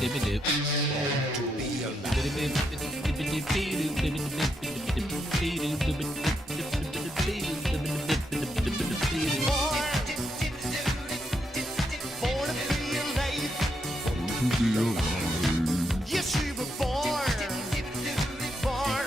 Yes, you were born, born,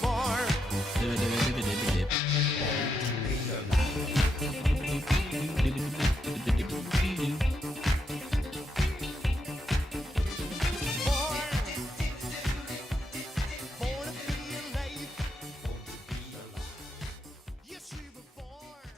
born. Born to be alive. Yes, you were born,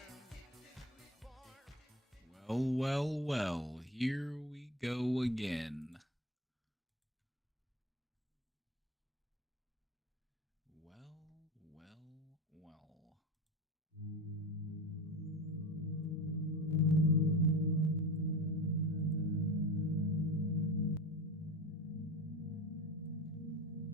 born. Well, here we go again.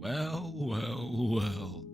Well. Well.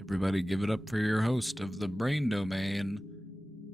Everybody give it up for your host of the Brain Domain,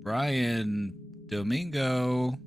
Brian Domingo.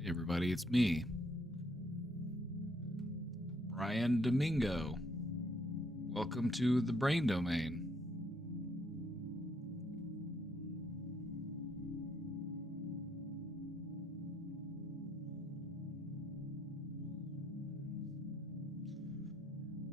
Hey everybody, it's me, Brian Domingo. Welcome to the Brain Domain.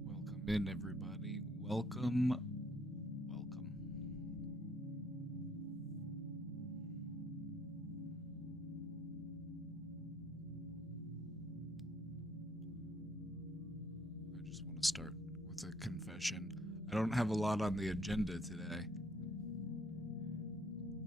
Welcome in, everybody. Welcome. I just want to start with a confession. I don't have a lot on the agenda today.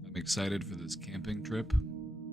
I'm excited for this camping trip,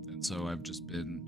and so I've just been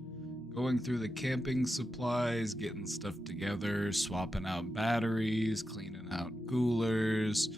going through the camping supplies, getting stuff together, swapping out batteries, cleaning out coolers.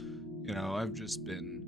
You know, I've just been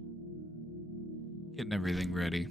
getting everything ready.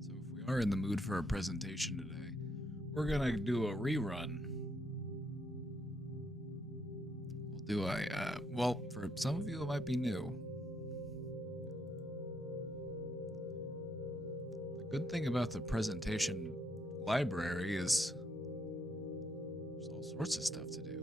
So if we are in the mood for a presentation today, we're gonna do a rerun. We'll do well, for some of you it might be new. The good thing about the presentation library is there's all sorts of stuff to do.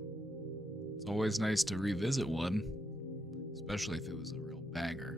It's always nice to revisit one, especially if it was a real banger.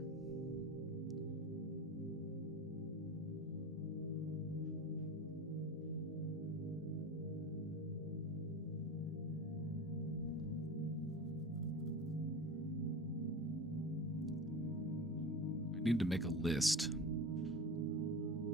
I need to make a list.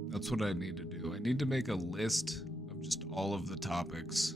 That's what I need to do. I need to make a list of just all of the topics.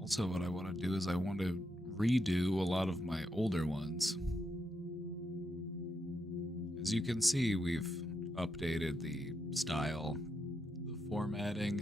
Also, what I want to do is I want to redo a lot of my older ones. As you can see, we've updated the style, the formatting,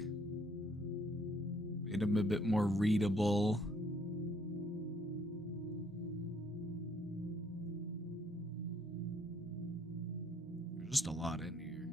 made them a bit more readable. There's just a lot in here.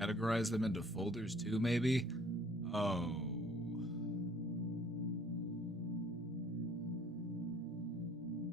Categorize them into folders too, maybe? Oh.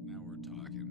Now we're talking.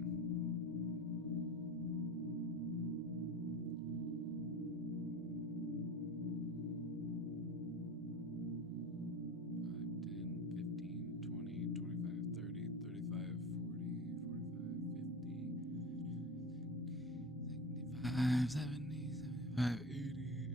5, 10, 15, 20, 25, 30, 35, 65, 70,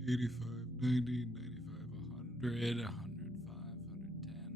75, 80, 85, 90, 95, 100, 105, 110,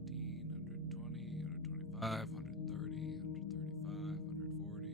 115, 120, 130, 135, 140,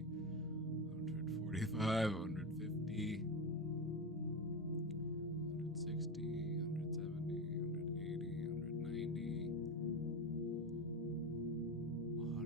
145, 150, 160, 170, 180, 190,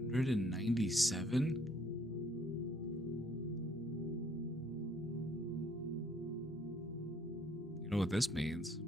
197? You know what this means?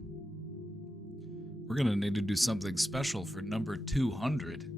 We're gonna need to do something special for number 200.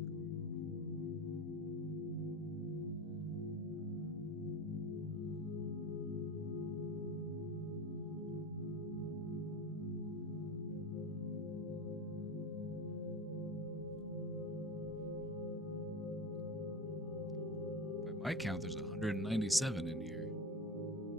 By my count, there's 197 in here.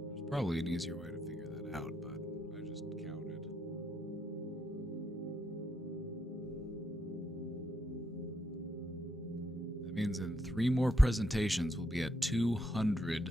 There's probably an easier way to figure that out, but I just counted. That means in 3 more presentations, we'll be at 200.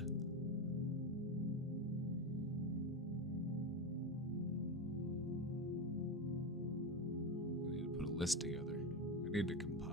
I need to put a list together. I need to compile.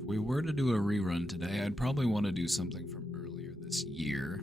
If we were to do a rerun today, I'd probably want to do something from earlier this year.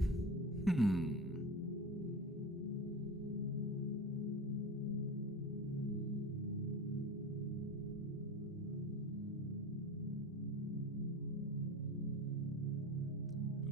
But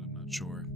I'm not sure.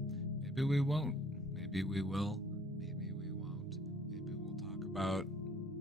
Maybe we won't. Maybe we will. Maybe we won't. Maybe we'll talk about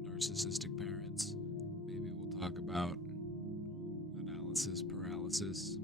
narcissistic parents. Maybe we'll talk about analysis paralysis.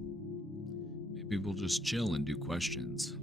Maybe we'll just chill and do questions.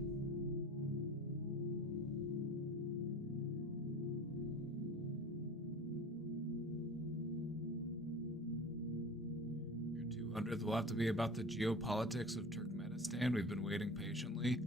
Your 200th will have to be about the geopolitics of Turkmenistan. We've been waiting patiently.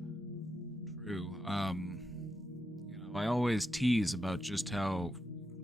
True. I always tease about just how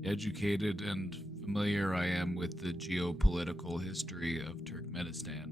educated and familiar I am with the geopolitical history of Turkmenistan.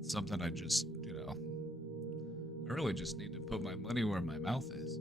It's something I just, I really just need to put my money where my mouth is.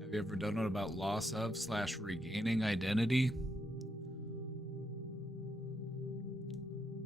Have you ever done one about loss of / regaining identity?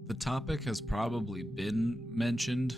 The topic has probably been mentioned,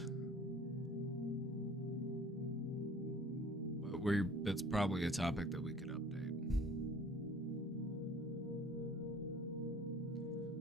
but that's probably a topic that we could update.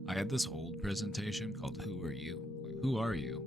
I had this old presentation called Who Are You? Like, who are you?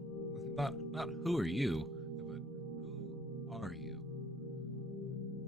Not who are you, but who are you?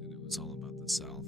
And it was all about the South.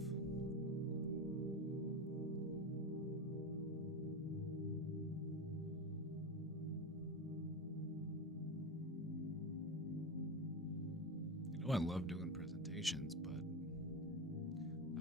I love doing presentations, but I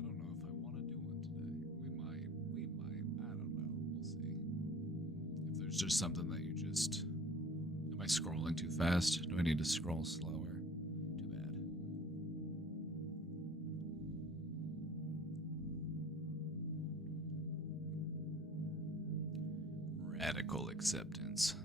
don't know if I want to do one today. We might, I don't know, we'll see. If there's just something that you just, am I scrolling too fast? Do I need to scroll slower? Too bad. Radical acceptance.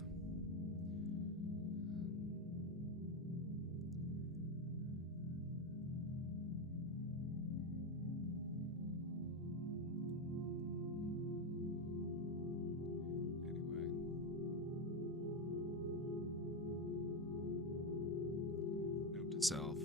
Self.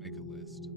Make a list.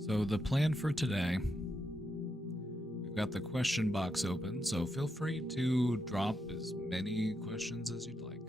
So the plan for today, we've got the question box open, so feel free to drop as many questions as you'd like.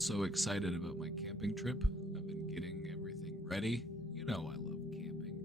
so excited about my camping trip. I've been getting everything ready. You know I love camping.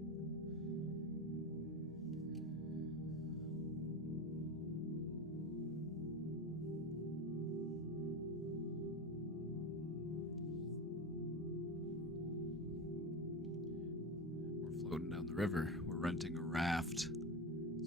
We're floating down the river. We're renting a raft. So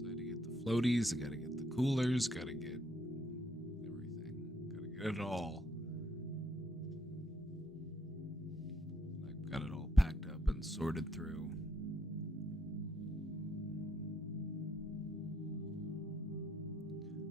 I had to get the floaties, I gotta get the coolers, gotta get everything. Gotta get it all. I've got it all packed up and sorted through.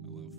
I love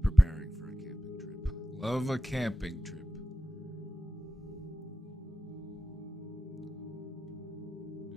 preparing for a camping trip. Love a camping trip.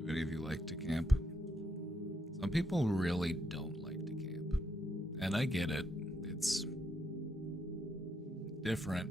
Do any of you like to camp? Some people really don't like to camp. And I get it. It's different.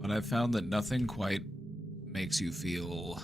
But I've found that nothing quite makes you feel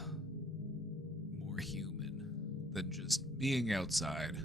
more human than just being outside.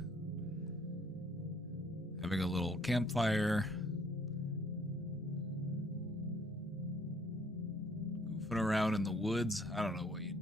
Having a little campfire. Goofing around in the woods. I don't know what you do.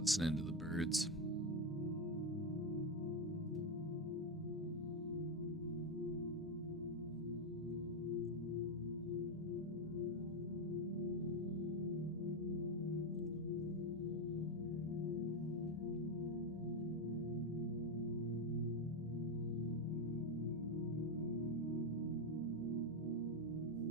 Listening to the birds.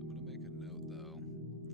I'm gonna make a note though,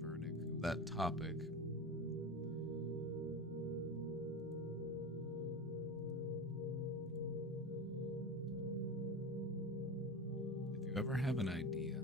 Vernick, of that topic. If you ever have an idea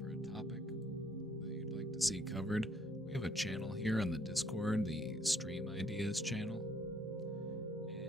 for a topic that you'd like to see covered, we have a channel here on the Discord, the Stream Ideas channel,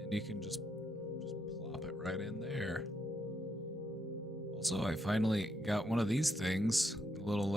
and you can just plop it right in there. Also, I finally got one of these things, a little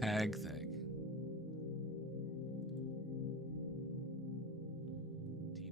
tag thing.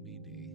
TBD.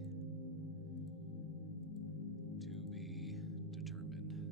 To be determined.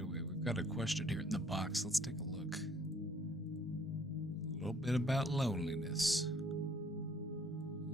Anyway, we've got a question here in the box. Let's take a look. A little bit about loneliness.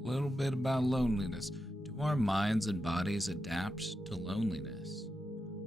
A little bit about loneliness. Do our minds and bodies adapt to loneliness?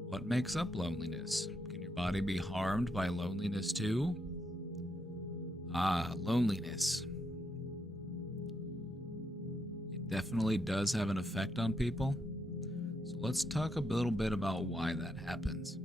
What makes up loneliness? Can your body be harmed by loneliness too? Ah, loneliness. It definitely does have an effect on people. So let's talk a little bit about why that happens.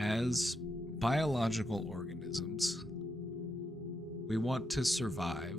As biological organisms, we want to survive,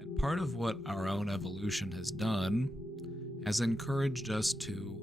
and part of what our own evolution has done has encouraged us to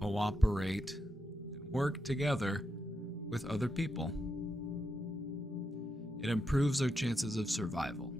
cooperate and work together with other people. It improves our chances of survival.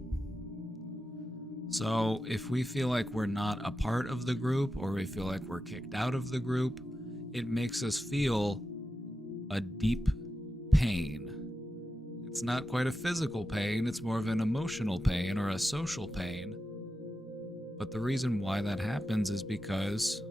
So if we feel like we're not a part of the group, or we feel like we're kicked out of the group, it makes us feel a deep pain. It's not quite a physical pain, it's more of an emotional pain or a social pain. But the reason why that happens is because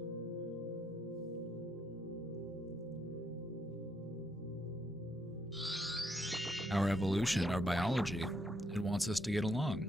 our evolution, our biology, it wants us to get along.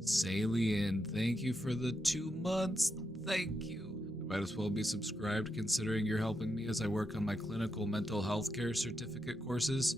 Salien, thank you for the 2 months. Thank you. I might as well be subscribed considering you're helping me as I work on my clinical mental health care certificate courses.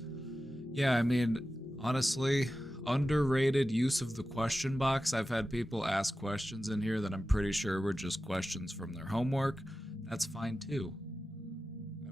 Yeah, I mean, honestly, underrated use of the question box. I've had people ask questions in here that I'm pretty sure were just questions from their homework. That's fine too.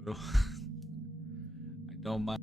I don't mind.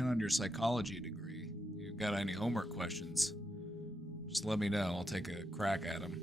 On your psychology degree, if you've got any homework questions, just let me know. I'll take a crack at them.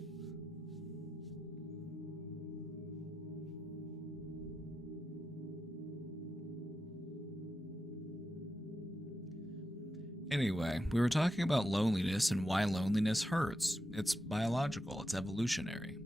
Anyway, we were talking about loneliness and why loneliness hurts. It's biological, it's evolutionary.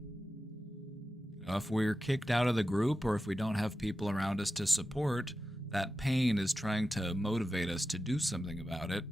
If we're kicked out of the group or if we don't have people around us to support, that pain is trying to motivate us to do something about it.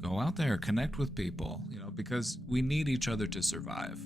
Go out there, connect with people, because we need each other to survive.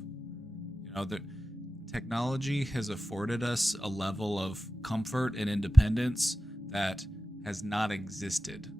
The technology has afforded us a level of comfort and independence that has not existed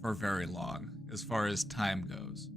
for very long as far as time goes.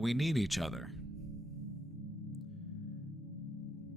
We need each other.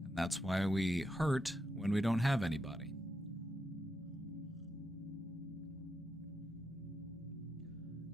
And that's why we hurt when we don't have anybody.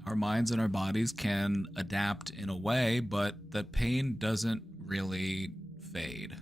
Our minds and our bodies can adapt in a way, but the pain doesn't really fade.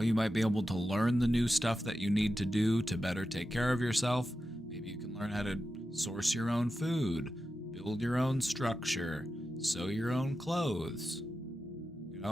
You might be able to learn the new stuff that you need to do to better take care of yourself. Maybe you can learn how to source your own food, build your own structure, sew your own clothes.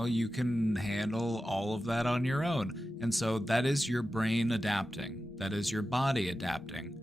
You can handle all of that on your own. And so that is your brain adapting. That is your body adapting.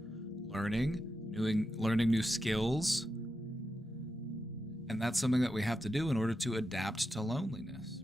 Learning new skills. And that's something that we have to do in order to adapt to loneliness.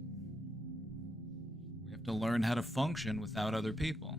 We have to learn how to function without other people.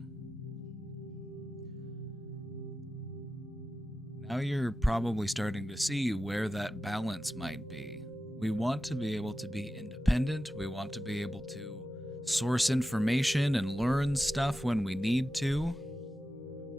Now you're probably starting to see where that balance might be. We want to be able to be independent. We want to be able to source information and learn stuff when we need to.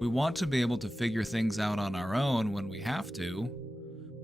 We want to be able to figure things out on our own when we have to,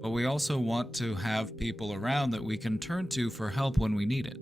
but we also want to have people around that we can turn to for help when we need it.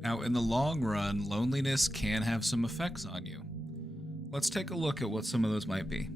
Now, in the long run, loneliness can have some effects on you. Let's take a look at what some of those might be.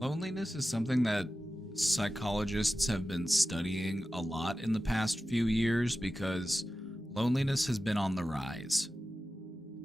Loneliness is something that psychologists have been studying a lot in the past few years because loneliness has been on the rise.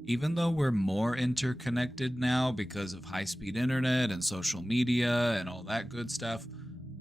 Even though we're more interconnected now because of high-speed internet and social media and all that good stuff,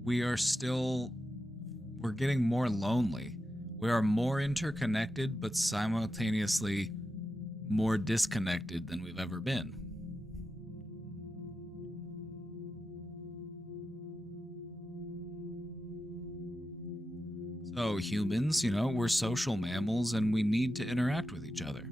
we're getting more lonely. We are more interconnected, but simultaneously more disconnected than we've ever been. So humans, we're social mammals and we need to interact with each other.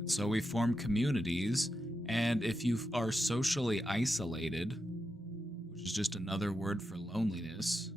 And so we form communities, and if you are socially isolated, which is just another word for loneliness,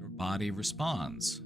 your body responds.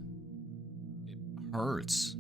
It hurts.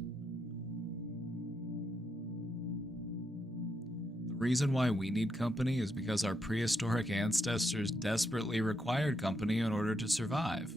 The reason why we need company is because our prehistoric ancestors desperately required company in order to survive.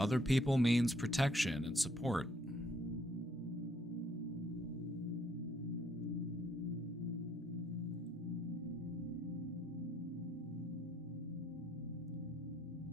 Other people means protection and support.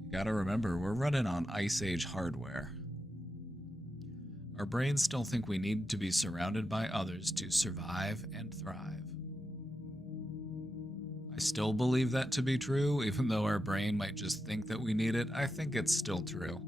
You gotta remember, we're running on Ice Age hardware. Our brains still think we need to be surrounded by others to survive and thrive. I still believe that to be true, even though our brain might just think that we need it. I think it's still true.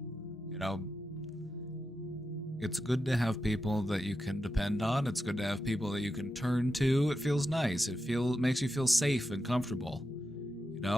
It's good to have people that you can depend on. It's good to have people that you can turn to. It feels nice. It makes you feel safe and comfortable.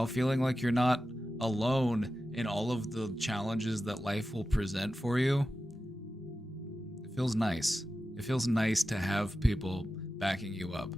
Feeling like you're not alone in all of the challenges that life will present for you. It feels nice. It feels nice to have people backing you up.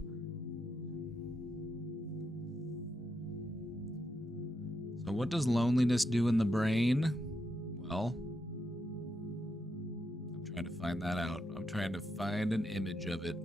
So what does loneliness do in the brain? Well, I'm trying to find that out. I'm trying to find an image of it.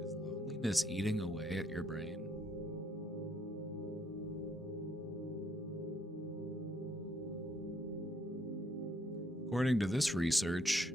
Is loneliness eating away at your brain? According to this research,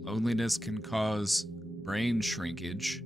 loneliness can cause brain shrinkage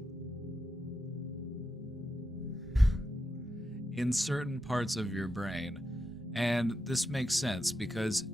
in certain parts of your brain. And this makes sense because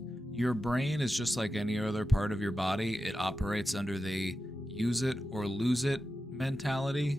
Your brain is just like any other part of your body. It operates under the use it or lose it mentality.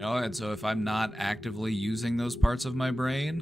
And so if I'm not actively using those parts of my brain,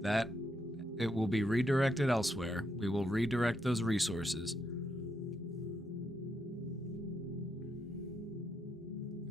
that it will be redirected elsewhere. We will redirect those resources.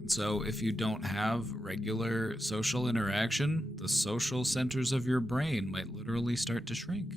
And so if you don't have regular social interaction, the social centers of your brain might literally start to shrink.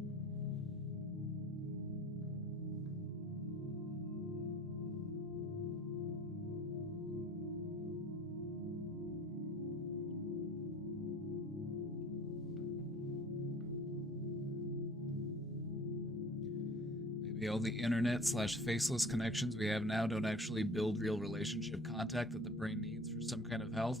All the internet/faceless connections we have now don't actually build real relationship contact that the brain needs for some kind of health.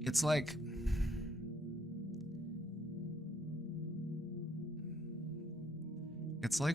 It's like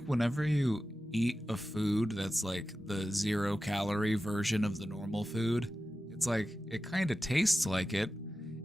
whenever you eat a food that's like the 0-calorie version of the normal food, it's like it kind of tastes like it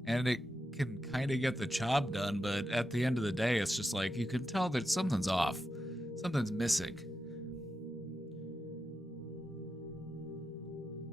and it can kind of get the job done, but at the end of the day it's just like you can tell that something's off. Something's missing.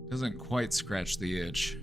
Doesn't quite scratch the itch.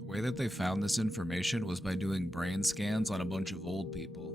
The way that they found this information was by doing brain scans on a bunch of old people.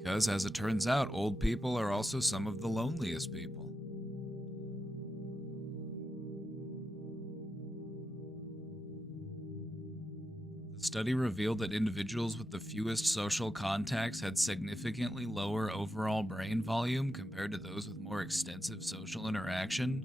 Because, as it turns out, old people are also some of the loneliest people. The study revealed that individuals with the fewest social contacts had significantly lower overall brain volume compared to those with more extensive social interaction.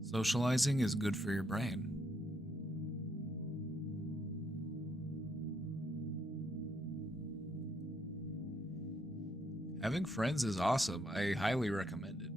Socializing is good for your brain. Having friends is awesome. I highly recommend it.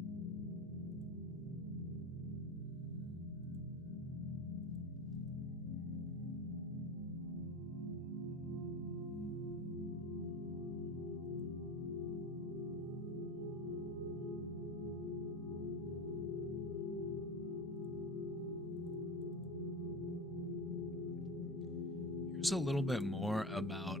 Here's a little bit more about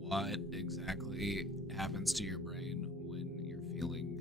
what exactly happens to your brain when you're feeling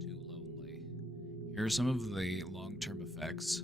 too lonely. Here are some of the long-term effects.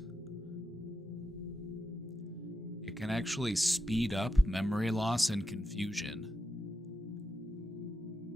It can actually speed up memory loss and confusion.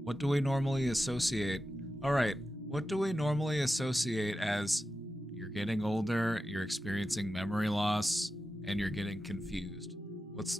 What do we normally associate? Alright, what do we normally associate as you're getting older, you're experiencing memory loss, and you're getting confused?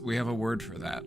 We have a word for that.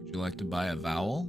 Would you like to buy a vowel?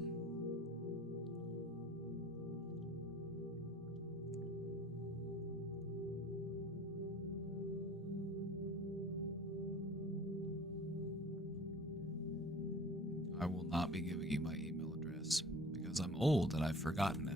I will not be giving you my email address because I'm old and I've forgotten it.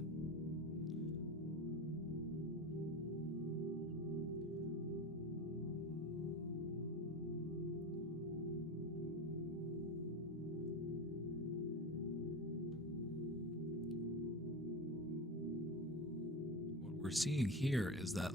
We're seeing here is that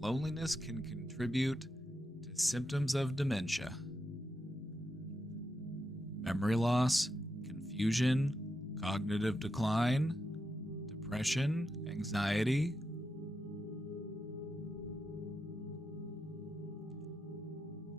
loneliness can contribute to symptoms of dementia, memory loss, confusion, cognitive decline, depression, anxiety.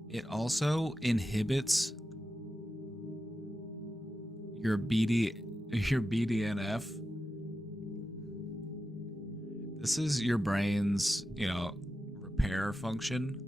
It also inhibits your BDNF. This is your brain's, repair function.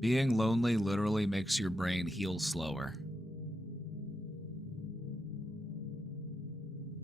Being lonely literally makes your brain heal slower.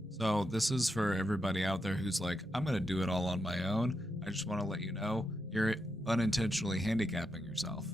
So this is for everybody out there who's like, I'm going to do it all on my own. I just want to let you know, you're unintentionally handicapping yourself.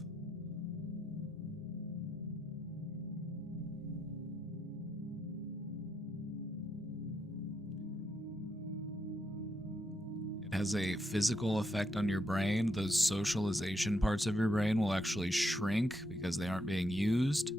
has a physical effect on your brain. Those socialization parts of your brain will actually shrink because they aren't being used.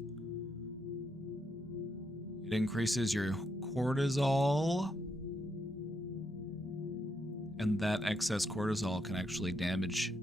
It increases your cortisol, and that excess cortisol can actually damage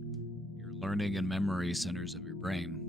your learning and memory centers of your brain.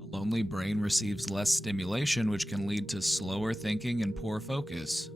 A lonely brain receives less stimulation, which can lead to slower thinking and poor focus.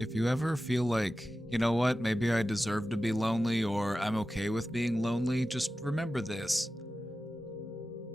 If you ever feel like, you know what, maybe I deserve to be lonely or I'm okay with being lonely, just remember this.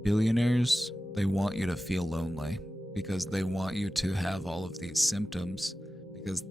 Billionaires, they want you to feel lonely because they want you to have all of these symptoms, because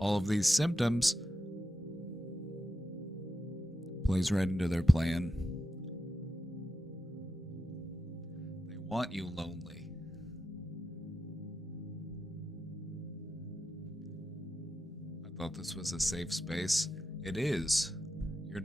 all of these symptoms plays right into their plan. They want you lonely. Thought this was a safe space. It is.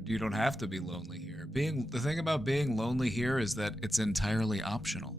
You don't have to be lonely here. The thing about being lonely here is that it's entirely optional.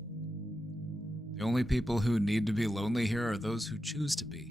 The only people who need to be lonely here are those who choose to be.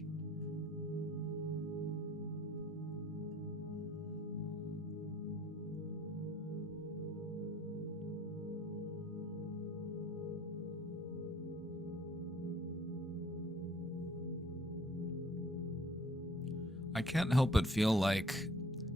I can't help but feel like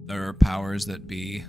there are powers that be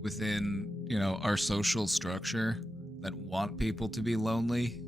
within, our social structure that want people to be lonely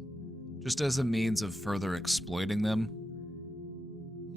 just as a means of further exploiting them.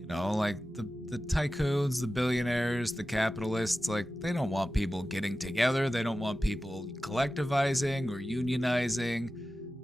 Like the tycoons, the billionaires, the capitalists, like they don't want people getting together. They don't want people collectivizing or unionizing.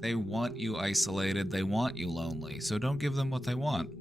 They want you isolated. They want you lonely. So don't give them what they want.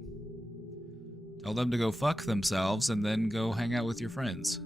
Tell them to go fuck themselves and then go hang out with your friends.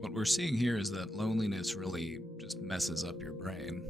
What we're seeing here is that loneliness really just messes up your brain.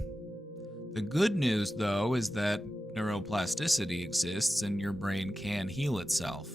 The good news, though, is that neuroplasticity exists and your brain can heal itself.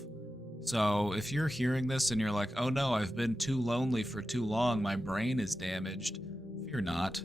So if you're hearing this and you're like, oh no, I've been too lonely for too long, my brain is damaged, fear not.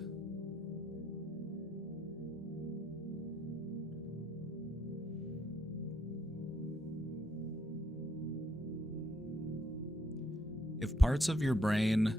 If parts of your brain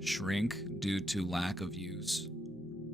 shrink due to lack of use,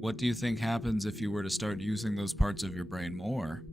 what do you think happens if you were to start using those parts of your brain more?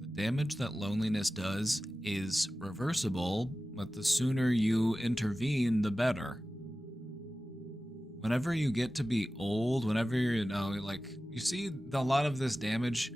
The damage that loneliness does is reversible, but the sooner you intervene, the better. Whenever you get to be old, whenever you see a lot of this damage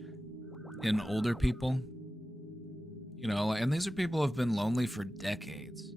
in older people, and these are people who have been lonely for decades.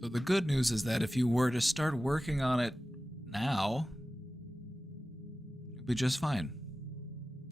So the good news is that if you were to start working on it now, you'll be just fine.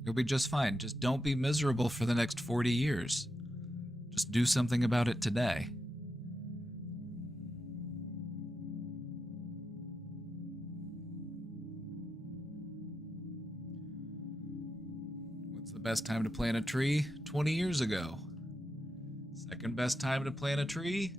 You'll be just fine. Just don't be miserable for the next 40 years. Just do something about it today. The best time to plant a tree? 20 years ago. Second best time to plant a tree?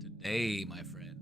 Today, my friend.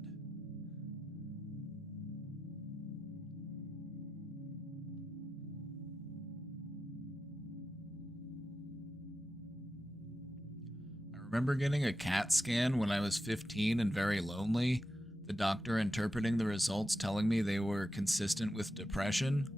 I remember getting a CAT scan when I was 15 and very lonely. The doctor interpreting the results telling me they were consistent with depression.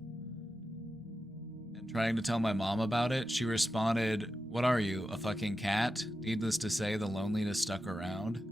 Trying to tell my mom about it, she responded, "What are you, a fucking cat?" Needless to say, the loneliness stuck around.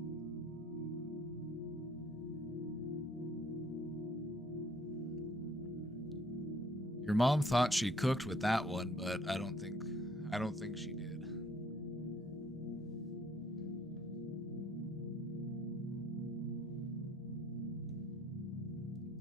Your mom thought she cooked with that one, but I don't think she did.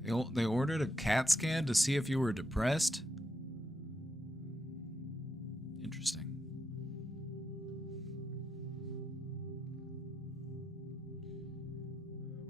They ordered a CAT scan to see if you were depressed? Interesting.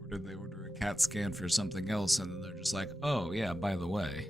Or did they order a CAT scan for something else and then they're just like, oh, yeah, by the way.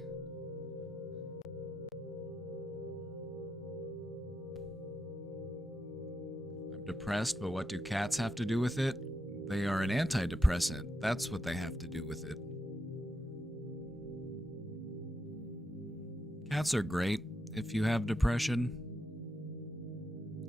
I'm depressed, but what do cats have to do with it? They are an antidepressant. That's what they have to do with it. Cats are great if you have depression.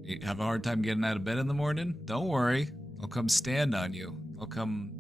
You have a hard time getting out of bed in the morning? Don't worry. They'll come stand on you. They'll come,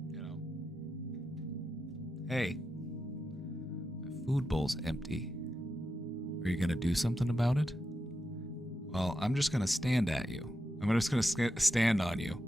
hey, my food bowl's empty. Are you going to do something about it? Well, I'm just going to stand at you. I'm just going to stand on you.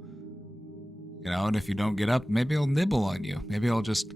And if you don't get up, maybe I'll nibble on you. Maybe I'll just...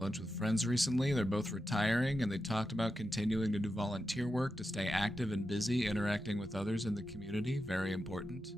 lunch with friends recently. They're both retiring, and they talked about continuing to do volunteer work to stay active and busy, interacting with others in the community. Very important.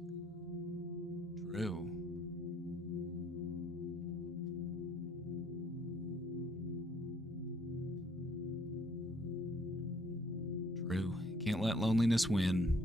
True. True. Can't let loneliness win.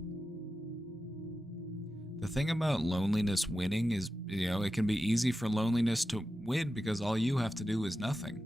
The thing about loneliness winning is, it can be easy for loneliness to win because all you have to do is nothing.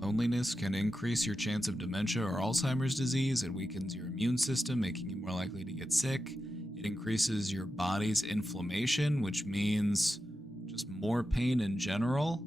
Loneliness can increase your chance of dementia or Alzheimer's disease. It weakens your immune system, making you more likely to get sick. It increases your body's inflammation, which means just more pain in general,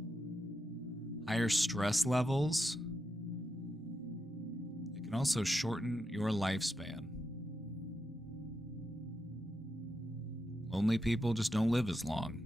higher stress levels. It can also shorten your lifespan. Lonely people just don't live as long.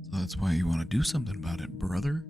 So that's why you want to do something about it, brother.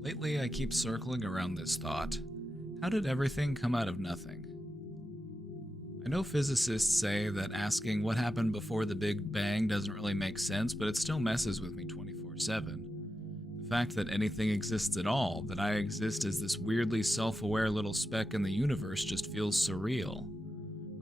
Lately, I keep circling around this thought. How did everything come out of nothing? I know physicists say that asking what happened before the Big Bang doesn't really make sense, but it still messes with me 24/7. The fact that anything exists at all, that I exist as this weirdly self-aware little speck in the universe, just feels surreal.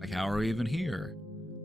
Like, how are we even here?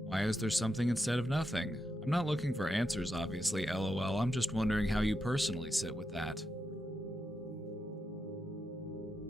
Why is there something instead of nothing? I'm not looking for answers, obviously, LOL. I'm just wondering how you personally sit with that.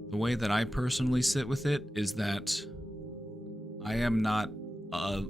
The way that I personally sit with it is that I am not I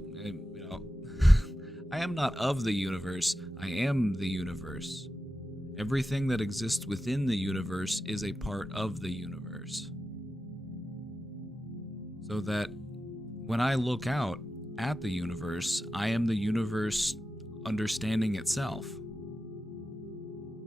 am not of the universe. I am the universe. Everything that exists within the universe is a part of the universe. So that when I look out at the universe, I am the universe understanding itself.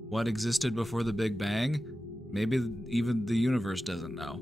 What existed before the Big Bang? Maybe even the universe doesn't know.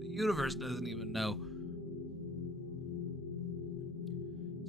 The universe doesn't even know.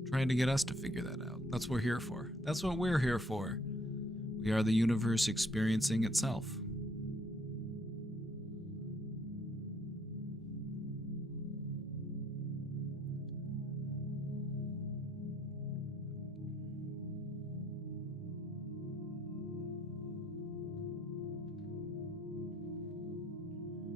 It's trying to get us to figure that out. That's what we're here for. That's what we're here for. We are the universe experiencing itself.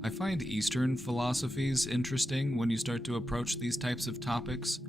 I find Eastern philosophies interesting when you start to approach these types of topics,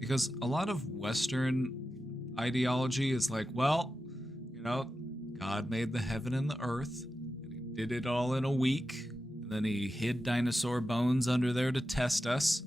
because a lot of Western ideology is like, well, God made the heaven and the earth, and he did it all in a week, and then he hid dinosaur bones under there to test us.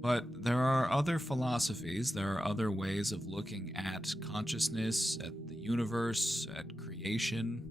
But there are other philosophies, there are other ways of looking at consciousness, at the universe, at creation,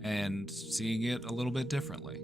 and seeing it a little bit differently.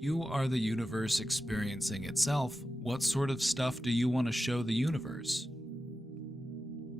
you are the universe experiencing itself, what sort of stuff do you want to show the universe?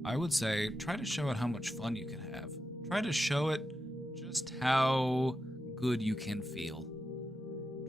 I would say try to show it how much fun you can have. Try to show it just how good you can feel.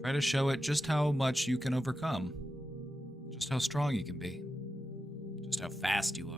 Try to show it just how much you can overcome. Just how strong you can be. Just how fast you are.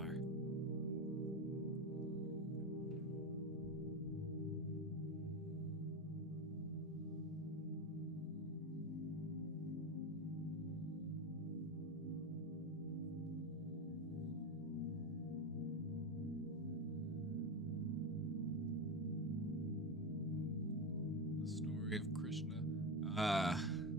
Story of Krishna.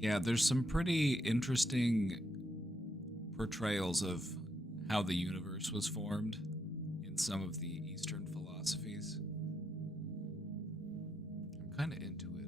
Yeah, there's some pretty interesting portrayals of how the universe was formed in some of the Eastern philosophies. I'm kind of into it.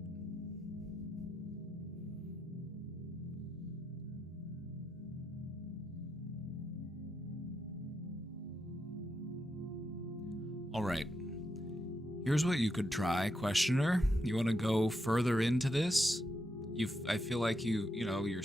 All right. Here's what you could try, questioner. You want to go further into this? I feel like you're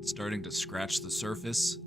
starting to scratch the surface.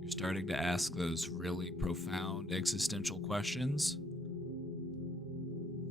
You're starting to ask those really profound existential questions.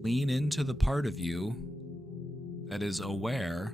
Lean into the part of you that is aware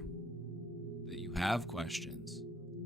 that you have questions.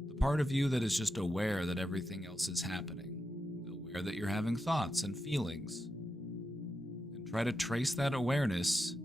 The part of you that is just aware that everything else is happening. Aware that you're having thoughts and feelings. Try to trace that awareness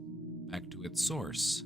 back to its source.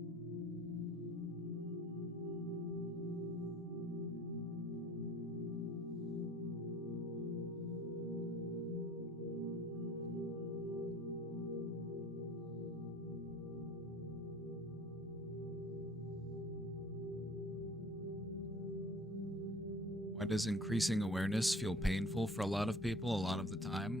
Why does increasing awareness feel painful for a lot of people a lot of the time?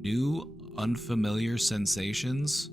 New, unfamiliar sensations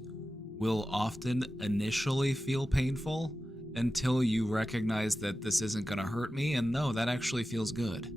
will often initially feel painful until you recognize that this isn't going to hurt me, and no, that actually feels good.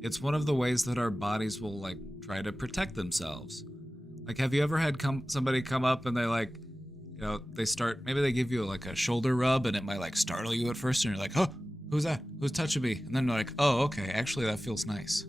It's one of the ways that our bodies will, try to protect themselves. Have you ever had somebody come up and they maybe they give you a shoulder rub and it might startle you at first and you're like, oh, who's that? Who's touching me? And then they're like, oh, okay, actually that feels nice.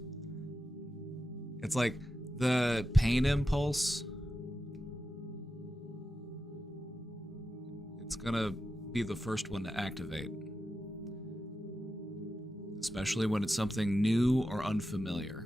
It's like the pain impulse. It's gonna be the first one to activate. Especially when it's something new or unfamiliar.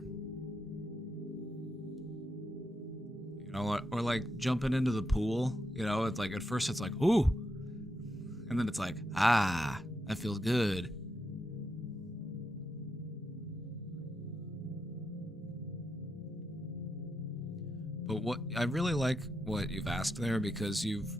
Or jumping into the pool, it's at first it's ooh, and then it's that feels good. But what I really like what you've asked there, because it's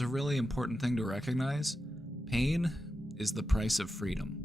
a really important thing to recognize. Pain is the price of freedom.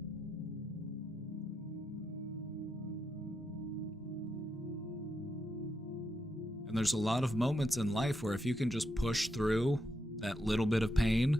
And there's a lot of moments in life where if you can just push through that little bit of pain,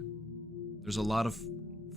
there's a lot of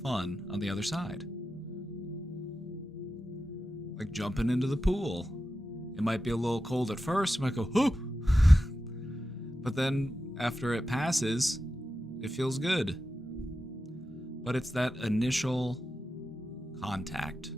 fun on the other side. Like jumping into the pool. It might be a little cold at first, you might go, whoo! But then after it passes, it feels good. But it's that initial contact.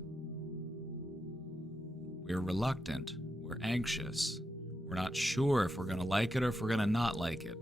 We're reluctant, we're anxious. We're not sure if we're going to like it or if we're going to not like it.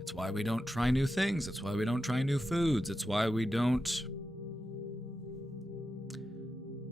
It's why we don't try new things. It's why we don't try new foods. It's why we don't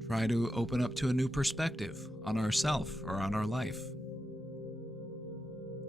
try to open up to a new perspective on ourself or on our life.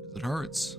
Because it hurts.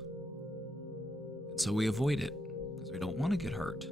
And so we avoid it because we don't want to get hurt.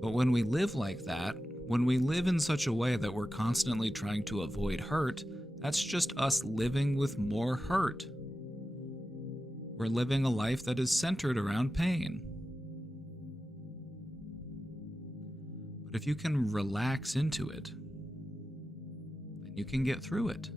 But when we live like that, when we live in such a way that we're constantly trying to avoid hurt, that's just us living with more hurt. We're living a life that is centered around pain. But if you can relax into it, then you can get through it.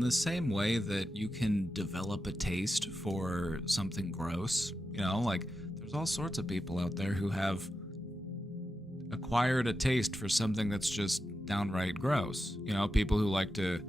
in the same way that you can develop a taste for something gross, like there's all sorts of people out there who have acquired a taste for something that's just downright gross. People who like to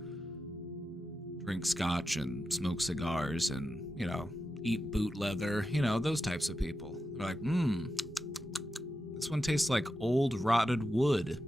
drink scotch and smoke cigars and, eat boot leather, those types of people. They're like, this one tastes like old rotted wood.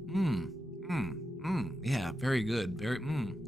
Yeah, very good.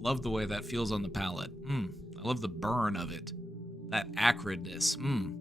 Love the way that feels on the palate. I love the burn of it. That acridness.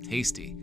Tasty.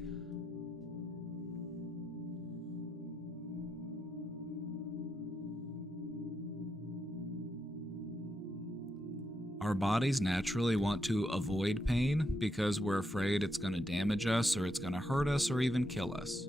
Our bodies naturally want to avoid pain because we're afraid it's going to damage us or it's going to hurt us or even kill us.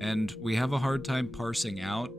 And we have a hard time parsing out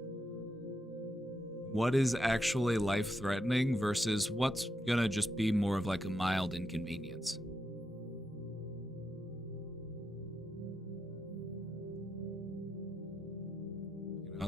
what is actually life-threatening versus what's going to just be more of like a mild inconvenience.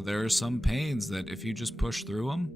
There are some pains that if you just push through them,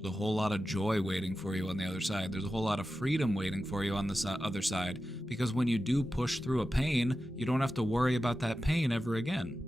there's a whole lot of joy waiting for you on the other side. There's a whole lot of freedom waiting for you on the other side. Because when you do push through a pain, you don't have to worry about that pain ever again.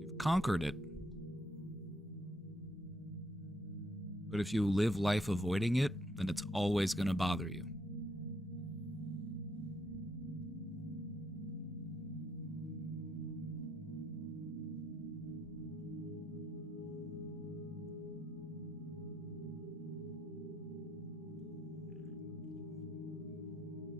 You've conquered it. But if you live life avoiding it, then it's always going to bother you.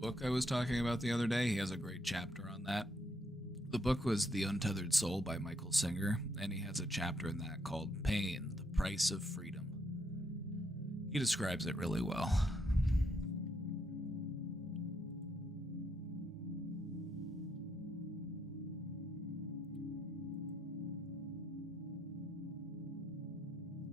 Book I was talking about the other day, he has a great chapter on that. The book was The Untethered Soul by Michael Singer, and he has a chapter in that called Pain, the Price of Freedom. He describes it really well.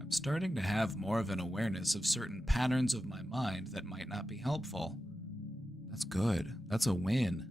I'm starting to have more of an awareness of certain patterns of my mind that might not be helpful. That's good. That's a win.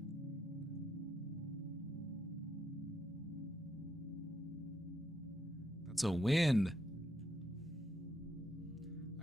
That's a win.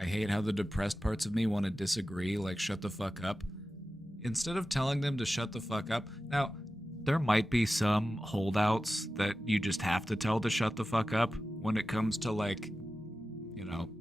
I hate how the depressed parts of me want to disagree, like shut the fuck up. Instead of telling them to shut the fuck up, now, there might be some holdouts that you just have to tell to shut the fuck up when it comes to like,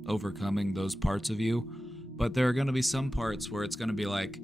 overcoming those parts of you. But there are going to be some parts where it's going to be like,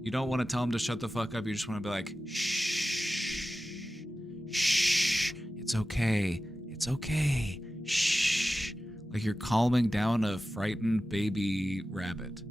you don't want to tell them to shut the fuck up. You just want to be like, shh, shh, it's okay. It's okay. Shh. Like you're calming down a frightened baby rabbit.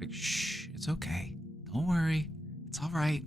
Like, shh, it's okay. Don't worry. It's all right.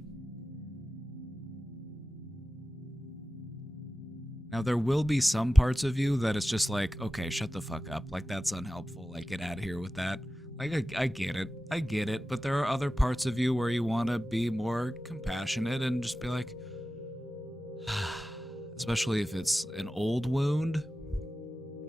Now, there will be some parts of you that it's just like, okay, shut the fuck up. Like, that's unhelpful. Like, get out of here with that. Like, I get it. I get it. But there are other parts of you where you want to be more compassionate and just be like, especially if it's an old wound.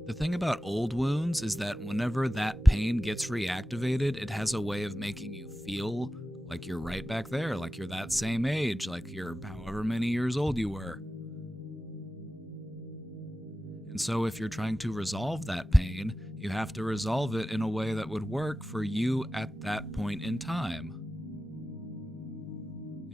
The thing about old wounds is that whenever that pain gets reactivated, it has a way of making you feel like you're right back there, like you're that same age, like you're however many years old you were. And so if you're trying to resolve that pain, you have to resolve it in a way that would work for you at that point in time.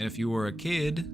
And if you were a kid,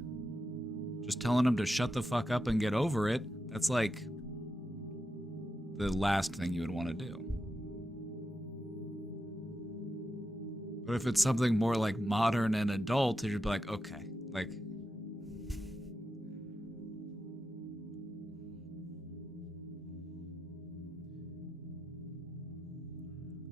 just telling them to shut the fuck up and get over it, that's like the last thing you would want to do. But if it's something more like modern and adult, you'd be like, okay, like,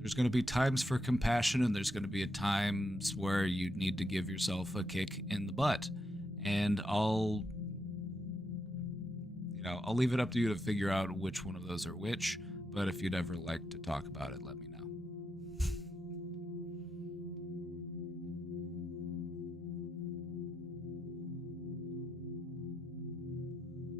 there's going to be times for compassion, and there's going to be times where you need to give yourself a kick in the butt. And I'll leave it up to you to figure out which one of those are which. But if you'd ever like to talk about it, let me know.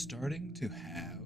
starting to have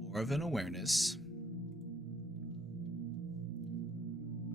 more of an awareness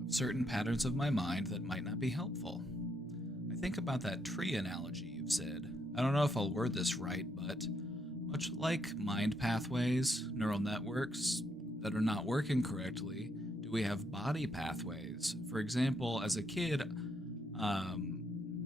of certain patterns of my mind that might not be helpful. I think about that tree analogy you've said. I don't know if I'll word this right, but much like mind pathways, neural networks that are not working correctly, do we have body pathways? For example, as a kid,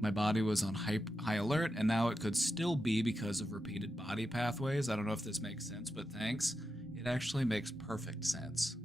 my body was on high alert, and now it could still be because of repeated body pathways. I don't know if this makes sense, but thanks. It actually makes perfect sense.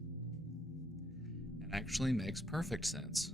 It actually makes perfect sense.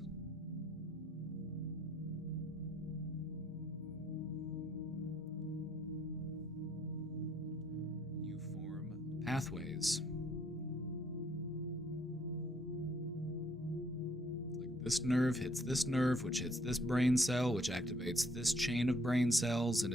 You form pathways. This nerve hits this nerve, which hits this brain cell, which activates this chain of brain cells, and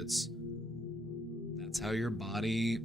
that's how your body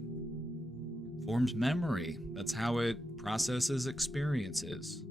forms memory. That's how it processes experiences.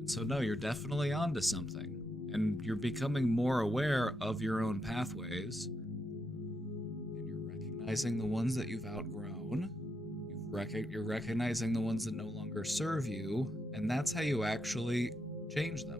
And so no, you're definitely onto something, and you're becoming more aware of your own pathways, and you're recognizing the ones that you've outgrown. You're recognizing the ones that no longer serve you, and that's how you actually change them.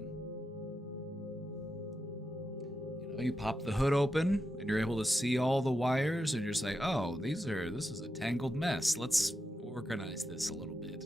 You pop the hood open, and you're able to see all the wires, and you're saying, "Oh, this is a tangled mess. Let's organize this a little bit."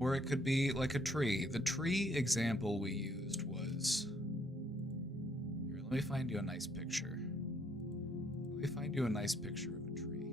Or it could be like a tree. The tree example we used was... Here, let me find you a nice picture. Let me find you a nice picture of a tree.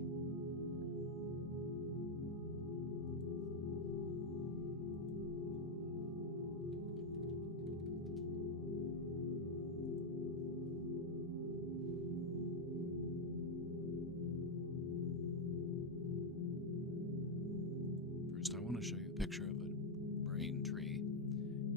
First, I want to show you a picture of a brain tree.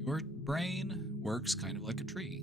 Your brain works kind of like a tree.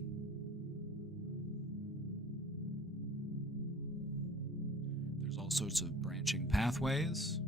All sorts of branching pathways.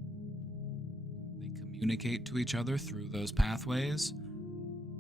They communicate to each other through those pathways.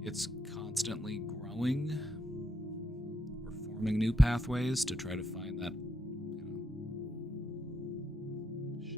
It's constantly growing or forming new pathways to try to find that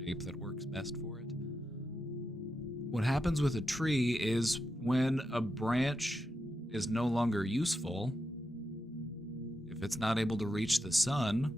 shape that works best for it. What happens with a tree is when a branch is no longer useful, if it's not able to reach the sun,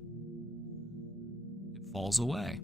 falls away.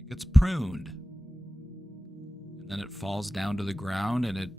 It gets pruned. And then it falls down to the ground and it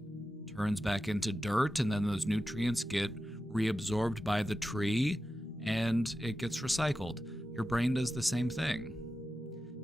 turns back into dirt, and then those nutrients get reabsorbed by the tree and it gets recycled. Your brain does the same thing.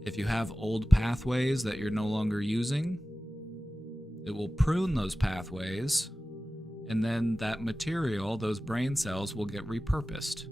If you have old pathways that you're no longer using, it will prune those pathways, and then that material, those brain cells, will get repurposed.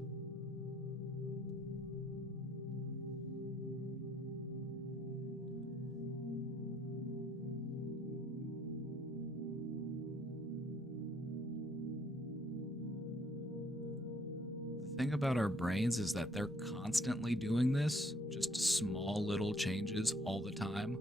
The thing about our brains is that they're constantly doing this, just small little changes all the time.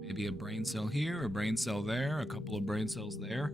Maybe a brain cell here, a brain cell there, a couple of brain cells there.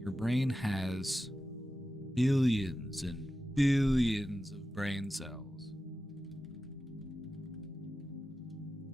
Your brain has billions and billions of brain cells.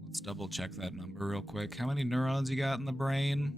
Let's double check that number real quick. How many neurons you got in the brain?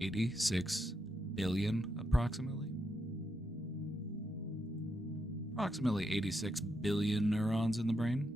86 billion, approximately. Approximately 86 billion neurons in the brain.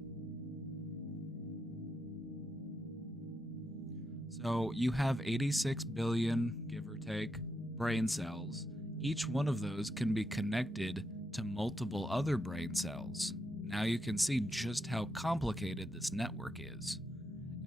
So you have 86 billion, give or take, brain cells. Each one of those can be connected to multiple other brain cells. Now you can see just how complicated this network is.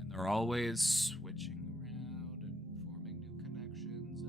And they're always switching around and forming new connections.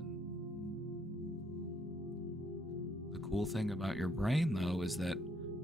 And the cool thing about your brain, though, is that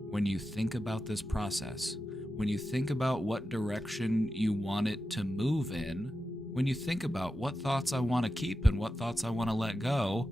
when you think about this process, when you think about what direction you want it to move in, when you think about what thoughts I want to keep and what thoughts I want to let go,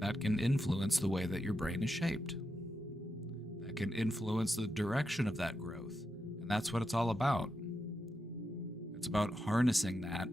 that can influence the way that your brain is shaped. That can influence the direction of that growth. And that's what it's all about. It's about harnessing that.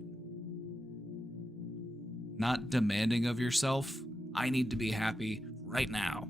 Not demanding of yourself, I need to be happy right now.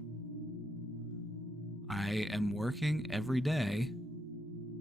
I am working every day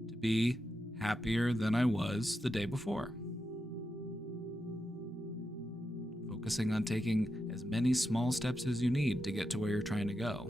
to be happier than I was the day before. Focusing on taking as many small steps as you need to get to where you're trying to go.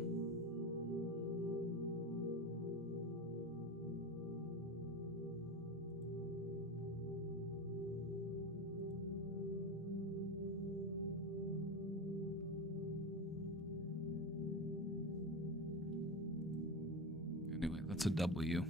Anyway, that's a W.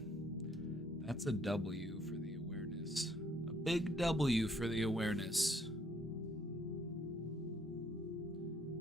That's a W for the awareness. A big W for the awareness.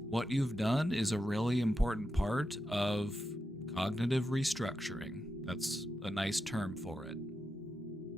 What you've done is a really important part of cognitive restructuring. That's a nice term for it.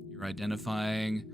You're identifying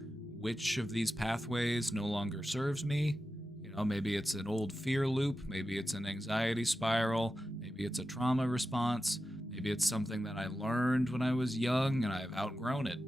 which of these pathways no longer serves me. You know, maybe it's an old fear loop, maybe it's an anxiety spiral, maybe it's a trauma response, maybe it's something that I learned when I was young and I've outgrown it.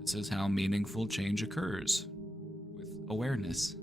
This is how meaningful change occurs, with awareness.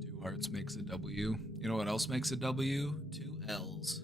Two hearts makes a W. You know what else makes a W? Two L's.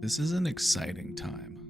This is an exciting time.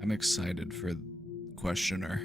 I'm excited for Questioner.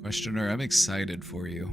Questioner, I'm excited for you.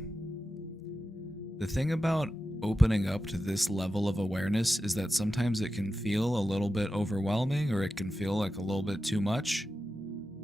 The thing about opening up to this level of awareness is that sometimes it can feel a little bit overwhelming, or it can feel like a little bit too much.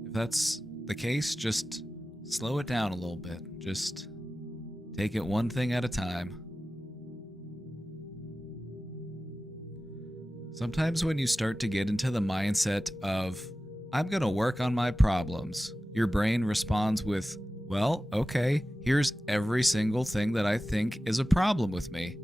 If that's the case, just slow it down a little bit. Just take it one thing at a time. Sometimes when you start to get into the mindset of, I'm gonna work on my problems, your brain responds with, well, okay, here's every single thing that I think is a problem with me.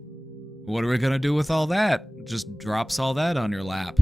What are we gonna do with all that? Just drops all that on your lap.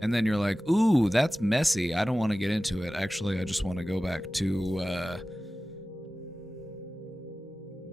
And then you're like, ooh, that's messy. I don't want to get into it. Actually, I just want to go back to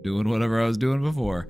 doing whatever I was doing before.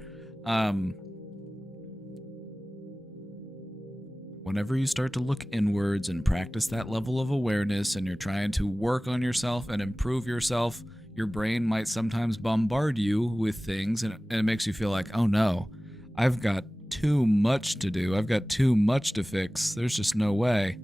Whenever you start to look inwards and practice that level of awareness, and you're trying to work on yourself and improve yourself, your brain might sometimes bombard you with things, and it makes you feel like, oh no, I've got too much to do. I've got too much to fix. There's just no way.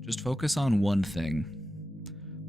Just focus on one thing.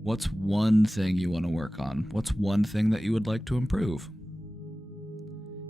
What's one thing you want to work on? What's one thing that you would like to improve?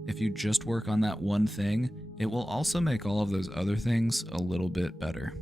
If you just work on that one thing, it will also make all of those other things a little bit better.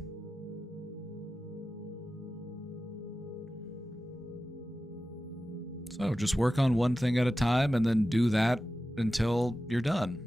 So just work on one thing at a time, and then do that until you're done.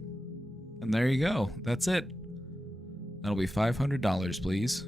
And there you go. That's it. That'll be $500, please.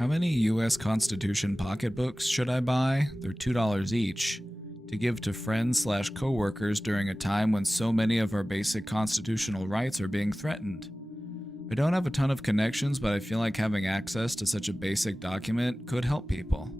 How many U.S. Constitution pocketbooks should I buy? They're $2 each, to give to friends/coworkers during a time when so many of our basic constitutional rights are being threatened. I don't have a ton of connections, but I feel like having access to such a basic document could help people.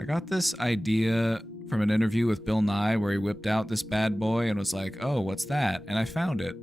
I got this idea from an interview with Bill Nye where he whipped out this bad boy and was like, oh, what's that? And I found it.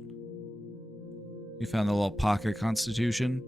You found the little pocket constitution?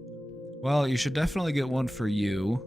Well, you should definitely get one for you.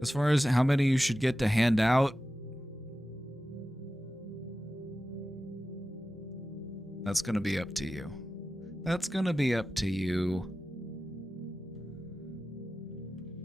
As far as how many you should get to hand out, that's going to be up to you. That's going to be up to you.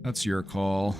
That's your call.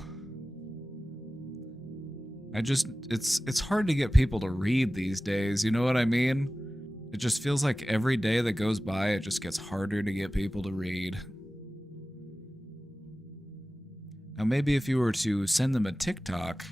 It's hard to get people to read these days, you know what I mean? It just feels like every day that goes by, it just gets harder to get people to read. Now, maybe if you were to send them a TikTok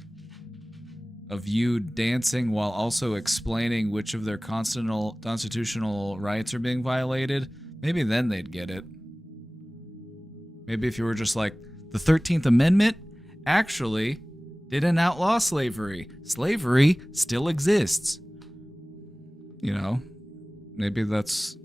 of you dancing while also explaining which of their constitutional rights are being violated, maybe then they'd get it. Maybe if you were just like, the 13th Amendment actually didn't outlaw slavery. Slavery still exists. You know, maybe that's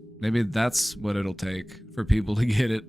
what it'll take for people to get it.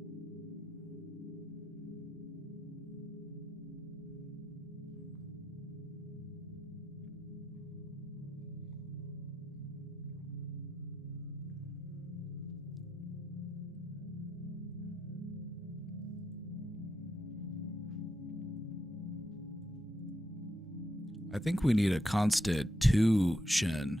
I think we need a constitution.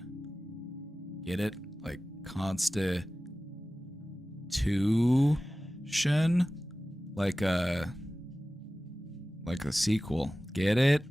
Get it? Like constitution? Like a sequel. Get it?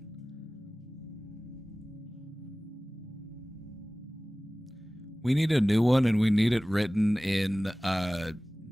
We need a new one, and we need it written in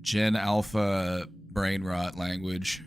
Gen Alpha brain rot language.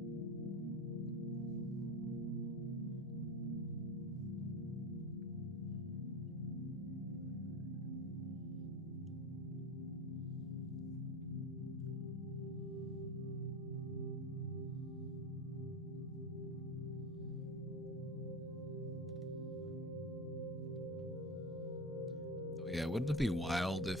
Yeah, wouldn't it be wild if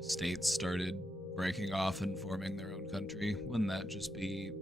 states started breaking off and forming their own country? Wouldn't that just be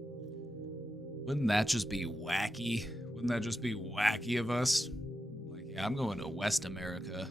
wacky? Wouldn't that just be wacky of us? Like, yeah, I'm going to West America.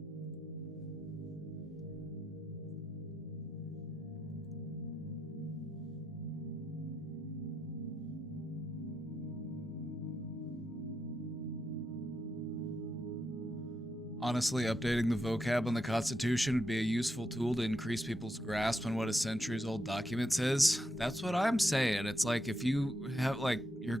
Honestly, updating the vocab on the Constitution would be a useful tool to increase people's grasp on what a centuries-old document says. That's what I'm saying. It's like if you have you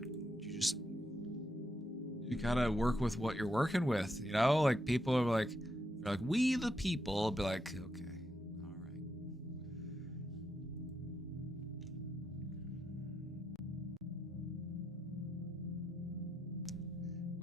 gotta work with what you're working with. You know, like people are like, they're like, we the people. I'll be like, okay, all right.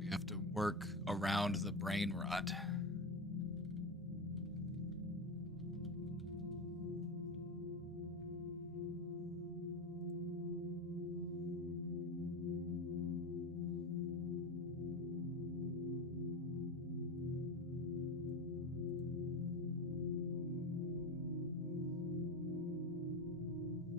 We have to work around the brain rot.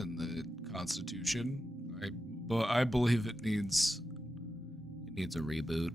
In the Constitution, but I believe it needs a reboot.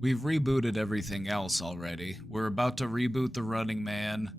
We've rebooted everything else already. We're about to reboot The Running Man.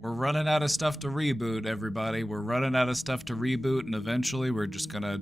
We're running out of stuff to reboot, everybody. We're running out of stuff to reboot, and eventually we're gonna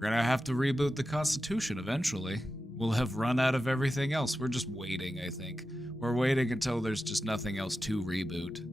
have to reboot the Constitution eventually. We'll have run out of everything else. We're just waiting, I think. We're waiting until there's just nothing else to reboot.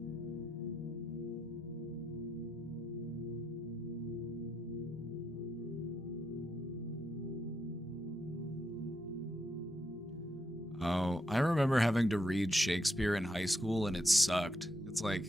Oh, I remember having to read Shakespeare in high school and it sucked. It's like,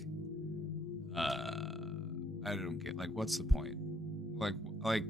I don't get, like, what's the point? Like, Like,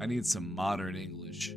I need some modern English.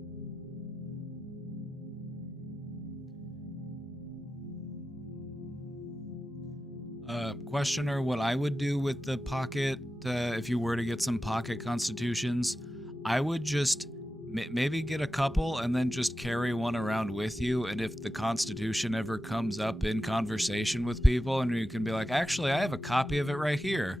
Questioner, what I would do with the pocket, if you were to get some pocket constitutions, I would just maybe get a couple and then just carry one around with you. And if the constitution ever comes up in conversation with people, and you can be like, actually, I have a copy of it right here.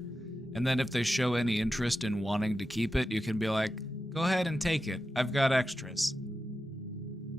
And then if they show any interest in wanting to keep it, you can be like, go ahead and take it. I've got extras.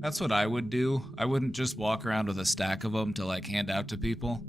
That's what I would do. I wouldn't just walk around with a stack of them to like hand out to people.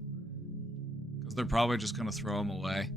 They're probably just going to throw them away.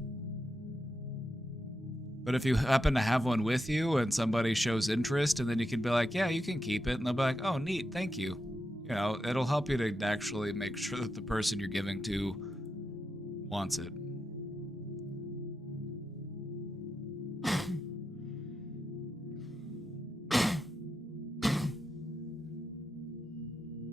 But if you happen to have one with you and somebody shows interest, and then you can be like, yeah, you can keep it. And they'll be like, oh, neat, thank you. You know, it'll help you to actually make sure that the person you're giving to wants it.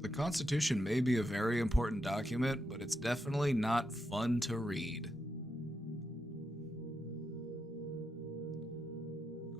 The Constitution may be a very important document, but it's definitely not fun to read.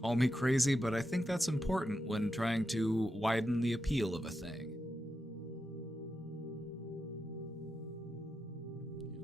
Call me crazy, but I think that's important when trying to widen the appeal of a thing.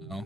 You know?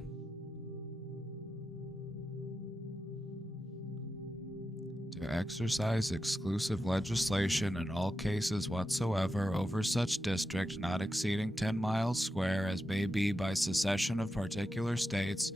To exercise exclusive legislation in all cases whatsoever over such district not exceeding 10 miles square as may be by secession of particular states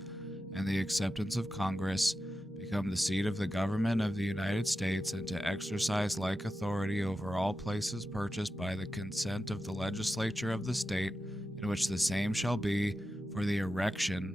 and the acceptance of Congress become the seat of the government of the United States, and to exercise like authority over all places purchased by the consent of the legislature of the state in which the same shall be for the erection.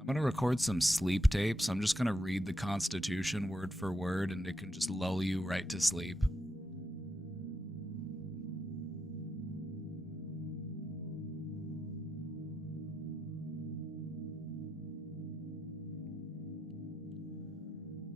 I'm going to record some sleep tapes. I'm just going to read the Constitution word for word, and it can just lull you right to sleep.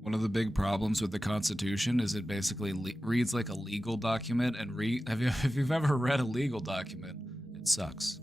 One of the big problems with the Constitution is it basically reads like a legal document, and if you've ever read a legal document, it sucks.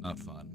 Not fun.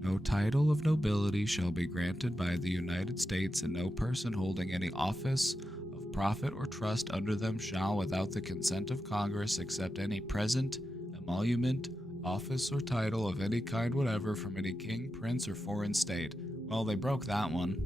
No title of nobility shall be granted by the United States, and no person holding any office of profit or trust under them shall, without the consent of Congress, accept any present, emolument, office, or title of any kind whatever from any king, prince, or foreign state. Well, they broke that one.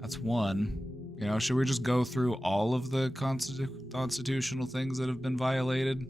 That's one. You know, should we just go through all of the constitutional things that have been violated?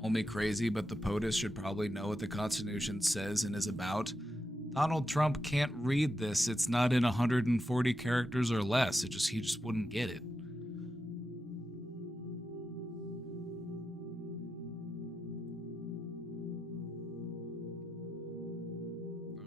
Call me crazy, but the POTUS should probably know what the Constitution says and is about. Donald Trump can't read this. It's not in 140 characters or less. He just wouldn't get it.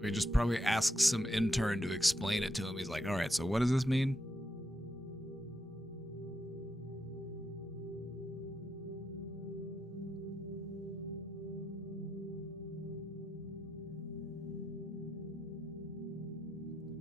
He just probably asks some intern to explain it to him. He's like, all right, so what does this mean?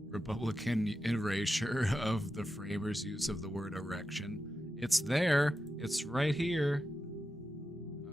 Republican erasure of the framers' use of the word erection. It's there. It's right here.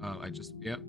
Yep. Right here.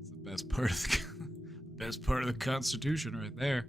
It's the best part of the Constitution right there.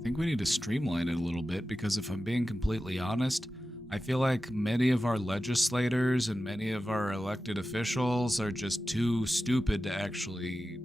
I think we need to streamline it a little bit because if I'm being completely honest, I feel like many of our legislators and many of our elected officials are just too stupid to actually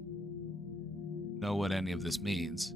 know what any of this means.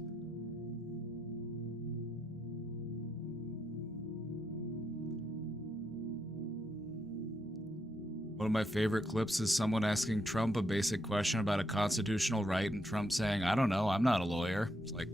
One of my favorite clips is someone asking Trump a basic question about a constitutional right and Trump saying, "I don't know, I'm not a lawyer." It's like, to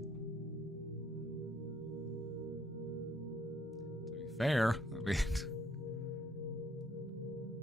be fair, I mean,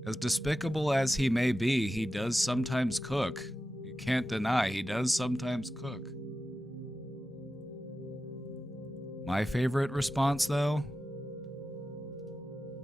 as despicable as he may be, he does sometimes cook. You can't deny he does sometimes cook. My favorite response, though,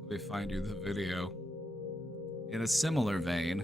let me find you the video. In a similar vein,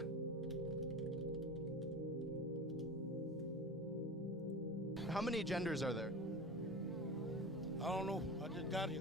How many genders are there? I don't know. I just got here.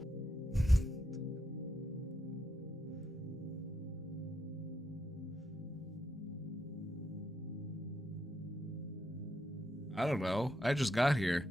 I don't know. I just got here.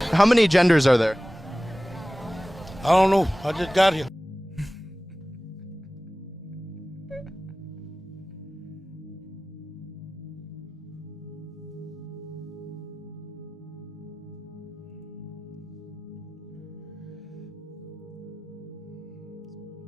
How many genders are there? I don't know. I just got here.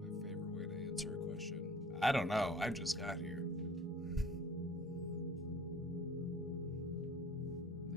My favorite way to answer a question. I don't know. I just got here.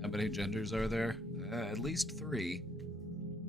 How many genders are there? At least 3.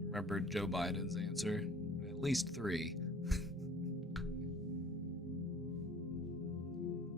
Remember Joe Biden's answer? At least 3.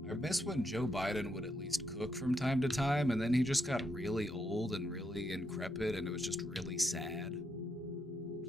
I miss when Joe Biden would at least cook from time to time, and then he just got really old and really increpid, and it was just really sad.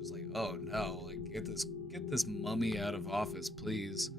Just like, oh no, like get this mummy out of office, please.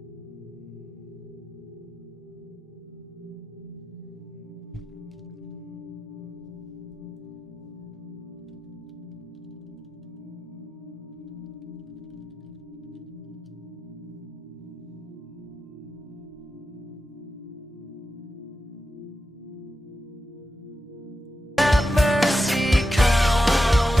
Mercy come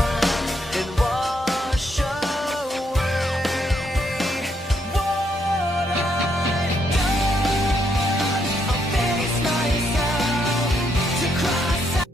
and wash away what I've done. I'll face myself to cross.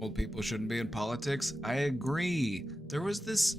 Old people shouldn't be in politics. I agree. There was this.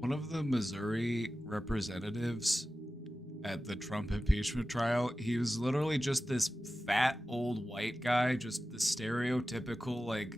One of the Missouri representatives at the Trump impeachment trial, he was literally just this fat old white guy, just the stereotypical like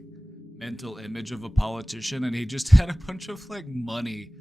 mental image of a politician, and he just had a bunch of like money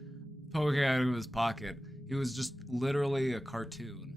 poking out of his pocket. He was just literally a cartoon.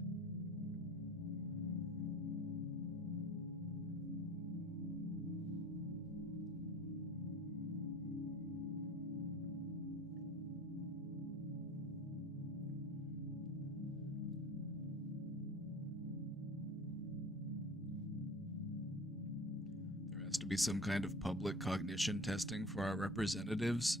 There has to be some kind of public cognition testing for our representatives.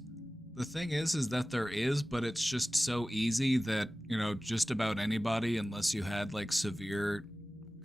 The thing is that there is, but it's just so easy that, you know, just about anybody, unless you had like severe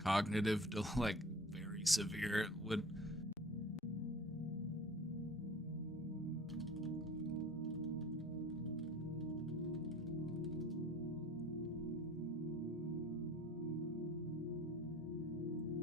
cognitive, like very severe, would.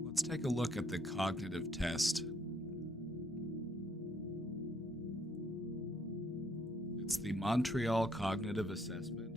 Let's take a look at the cognitive test. It's the Montreal Cognitive Assessment.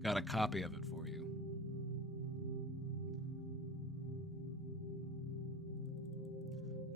I've got a copy of it for you.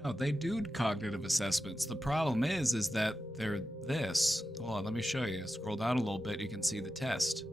No, they do cognitive assessments. The problem is that they're this. Hold on, let me show you. Scroll down a little bit, you can see the test.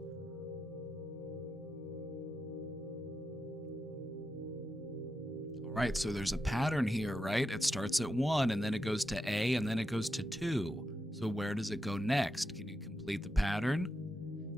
Alright, so there's a pattern here, right? It starts at 1, and then it goes to A, and then it goes to 2. So where does it go next? Can you complete the pattern?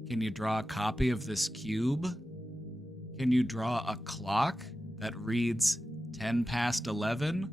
Can you draw a copy of this cube? Can you draw a clock that reads 10 past 11?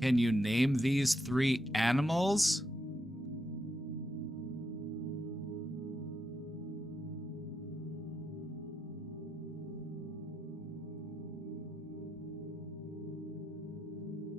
Can you name these 3 animals?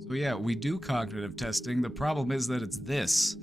So yeah, we do cognitive testing. The problem is that it's this.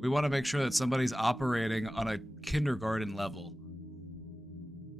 We want to make sure that somebody's operating on a kindergarten level.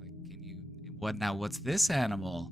Like, can you... What now? What's this animal?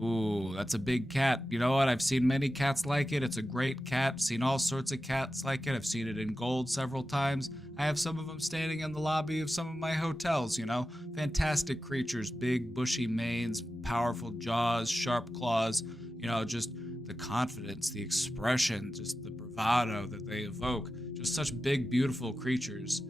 Ooh, that's a big cat. You know what? I've seen many cats like it. It's a great cat. Seen all sorts of cats like it. I've seen it in gold several times. I have some of them standing in the lobby of some of my hotels, you know? Fantastic creatures. Big, bushy manes, powerful jaws, sharp claws. You know, just the confidence, the expression, just the bravado that they evoke. Just such big, beautiful creatures.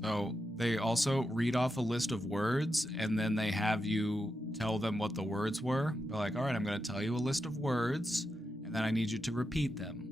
So they also read off a list of words, and then they have you tell them what the words were. They're like, all right, I'm going to tell you a list of words, and then I need you to repeat them.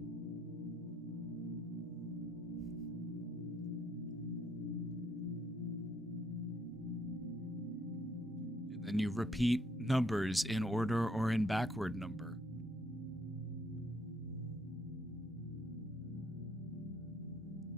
And then you repeat numbers in order or in backward number.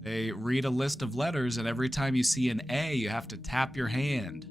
They read a list of letters, and every time you see an A, you have to tap your hand.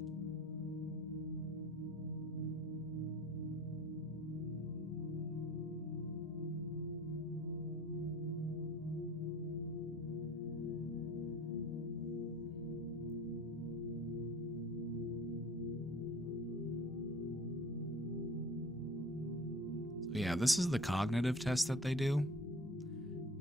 So yeah, this is the cognitive test that they do.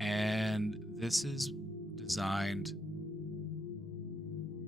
And this is designed,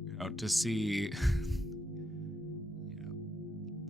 you know, to see, you know,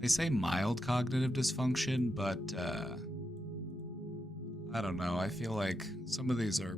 they say mild cognitive dysfunction, but I don't know. I feel like some of these are,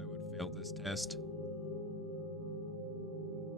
I would fail this test.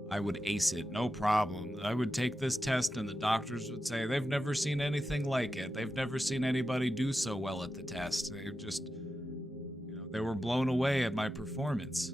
I would ace it, no problem. I would take this test and the doctors would say they've never seen anything like it. They've never seen anybody do so well at the test. They just, you know, they were blown away at my performance.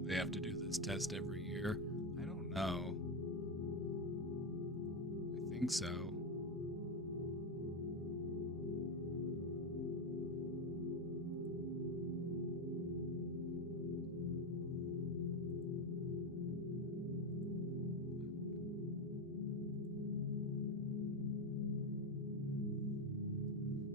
Do they have to do this test every year? I don't know. I think so.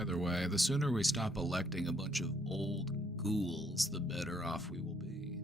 Either way, the sooner we stop electing a bunch of old ghouls, the better off we will be.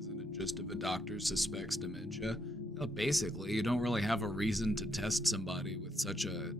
Isn't it just if a doctor suspects dementia? Well, basically, you don't really have a reason to test somebody with such a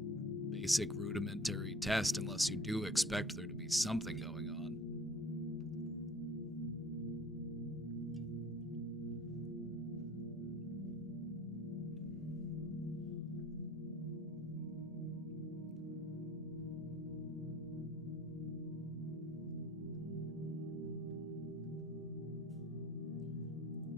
basic rudimentary test unless you do expect there to be something going on.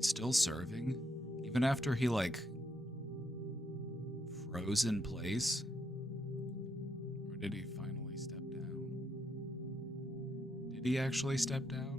Still serving? Even after he, like, froze in place? did he finally step down? Did he actually step down?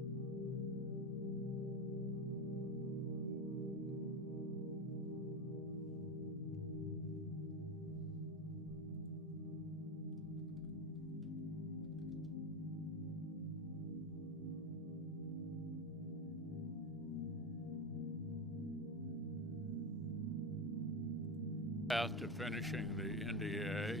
Path to finishing the NDA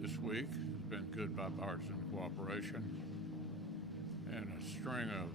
this week has been good bipartisan cooperation and a string of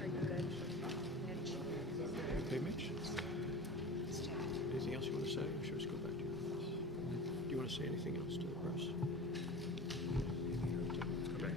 Are you good? Okay, Mitch? Anything else you want to say, or should we just go back to your press? Do you want to say anything else to the press? Go back.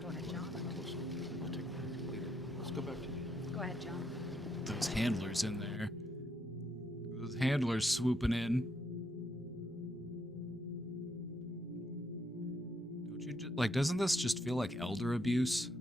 Go ahead, John. I'll take a break. Let's go back to you. Go ahead, John. Those handlers in there. Those handlers swooping in. Don't you just, like, doesn't this just feel like elder abuse?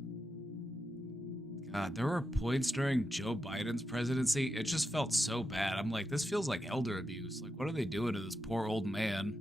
God, there were points during Joe Biden's presidency, it just felt so bad. I'm like, this feels like elder abuse. Like, what are they doing to this poor old man?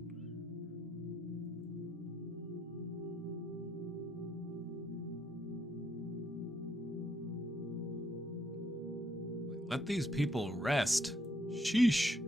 Let these people rest. Sheesh.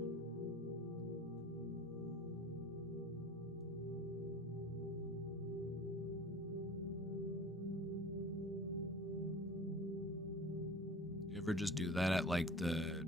You ever just do that at like the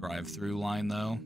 drive-through line though?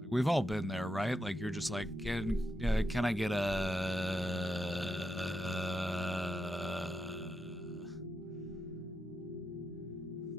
Like we've all been there, right? Like you're just like, can I get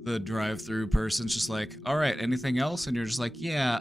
the drive-through person's just like, all right, anything else? And you're just like, yeah,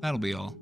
that'll be all.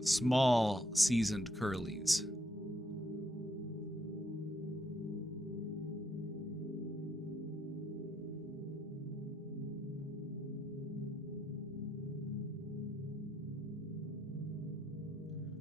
Small seasoned curlies.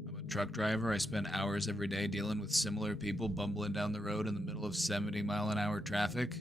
I'm a truck driver. I spend hours every day dealing with similar people bumbling down the road in the middle of 70-mile-an-hour traffic.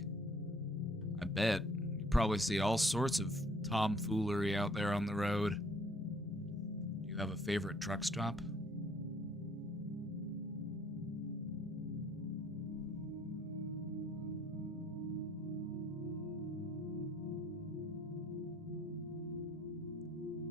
I bet. You probably see all sorts of tomfoolery out there on the road. You have a favorite truck stop?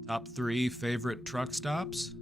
Top 3 favorite truck stops?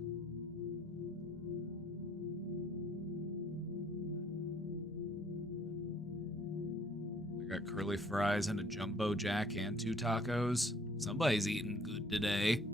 I got curly fries and a jumbo jack and 2 tacos. Somebody's eating good today.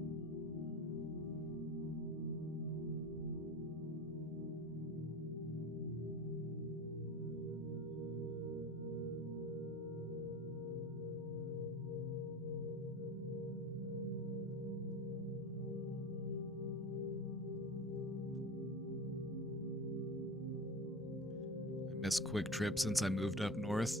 Miss Quick Trip since I moved up north.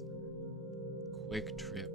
Quick Trip.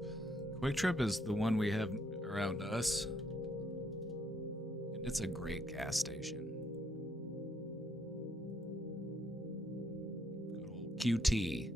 Quick Trip is the one we have around us. And it's a great gas station. Good old QT.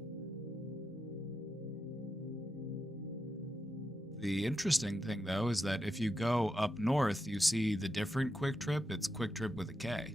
The interesting thing though is that if you go up north, you see the different Quick Trip. It's Quick Trip with a K.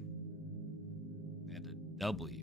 And a W.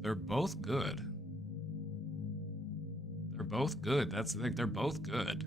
They're both good. They're both good. That's the thing. They're both good.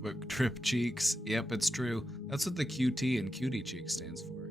Quick Trip Cheeks. Yep, it's true. That's what the QT and Cutie Cheeks stands for.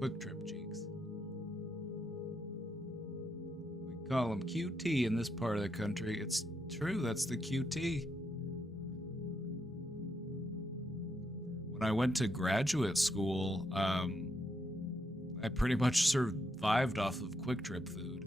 Quick Trip Cheeks. We call them QT in this part of the country. It's true. That's the QT. When I went to graduate school, I pretty much survived off of Quick Trip food.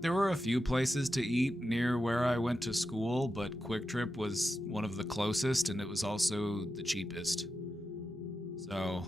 There were a few places to eat near where I went to school, but Quick Trip was one of the closest, and it was also the cheapest. So,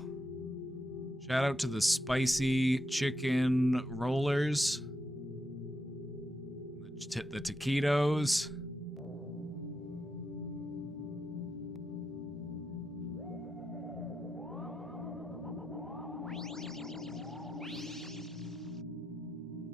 shout out to the spicy chicken rollers, the taquitos.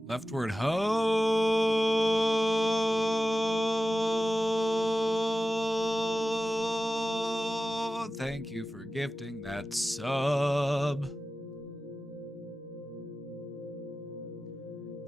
Leftward ho! Thank you for gifting that sub.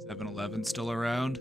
7-Eleven still around?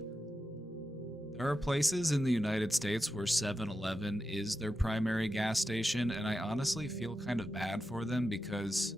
There are places in the United States where 7-Eleven is their primary gas station, and I honestly feel kind of bad for them because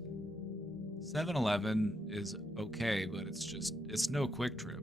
7-Eleven is okay, but it's no Quick Trip.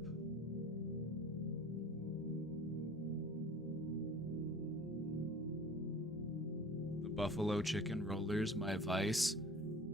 The buffalo chicken rollers, my vice.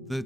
The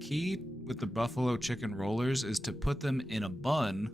key with the buffalo chicken rollers is to put them in a bun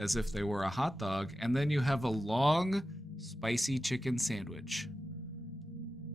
as if they were a hot dog, and then you have a long, spicy chicken sandwich.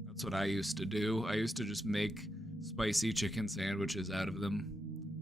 That's what I used to do. I used to just make spicy chicken sandwiches out of them.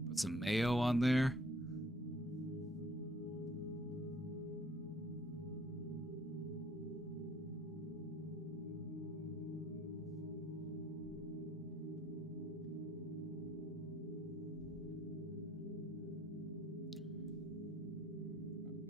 Put some mayo on there.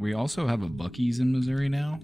We also have a Buc-ee's in Missouri now.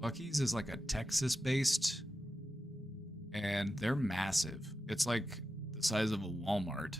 Buc-ee's is like a Texas-based, and they're massive. It's like the size of a Walmart.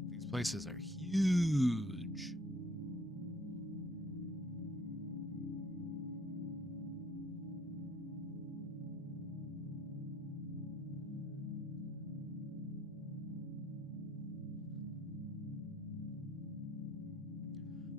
Like, these places are huge.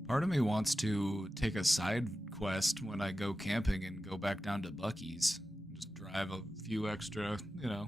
Part of me wants to take a side quest when I go camping and go back down to Buc-ee's. Just drive a few extra, go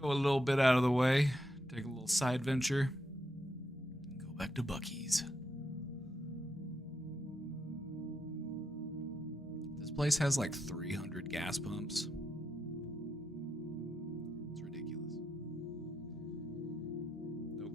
a little bit out of the way, take a little side venture, and go back to Buc-ee's. This place has like 300 gas pumps. It's ridiculous.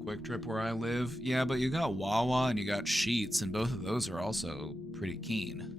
Quick Trip where I live. Yeah, but you got Wawa and you got Sheetz, and both of those are also pretty keen.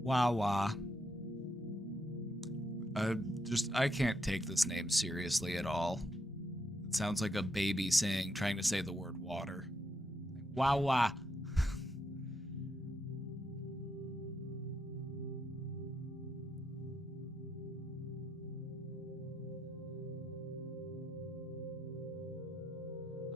Wawa. I can't take this name seriously at all. It sounds like a baby trying to say the word water. Wawa.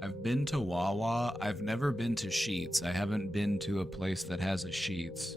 I've been to Wawa. I've never been to Sheetz. I haven't been to a place that has a Sheetz.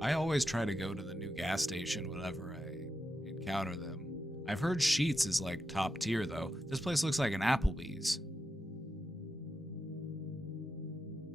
I always try to go to the new gas station whenever I encounter them. I've heard Sheetz is like top tier though. This place looks like an Applebee's.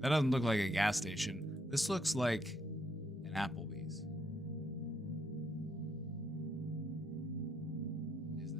That doesn't look like a gas station. This looks like an Applebee's.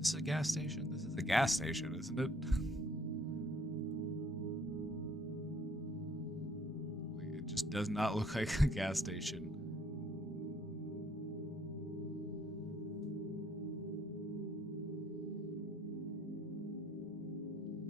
Is this a gas station? This is a gas station, isn't it? It just does not look like a gas station.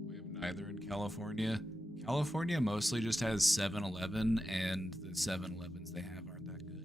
We have neither in California. California mostly just has 7-Eleven, and the 7-Elevens they have aren't that good.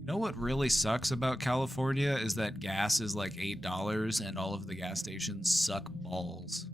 You know what really sucks about California is that gas is like $8 and all of the gas stations suck balls.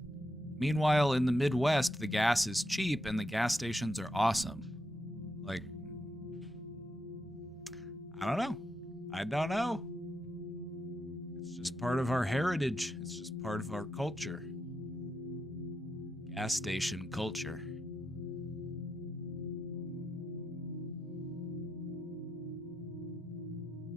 Meanwhile, in the Midwest, the gas is cheap and the gas stations are awesome. Like, I don't know. I don't know. It's just part of our heritage. It's just part of our culture. Gas station culture.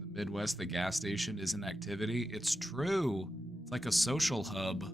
In the Midwest, the gas station is an activity. It's true. It's like a social hub.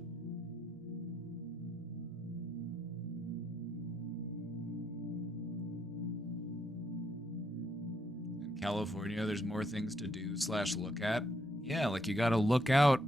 California, there's more things to do / look at. Yeah, like you gotta look out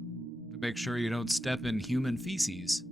to make sure you don't step in human feces.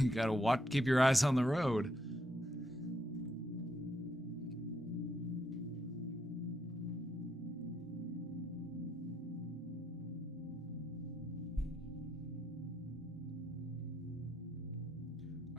You gotta watch, keep your eyes on the road.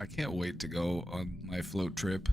I can't wait to go on my float trip.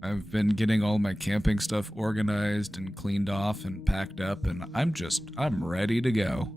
I've been getting all my camping stuff organized and cleaned off and packed up, and I'm ready to go.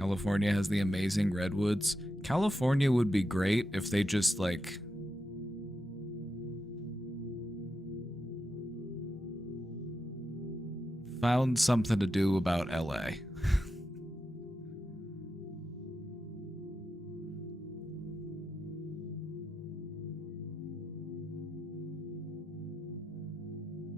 California has the amazing redwoods. California would be great if they just, like, found something to do about LA.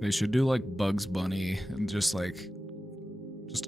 They should do like Bugs Bunny and just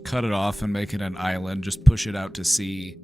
cut it off and make it an island, just push it out to sea.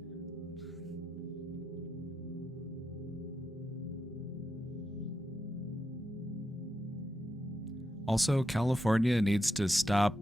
Also, California needs to stop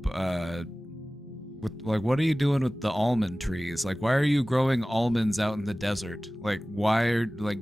with, like, what are you doing with the almond trees? Like, why are you growing almonds out in the desert? Like, why are, like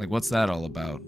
like, what's that all about?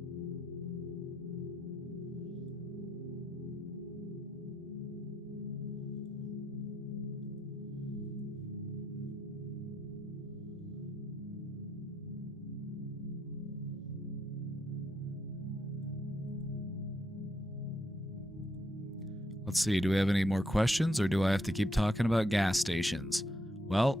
Let's see, do we have any more questions, or do I have to keep talking about gas stations? Well,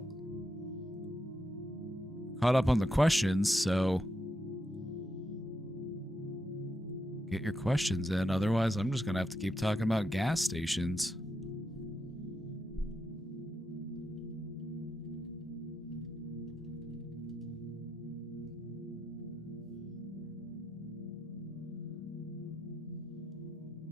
caught up on the questions, so get your questions in. Otherwise, I'm just going to have to keep talking about gas stations.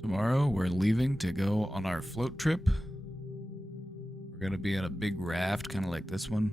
Tomorrow, we're leaving to go on our float trip. We're going to be in a big raft, kind of like this one.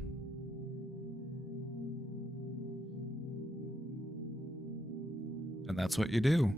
And that's what you do.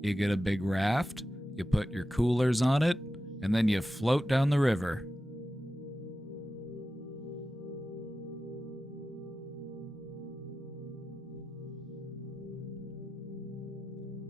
You get a big raft, you put your coolers on it, and then you float down the river.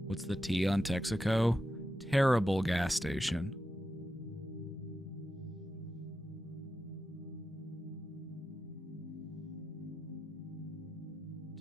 What's the T on Texaco? Terrible gas station.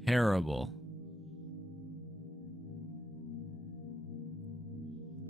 Terrible.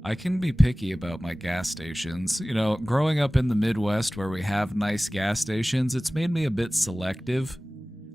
I can be picky about my gas stations. You know, growing up in the Midwest where we have nice gas stations, it's made me a bit selective.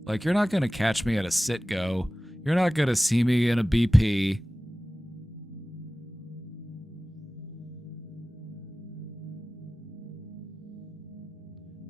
Like, you're not going to catch me at a Citgo. You're not going to see me in a BP.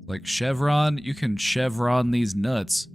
Like Chevron, you can Chevron these nuts.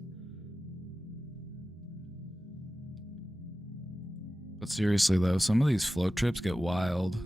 But seriously though, some of these float trips get wild.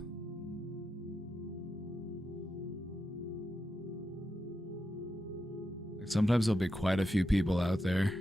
Sometimes there'll be quite a few people out there.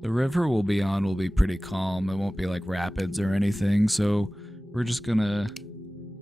The river we'll be on will be pretty calm. It won't be like rapids or anything, so we're just gonna...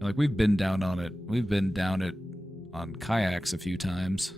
Like, we've been down on it. We've been down it on kayaks a few times.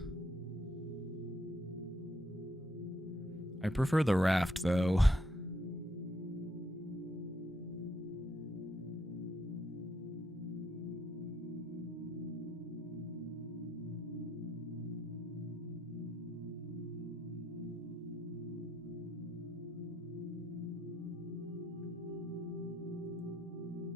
I prefer the raft, though.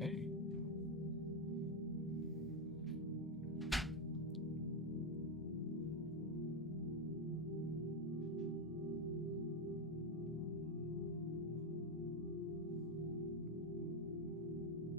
Hey.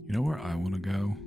You know where I want to go?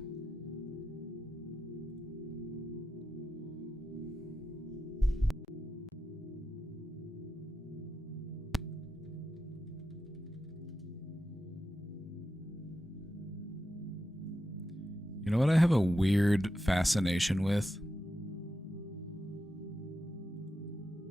You know what I have a weird fascination with?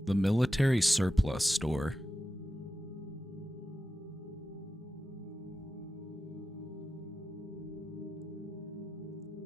The military surplus store.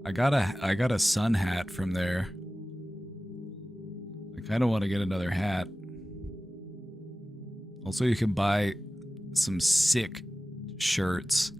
I got a sun hat from there. I kind of want to get another hat. Also, you can buy some sick shirts.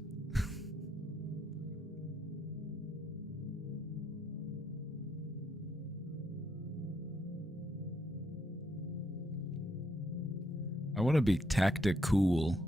I want to be tactical.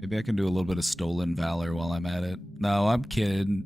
Maybe I can do a little bit of stolen valor while I'm at it. No, I'm kidding.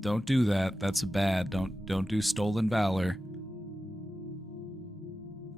Don't do that. That's bad. Don't do stolen valor.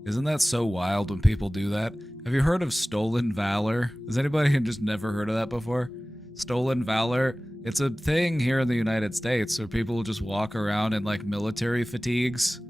Isn't that so wild when people do that? Have you heard of stolen valor? Has anybody just never heard of that before? Stolen valor? It's a thing here in the United States where people will just walk around in like military fatigues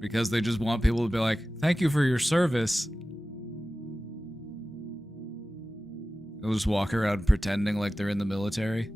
because they just want people to be like, "Thank you for your service." They'll just walk around pretending like they're in the military.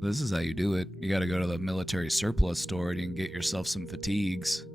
This is how you do it. You gotta go to the military surplus store and you can get yourself some fatigues.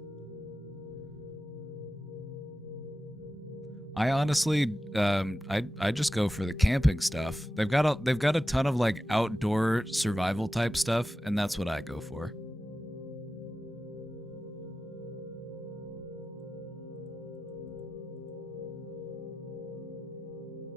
I honestly, I just go for the camping stuff. They've got a ton of like outdoor survival type stuff, and that's what I go for.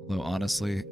Although honestly,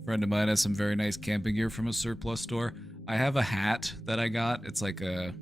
a friend of mine has some very nice camping gear from a surplus store. I have a hat that I got. It's like a...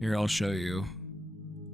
Here, I'll show you.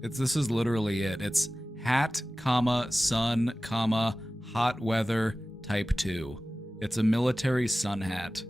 This is literally it. It's hat, comma, sun, comma, hot weather, type 2. It's a military sun hat.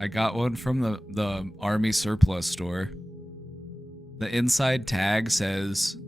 I got one from the Army surplus store. The inside tag says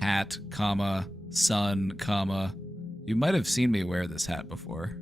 hat, comma, sun, comma. You might have seen me wear this hat before.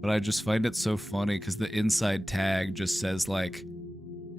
But I just find it so funny because the inside tag just says like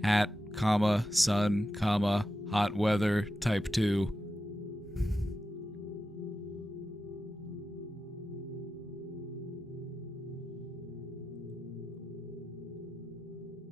hat, comma, sun, comma, hot weather, type 2.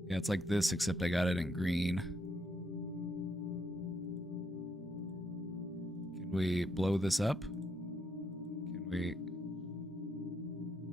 Yeah, it's like this, except I got it in green. Can we blow this up? Can we...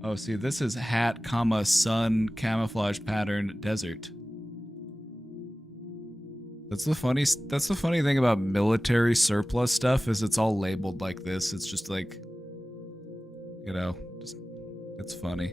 Oh, see, this is hat, comma, sun, camouflage pattern, desert. That's the funny thing about military surplus stuff is it's all labeled like this. It's just like, You know, just it's funny.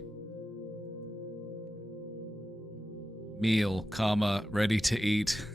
Meal, comma, ready to eat.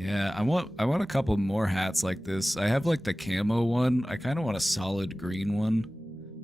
Yeah, I want a couple more hats like this. I have like the camo one. I kind of want a solid green one.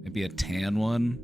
Maybe a tan one.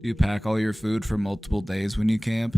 Do you pack all your food for multiple days when you camp?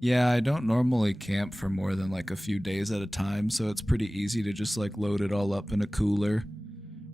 Yeah, I don't normally camp for more than like a few days at a time, so it's pretty easy to just like load it all up in a cooler.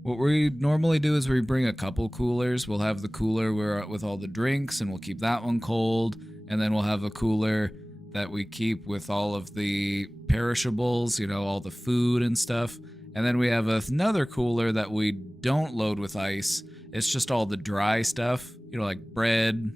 What we normally do is we bring a couple coolers. We'll have the cooler with all the drinks, and we'll keep that one cold. And then we'll have a cooler that we keep with all of the perishables, you know, all the food and stuff. And then we have another cooler that we don't load with ice. It's just all the dry stuff, you know, like bread,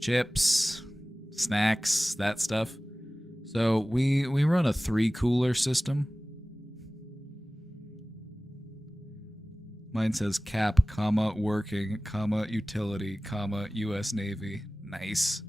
chips, snacks, that stuff. So we run a 3 cooler system. Mine says cap, comma, working, comma, utility, comma, U.S. Navy. Nice.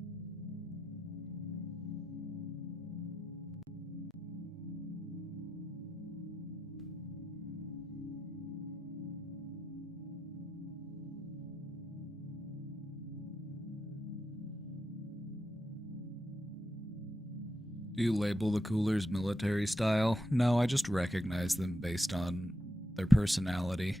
Do you label the coolers military style? No, I just recognize them based on their personality.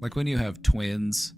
Like when you have twins.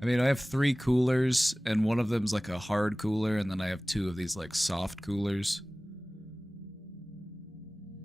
I mean, I have 3 coolers, and one of them's like a hard cooler, and then I have 2 of these like soft coolers.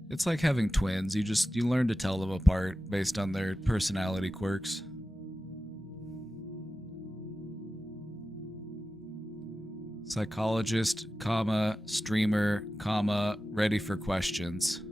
It's like having twins. You learn to tell them apart based on their personality quirks. Psychologist, comma, streamer, comma, ready for questions.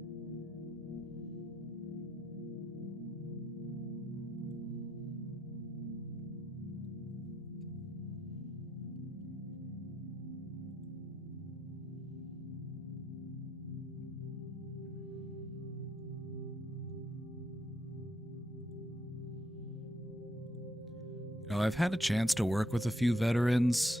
I've had a chance to work with a few veterans.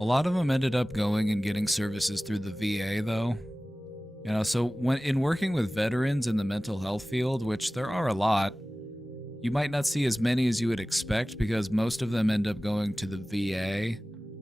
A lot of them ended up going and getting services through the VA, though. You know, so when in working with veterans in the mental health field, which there are a lot, you might not see as many as you would expect because most of them end up going to the VA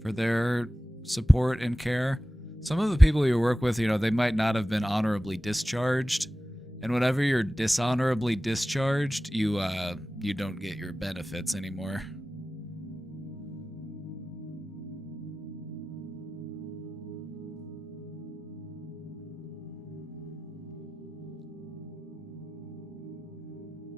for their support and care. Some of the people you work with, you know, they might not have been honorably discharged. And whenever you're dishonorably discharged, you don't get your benefits anymore.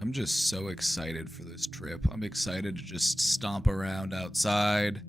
I'm just so excited for this trip. I'm excited to just stomp around outside,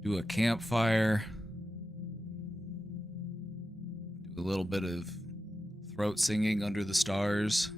do a campfire, do a little bit of throat singing under the stars.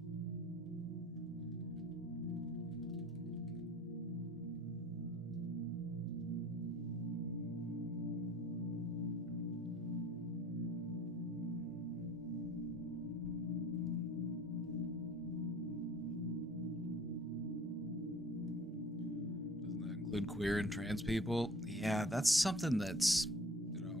Include queer and trans people. Yeah, that's something that's, you know,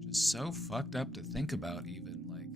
just so fucked up to think about even. Like,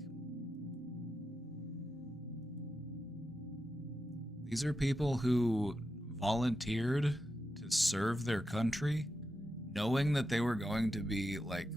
these are people who volunteered to serve their country, knowing that they were going to be, like,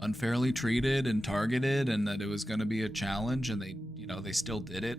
unfairly treated and targeted and that it was going to be a challenge, and they, you know, they still did it.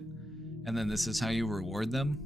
And then this is how you reward them?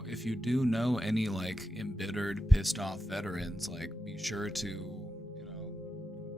Now, if you do know any like embittered, pissed off veterans, like be sure to,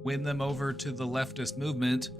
win them over to the leftist movement.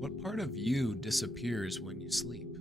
What part of you disappears when you sleep?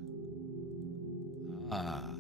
Ah,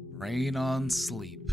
the brain on sleep.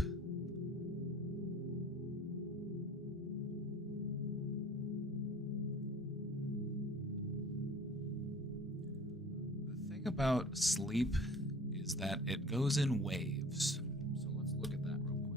The thing about sleep is that it goes in waves. So let's look at that real quick.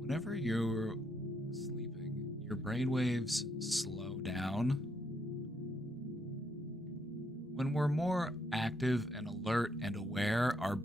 Whenever you're sleeping, your brain waves slow down. When we're more active and alert and aware, our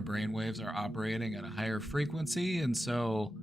brain waves are operating at a higher frequency, and so,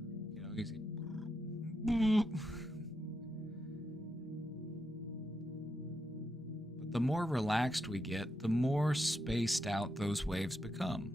you see. But the more relaxed we get, the more spaced out those waves become.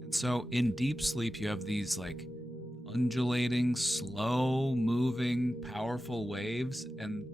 And so in deep sleep, you have these like undulating, slow moving, powerful waves, and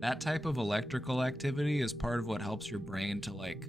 that type of electrical activity is part of what helps your brain to like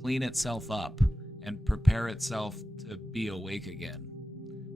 clean itself up and prepare itself to be awake again.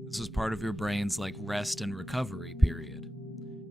This is part of your brain's like rest and recovery period.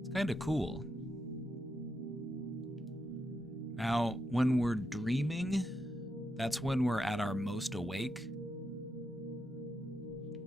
It's kind of cool. Now, when we're dreaming, that's when we're at our most awake.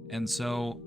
And so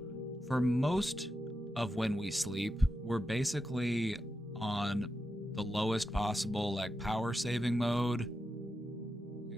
for most of when we sleep, we're basically on the lowest possible like power saving mode.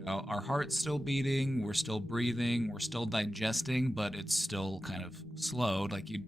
Our heart's still beating, we're still breathing, we're still digesting, but it's still kind of slowed. Like you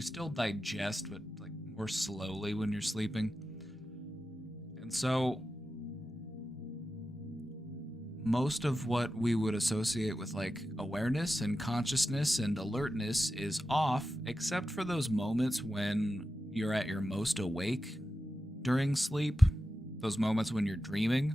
still digest, but like more slowly when you're sleeping. And so most of what we would associate with like awareness and consciousness and alertness is off, except for those moments when you're at your most awake during sleep, those moments when you're dreaming.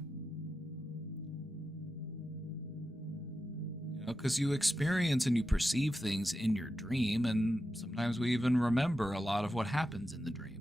Because you experience and you perceive things in your dream, and sometimes we even remember a lot of what happens in the dream.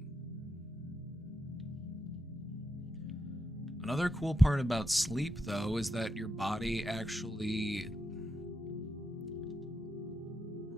Another cool part about sleep, though, is that your body actually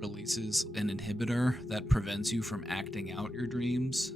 releases an inhibitor that prevents you from acting out your dreams.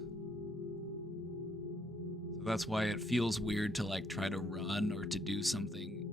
So that's why it feels weird to like try to run or to do something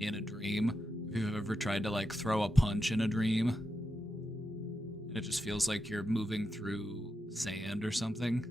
in a dream. If you've ever tried to like throw a punch in a dream, and it just feels like you're moving through sand or something.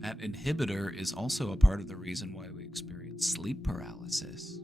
That inhibitor is also a part of the reason why we experience sleep paralysis.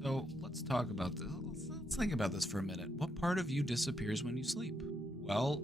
So let's talk about this. Let's think about this for a minute. What part of you disappears when you sleep? Well,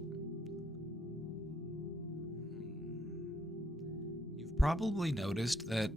you've probably noticed that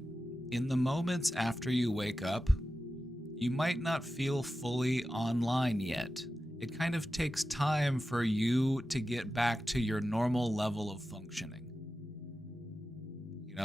in the moments after you wake up, you might not feel fully online yet. It kind of takes time for you to get back to your normal level of functioning.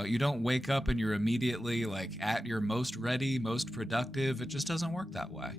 You don't wake up and you're immediately like at your most ready, most productive. It just doesn't work that way.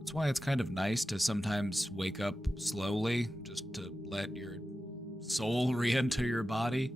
That's That's why it's kind of nice to sometimes wake up slowly, just to let your soul re-enter your body.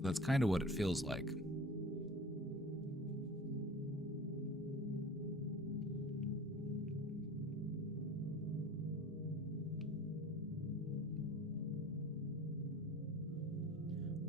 That's kind of what it feels like.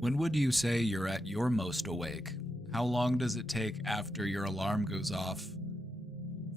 When would you say you're at your most awake? How long does it take after your alarm goes off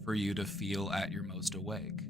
for you to feel at your most awake?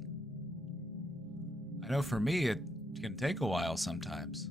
I know for me, it can take a while sometimes.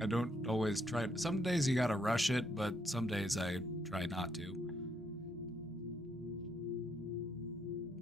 I don't always try. Some days you gotta rush it, but some days I try not to.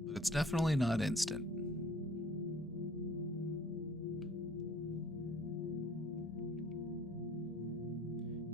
But it's definitely not instant.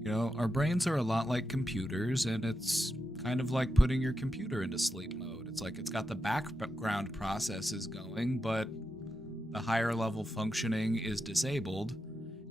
You know, our brains are a lot like computers, and it's kind of like putting your computer into sleep mode. It's like it's got the background processes going, but the higher level functioning is disabled.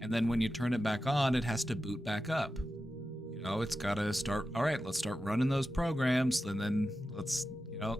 And then when you turn it back on, it has to boot back up. You know, it's got to start, all right, let's start running those programs, and then let's, you know,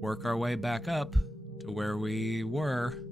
work our way back up to where we were.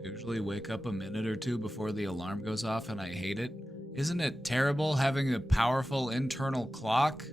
I usually wake up a minute or two before the alarm goes off, and I hate it. Isn't it terrible having a powerful internal clock?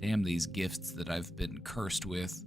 Damn these gifts that I've been cursed with.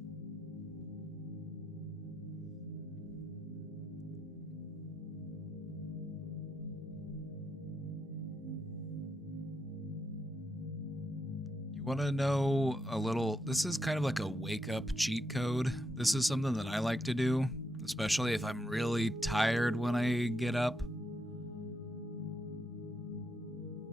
You want to know a little... This is kind of like a wake-up cheat code. This is something that I like to do, especially if I'm really tired when I get up.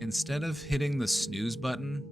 Instead of hitting the snooze button,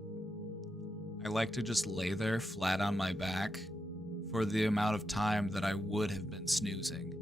I like to just lay there flat on my back for the amount of time that I would have been snoozing.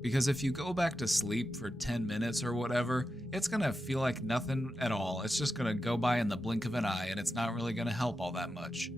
Because if you go back to sleep for 10 minutes or whatever, it's going to feel like nothing at all. It's just going to go by in the blink of an eye, and it's not really going to help all that much.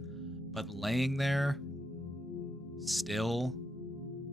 But laying there still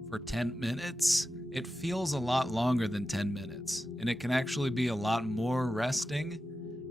for 10 minutes, it feels a lot longer than 10 minutes. And it can actually be a lot more resting,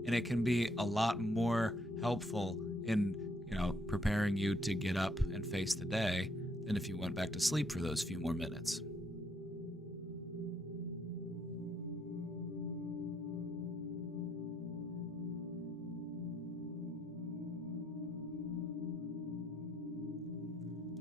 and it can be a lot more helpful in, you know, preparing you to get up and face the day than if you went back to sleep for those few more minutes.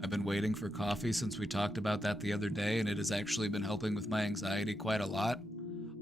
I've been waiting for coffee since we talked about that the other day, and it has actually been helping with my anxiety quite a lot.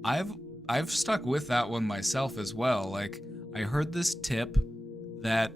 I've stuck with that one myself as well. Like, I heard this tip that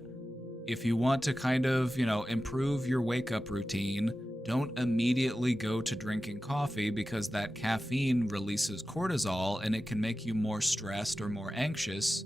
if you want to kind of, you know, improve your wake-up routine, don't immediately go to drinking coffee, because that caffeine releases cortisol and it can make you more stressed or more anxious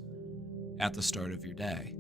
at the start of your day.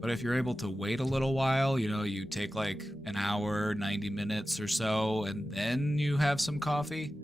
But if you're able to wait a little while, you know, you take like an hour, 90 minutes or so, and then you have some coffee.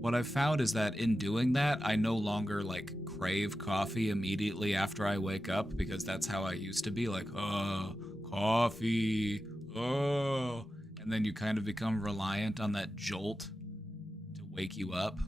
What I've found is that in doing that, I no longer like crave coffee immediately after I wake up, because that's how I used to be, like, oh, coffee, oh. And then you kind of become reliant on that jolt to wake you up.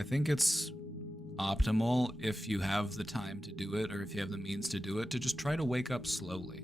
I think it's optimal, if you have the time to do it or if you have the means to do it, to just try to wake up slowly.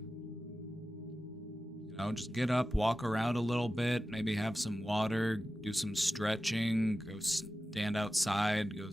You know, just get up, walk around a little bit, maybe have some water, do some stretching, go stand outside, go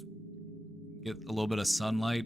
get a little bit of sunlight.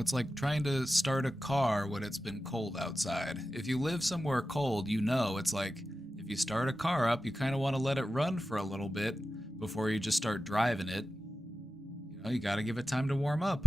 It's like trying to start a car when it's been cold outside. If you live somewhere cold, you know, it's like if you start a car up, you kind of want to let it run for a little bit before you just start driving it. You know, you got to give it time to warm up.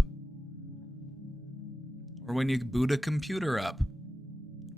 Or when you boot a computer up,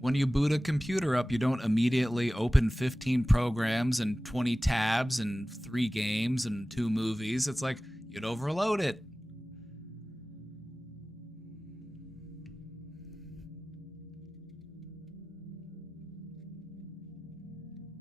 When you boot a computer up, you don't immediately open 15 programs and 20 tabs and 3 games and 2 movies. It's like you'd overload it.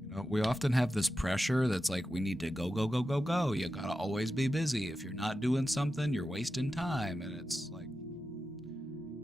You know, we often have this pressure that's like we need to go, go, go, go, go. You gotta always be busy. If you're not doing something, you're wasting time. And it's like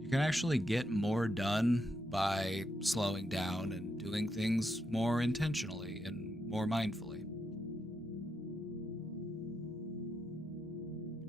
you can actually get more done by slowing down and doing things more intentionally and more mindfully.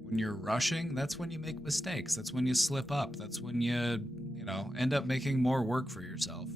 When you're rushing, that's when you make mistakes. That's when you slip up. That's when you end up making more work for yourself.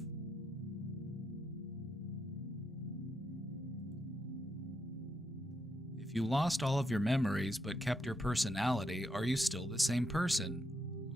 If you lost all of your memories but kept your personality, are you still the same person?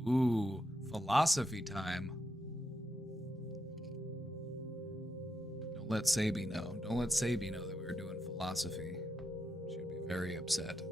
Ooh, philosophy time. Don't let Sabi know. Don't let Sabi know that we were doing philosophy. She'd be very upset.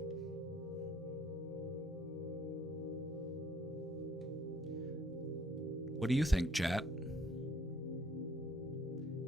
What do you think, chat?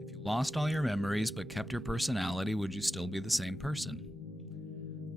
If you lost all your memories but kept your personality, would you still be the same person?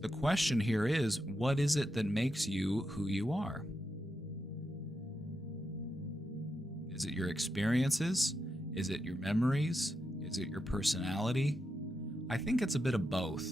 The question here is, what is it that makes you who you are? Is it your experiences? Is it your memories? Is it your personality? I think it's a bit of both.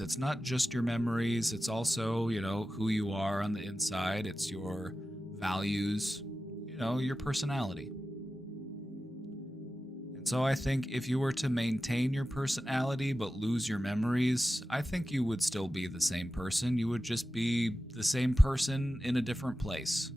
It's not just your memories, it's also, who you are on the inside. It's your values, your personality. And so I think if you were to maintain your personality but lose your memories, I think you would still be the same person. You would just be the same person in a different place.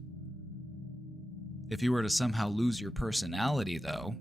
If you were to somehow lose your personality, though,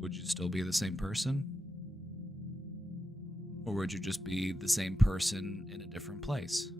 would you still be the same person? Or would you just be the same person in a different place?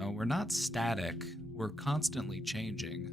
We're not static, we're constantly changing.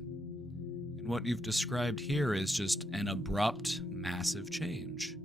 And what you've described here is just an abrupt, massive change.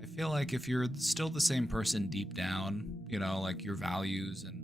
I feel like if you're still the same person deep down, like your values and,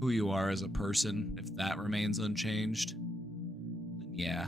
who you are as a person, if that remains unchanged, then yeah.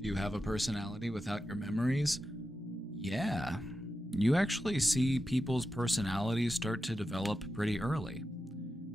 Do you have a personality without your memories? Yeah. You actually see people's personalities start to develop pretty early.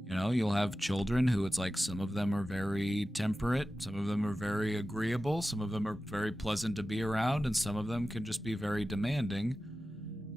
You'll have children who it's like some of them are very temperate, some of them are very agreeable, some of them are very pleasant to be around, and some of them can just be very demanding.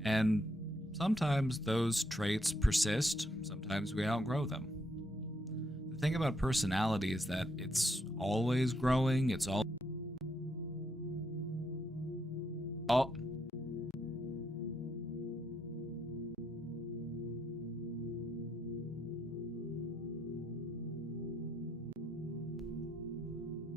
And sometimes those traits persist, sometimes we outgrow them. The thing about personality is that it's always growing, it's all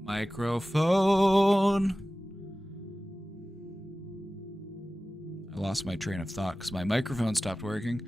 microphone. I lost my train of thought because my microphone stopped working.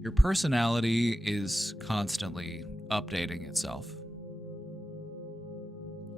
Your personality is constantly updating itself.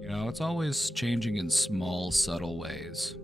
It's always changing in small, subtle ways.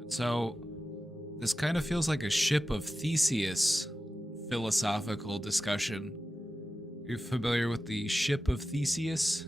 And so this kind of feels like a ship of Theseus philosophical discussion. Are you familiar with the ship of Theseus?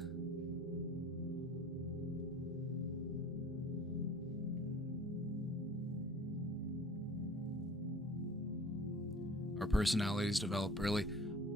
Our personalities develop early.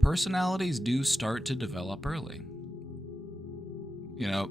Personalities do start to develop early.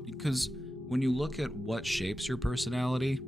Because when you look at what shapes your personality,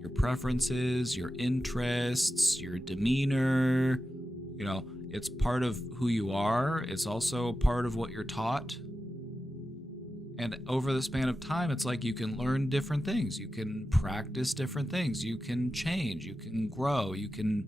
your preferences, your interests, your demeanor, it's part of who you are. It's also part of what you're taught. And over the span of time, it's like you can learn different things. You can practice different things. You can change. You can grow. You can,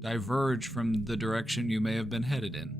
diverge from the direction you may have been headed in.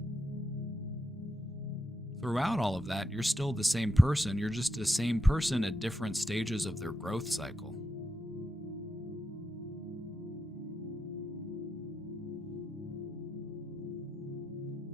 throughout all of that, you're still the same person. You're just the same person at different stages of their growth cycle.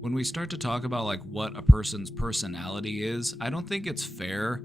When we start to talk about like what a person's personality is, I don't think it's fair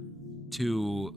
to,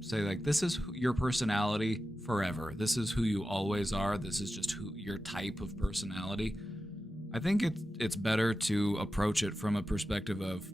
say like this is your personality forever. This is who you always are. This is just who your type of personality. I think it's better to approach it from a perspective of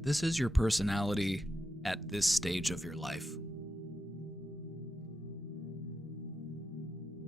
this is your personality at this stage of your life.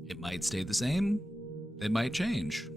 It might stay the same. It might change.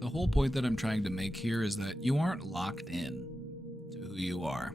The whole point that I'm trying to make here is that you aren't locked in to who you are.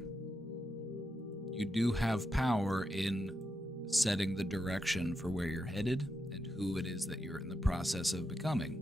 You do have power in setting the direction for where you're headed and who it is that you're in the process of becoming.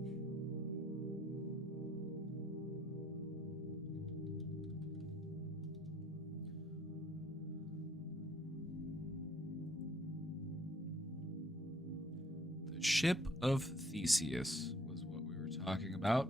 The Ship of Theseus was what we were talking about.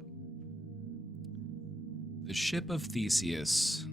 The Ship of Theseus.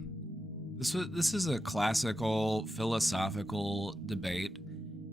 This is a classical philosophical debate.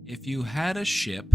If you had a ship,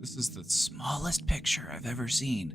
this is the smallest picture I've ever seen,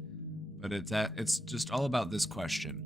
but it's just all about this question.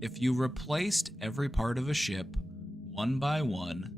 If you replaced every part of a ship one by one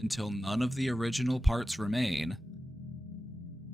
until none of the original parts remain,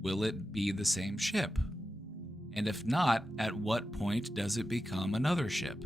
will it be the same ship? And if not, at what point does it become another ship?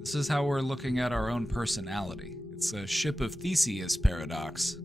This is how we're looking at our own personality. It's a Ship of Theseus paradox.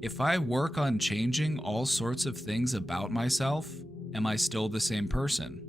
If I work on changing all sorts of things about myself, am I still the same person?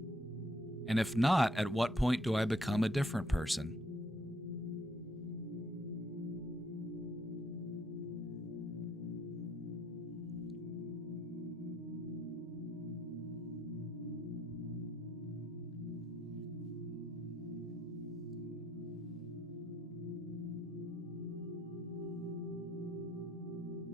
And if not, at what point do I become a different person?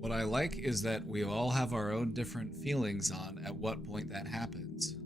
What I like is that we all have our own different feelings on at what point that happens.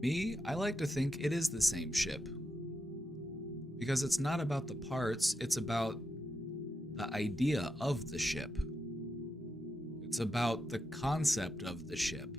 Me, I like to think it is the same ship. Because it's not about the parts, it's about the idea of the ship. It's about the concept of the ship.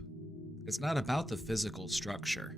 It's not about the physical structure.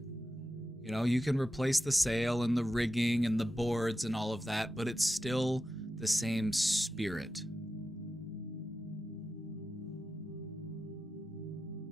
You know, you can replace the sail and the rigging and the boards and all of that, but it's still the same spirit.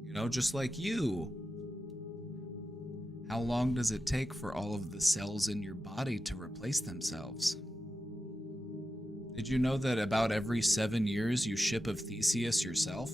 You know, just like you. How long does it take for all of the cells in your body to replace themselves? Did you know that about every 7 years you Ship of Theseus yourself?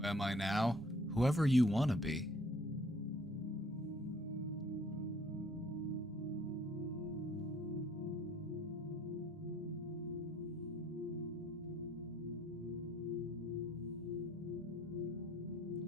Who am I now? Whoever you want to be.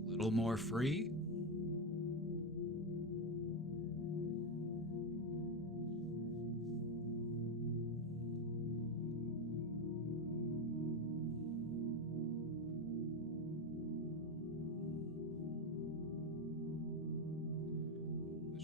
A little more free.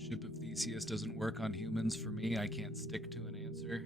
Ship of Theseus doesn't work on humans for me. I can't stick to an answer.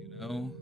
You know?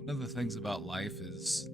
One of the things about life is,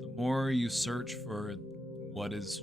the more you search for what is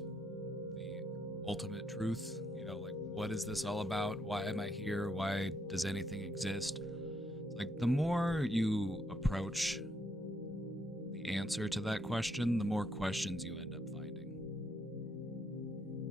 the ultimate truth, like, what is this all about? Why am I here? Why does anything exist? Like, the more you approach the answer to that question, the more questions you end up finding.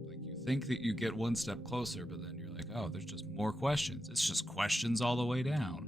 Like, you think that you get one step closer, but then you're like, oh, there's just more questions. It's just questions all the way down.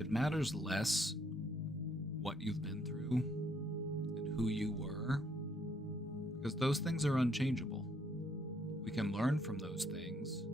It matters less what you've been through and who you were, because those things are unchangeable. We can learn from those things,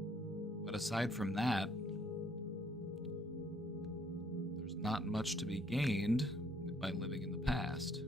but aside from that, there's not much to be gained by living in the past.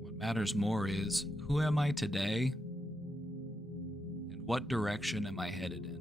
What matters more is, who am I today, and what direction am I headed in?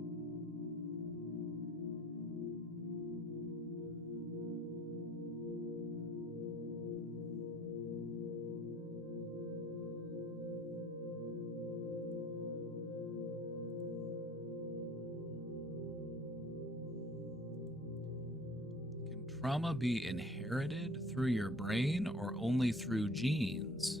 Trauma be inherited through your brain or only through genes?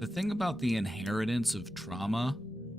The thing about the inheritance of trauma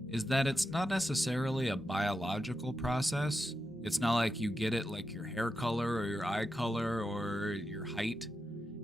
is that it's not necessarily a biological process. It's not like you get it like your hair color or your eye color or your height.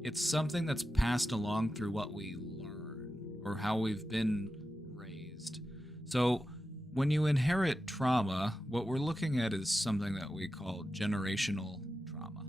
It's something that's passed along through what we learn or how we've been raised. So when you inherit trauma, what we're looking at is something that we call generational trauma.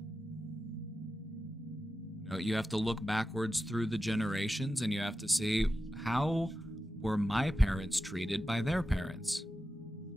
You have to look backwards through the generations and you have to see, how were my parents treated by their parents?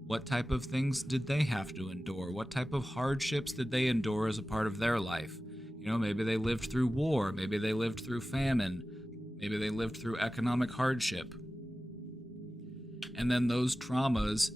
What type of things did they have to endure? What type of hardships did they endure as a part of their life? Maybe they lived through war, maybe they lived through famine, maybe they lived through economic hardship. And then those traumas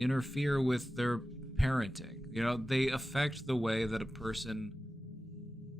interfere with their parenting. They affect the way that a person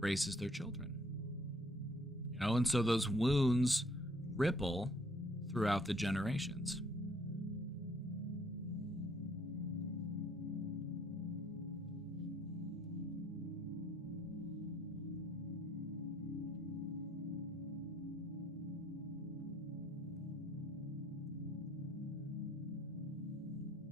raises their children. And so those wounds ripple throughout the generations.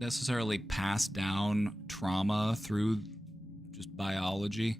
Necessarily pass down trauma through just biology.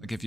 Like if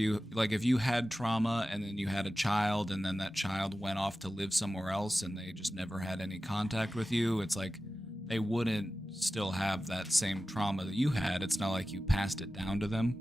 you had trauma and then you had a child and then that child went off to live somewhere else and they just never had any contact with you, it's like they wouldn't still have that same trauma that you had. It's not like you passed it down to them.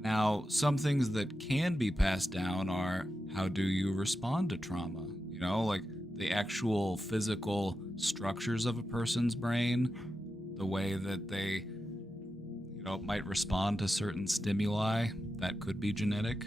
Now, some things that can be passed down are, how do you respond to trauma? Like the actual physical structures of a person's brain, the way that they, might respond to certain stimuli, that could be genetic.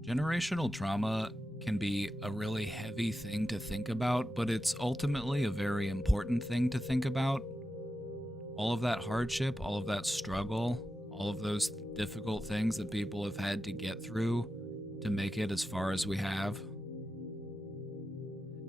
Generational trauma can be a really heavy thing to think about, but it's ultimately a very important thing to think about. All of that hardship, all of that struggle, all of those difficult things that people have had to get through to make it as far as we have.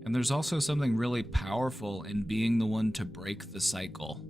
And there's also something really powerful in being the one to break the cycle.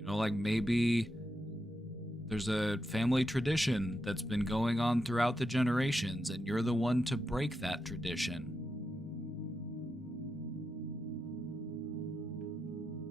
You know, like maybe there's a family tradition that's been going on throughout the generations, and you're the one to break that tradition.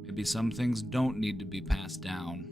Maybe some things don't need to be passed down.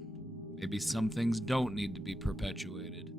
Maybe some things don't need to be perpetuated.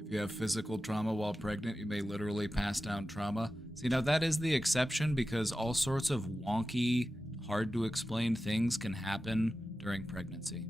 If you have physical trauma while pregnant, you may literally pass down trauma. See, now that is the exception because all sorts of wonky, hard to explain things can happen during pregnancy.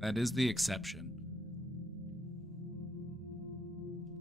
That is the exception.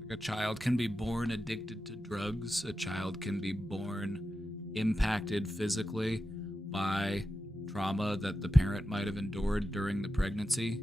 Like a child can be born addicted to drugs. A child can be born impacted physically by trauma that the parent might have endured during the pregnancy.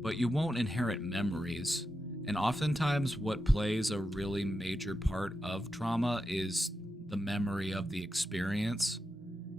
But you won't inherit memories. And oftentimes what plays a really major part of trauma is the memory of the experience.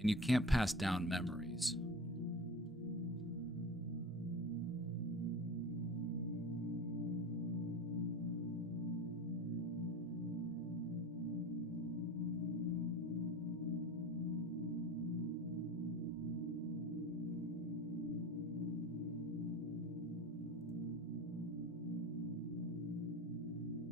And you can't pass down memories.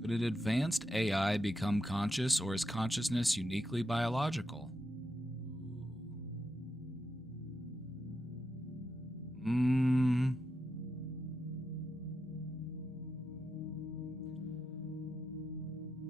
Could an advanced AI become conscious, or is consciousness uniquely biological?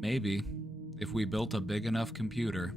Maybe, if we built a big enough computer.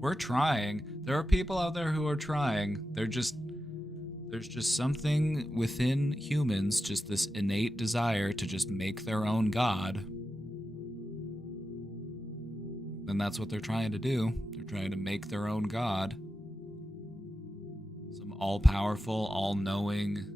We're trying. There are people out there who are trying. There's just something within humans, just this innate desire to just make their own God. And that's what they're trying to do. They're trying to make their own God. Some all-powerful, all-knowing.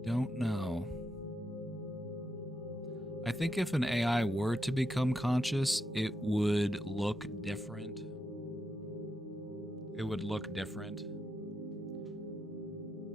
I don't know. I think if an AI were to become conscious, it would look different. It would look different.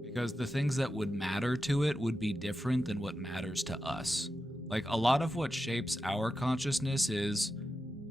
Because the things that would matter to it would be different than what matters to us. Like, a lot of what shapes our consciousness is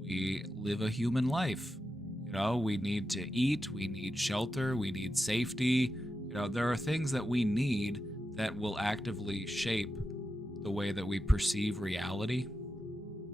we live a human life. You know, we need to eat, we need shelter, we need safety. You know, there are things that we need that will actively shape the way that we perceive reality.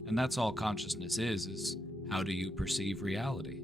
And that's all consciousness is how do you perceive reality?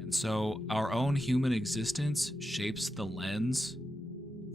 And so our own human existence shapes the lens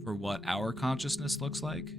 for what our consciousness looks like.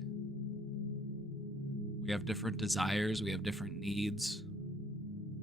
We have different desires, we have different needs.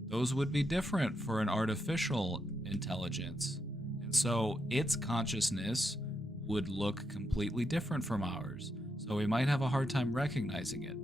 Those would be different for an artificial intelligence. And so its consciousness would look completely different from ours. So we might have a hard time recognizing it.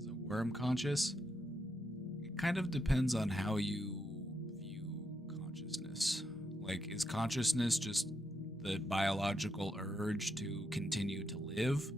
Is a worm conscious? It kind of depends on how you like, is consciousness just the biological urge to continue to live?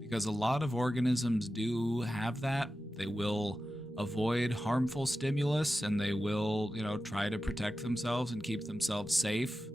Because a lot of organisms do have that. They will avoid harmful stimulus and they will, you know, try to protect themselves and keep themselves safe.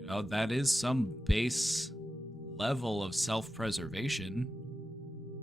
You know, that is some base level of self-preservation.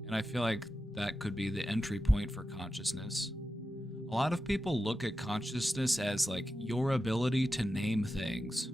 And I feel like that could be the entry point for consciousness. A lot of people look at consciousness as like your ability to name things.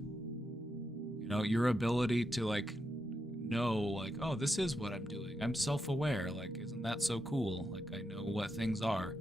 You know, your ability to like know like, oh, this is what I'm doing. I'm self-aware. Like, isn't that so cool? Like, I know what things are.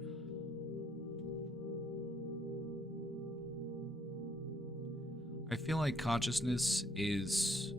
I feel like consciousness is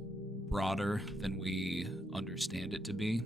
broader than we understand it to be,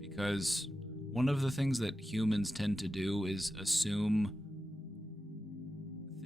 because one of the things that humans tend to do is assume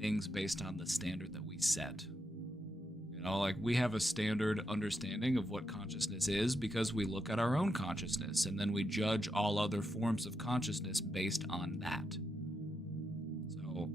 things based on the standard that we set. You know, like we have a standard understanding of what consciousness is because we look at our own consciousness and then we judge all other forms of consciousness based on that. So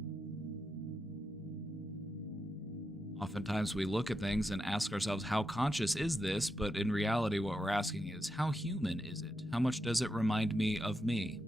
oftentimes we look at things and ask ourselves, how conscious is this? But in reality, what we're asking is, how human is it? How much does it remind me of me?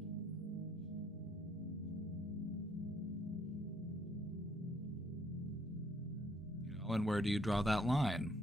And where do you draw that line?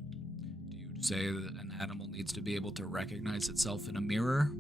Do you say that an animal needs to be able to recognize itself in a mirror?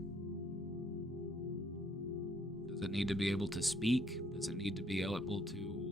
Does it need to be able to speak? Does it need to be able to,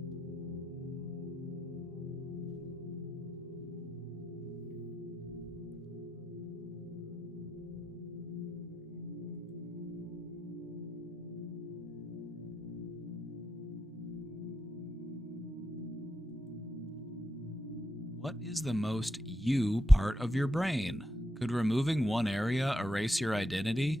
What is the most you part of your brain? Could removing one area erase your identity?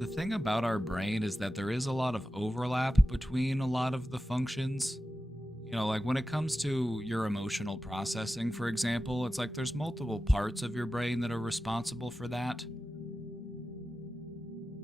The thing about our brain is that there is a lot of overlap between a lot of the functions. You know, like when it comes to your emotional processing, for example, it's like there's multiple parts of your brain that are responsible for that.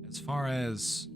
As far as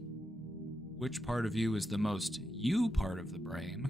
which part of you is the most you part of the brain,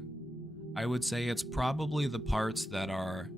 I would say it's probably the parts that are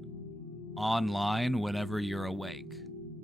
online whenever you're awake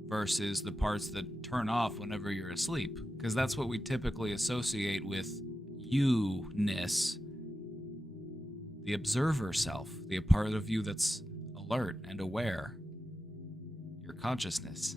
versus the parts that turn off whenever you're asleep, because that's what we typically associate with you-ness. The observer self, the part of you that's alert and aware, your consciousness.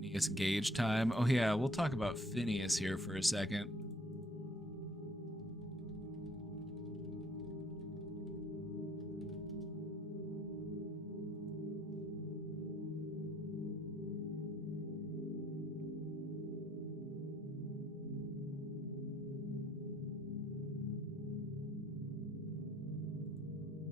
Phineas Gage time. Oh yeah, we'll talk about Phineas here for a second.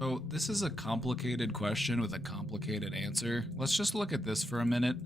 So this is a complicated question with a complicated answer. Let's just look at this for a minute.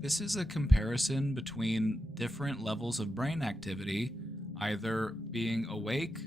This is a comparison between different levels of brain activity, either being awake,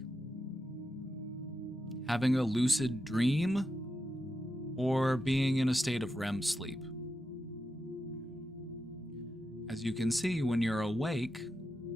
having a lucid dream, or being in a state of REM sleep. As you can see, when you're awake,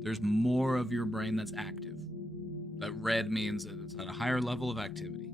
there's more of your brain that's active. That red means that it's at a higher level of activity.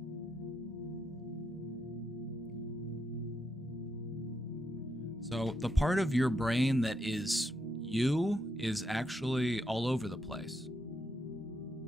So the part of your brain that is you is actually all over the place.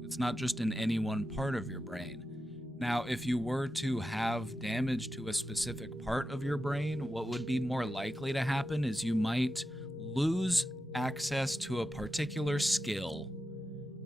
It's not just in any one part of your brain. Now, if you were to have damage to a specific part of your brain, what would be more likely to happen is you might lose access to a particular skill.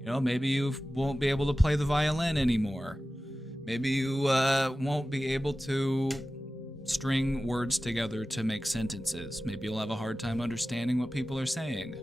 You know, maybe you won't be able to play the violin anymore. Maybe you won't be able to string words together to make sentences. Maybe you'll have a hard time understanding what people are saying.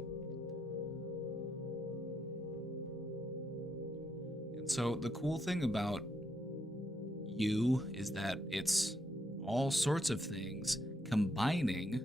And so the cool thing about you is that it's all sorts of things combining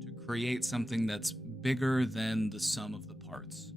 to create something that's bigger than the sum of the parts.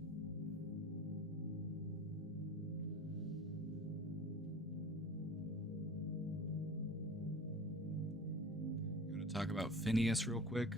Talk about Phineas real quick.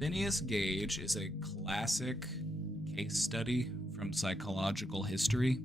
Phineas Gage is a classic case study from psychological history.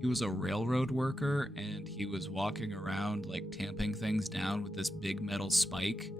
He was a railroad worker and he was walking around like tamping things down with this big metal spike,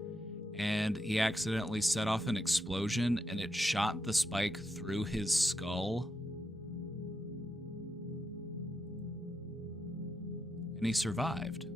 and he accidentally set off an explosion and it shot the spike through his skull. And he survived.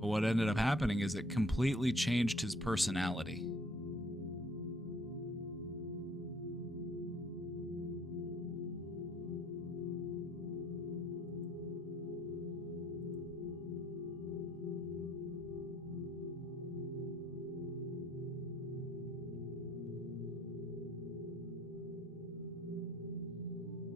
But what ended up happening is it completely changed his personality.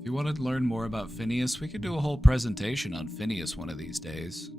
If you wanted to learn more about Phineas, we could do a whole presentation on Phineas one of these days.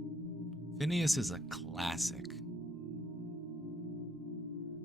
Phineas is a classic.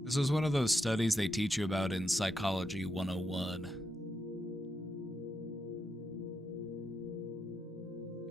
This was one of those studies they teach you about in Psychology 101.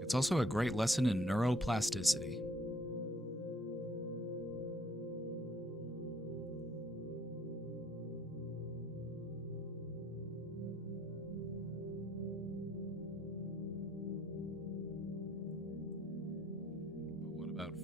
It's also a great lesson in neuroplasticity.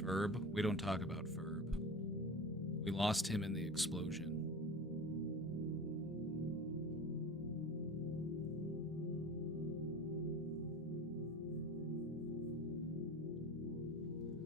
Ferb. We don't talk about Ferb. We lost him in the explosion.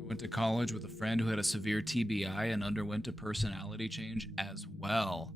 I went to college with a friend who had a severe TBI and underwent a personality change as well.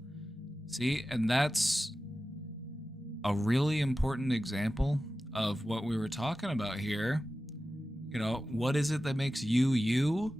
See, and that's a really important example of what we were talking about here. You know, what is it that makes you you?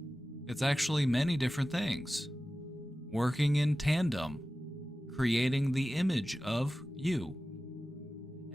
It's actually many different things. Working in tandem, creating the image of you.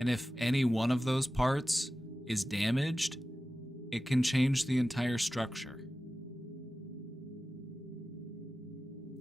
And if any one of those parts is damaged, it can change the entire structure.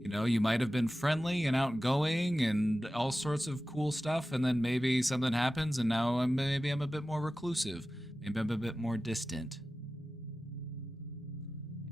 You know, you might have been friendly and outgoing and all sorts of cool stuff, and then maybe something happens and now I'm a bit more reclusive. Maybe I'm a bit more distant.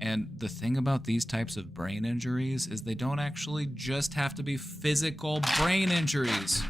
And the thing about these types of brain injuries is they don't actually just have to be physical brain injuries.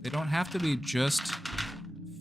They don't have to be just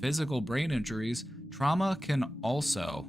physical brain injuries. Trauma can also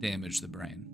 damage the brain.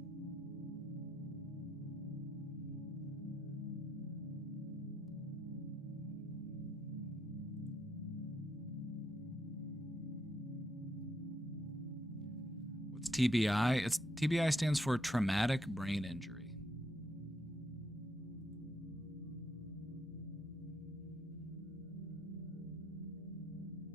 TBI. TBI stands for traumatic brain injury.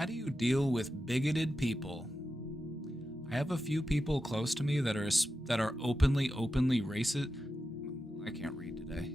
How do you deal with bigoted people? I have a few people close to me that are openly racist. I can't read today.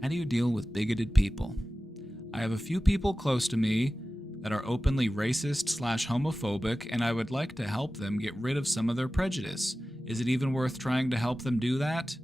How do you deal with bigoted people? I have a few people close to me that are openly racist/homophobic, and I would like to help them get rid of some of their prejudice. Is it even worth trying to help them do that?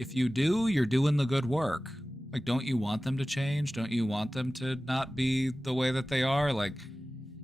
If you do, you're doing the good work. Like, don't you want them to change? Don't you want them to not be the way that they are? Like,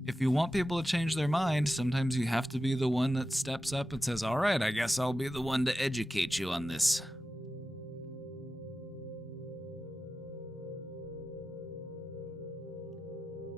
if you want people to change their mind, sometimes you have to be the one that steps up and says, all right, I guess I'll be the one to educate you on this.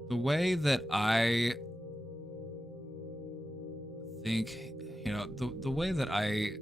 The way that I think, you know, the way that I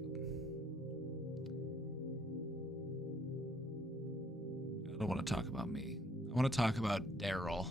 don't want to talk about me. I want to talk about Daryl.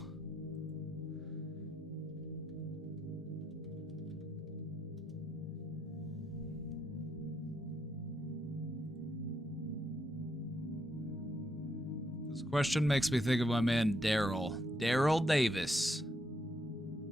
This question makes me think of my man Daryl. Daryl Davis.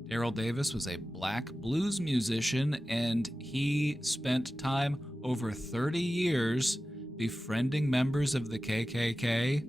Daryl Davis was a black blues musician, and he spent time over 30 years befriending members of the KKK.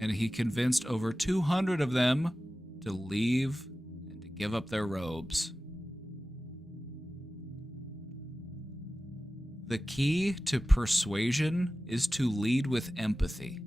And he convinced over 200 of them to leave and to give up their robes. The key to persuasion is to lead with empathy.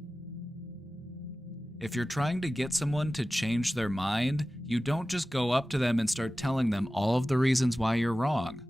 If you're trying to get someone to change their mind, you don't just go up to them and start telling them all of the reasons why you're wrong.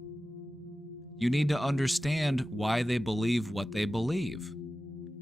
You need to understand why they believe what they believe.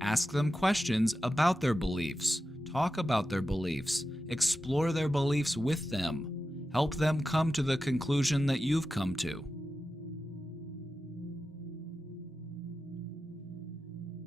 Ask them questions about their beliefs. talk about their beliefs, explore their beliefs with them, help them come to the conclusion that you've come to.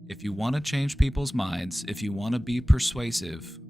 If you want to change people's minds, if you want to be persuasive,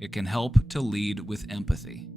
it can help to lead with empathy.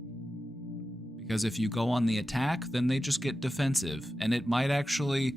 Because if you go on the attack, then they just get defensive, and it might actually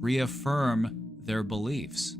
reaffirm their beliefs.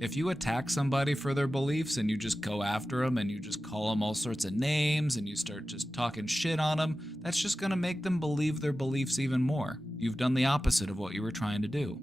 If you attack somebody for their beliefs and you just go after them and you just call them all sorts of names and you start just talking shit on them, that's just going to make them believe their beliefs even more. You've done the opposite of what you were trying to do.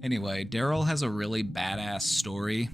Anyway, Daryl has a really badass story.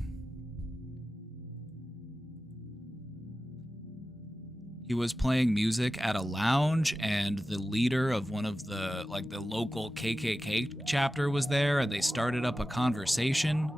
He was playing music at a lounge, and the leader of one of the local KKK chapter was there, and they started up a conversation.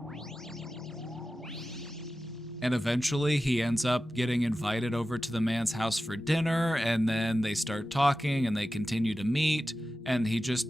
And eventually he ends up getting invited over to the man's house for dinner, and then they start talking and they continue to meet, and he just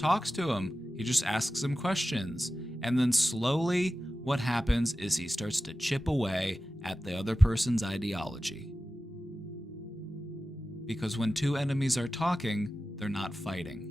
talks to him. He just asks him questions. And then slowly what happens is he starts to chip away at the other person's ideology. Because when two enemies are talking, they're not fighting.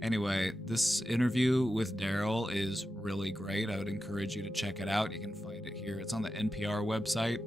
Anyway, this interview with Daryl is really great. I would encourage you to check it out. You can find it here. It's on the NPR website.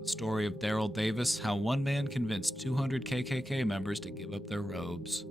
The story of Daryl Davis, how one man convinced 200 KKK members to give up their robes.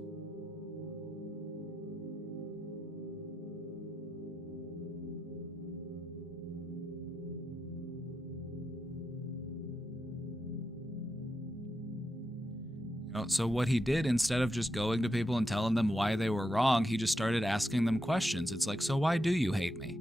So what he did, instead of just going to people and telling them why they were wrong, he just started asking them questions. It's like, so why do you hate me?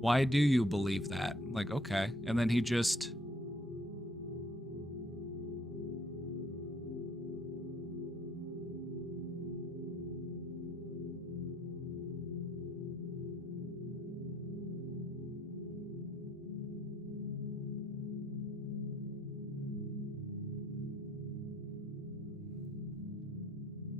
Why do you believe that? Like, okay. And then he just...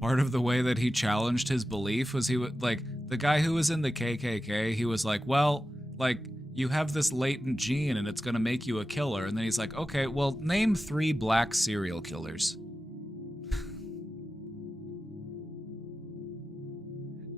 Part of the way that he challenged his belief was he would, like, the guy who was in the KKK, he was like, well, like, you have this latent gene and it's gonna make you a killer. And then he's like, okay, well, name 3 black serial killers.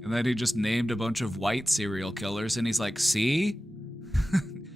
And then he just named a bunch of white serial killers, and he's like, see?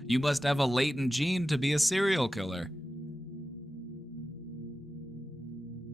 You must have a latent gene to be a serial killer.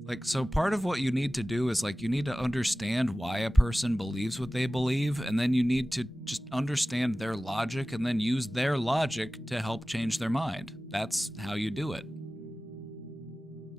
Like, so part of what you need to do is, like, you need to understand why a person believes what they believe, and then you need to just understand their logic and then use their logic to help change their mind. That's how you do it.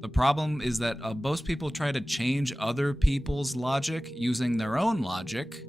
The problem is that most people try to change other people's logic using their own logic.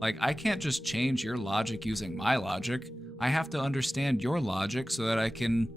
Like, I can't just change your logic using my logic. I have to understand your logic so that I can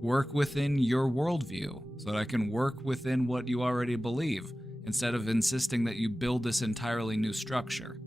work within your worldview, so that I can work within what you already believe, instead of insisting that you build this entirely new structure.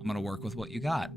I'm going to work with what you got.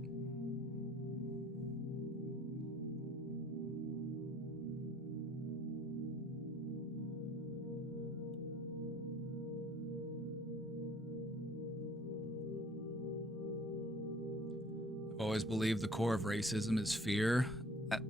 I've always believed the core of racism is fear.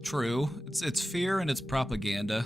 True. It's fear and it's propaganda.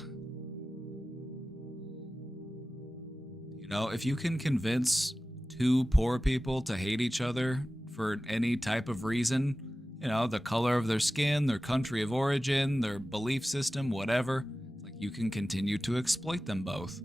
You know, if you can convince 2 poor people to hate each other for any type of reason, you know, the color of their skin, their country of origin, their belief system, whatever, like, you can continue to exploit them both.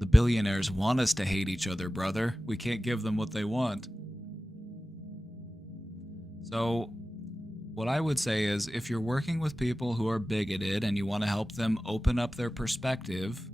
The billionaires want us to hate each other, brother. We can't give them what they want. So, what I would say is, if you're working with people who are bigoted and you want to help them open up their perspective,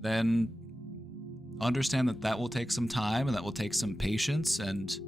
then understand that that will take some time and that will take some patience, and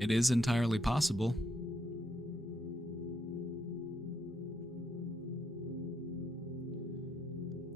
it is entirely possible.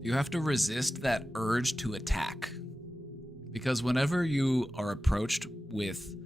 You have to resist that urge to attack. Because whenever you are approached with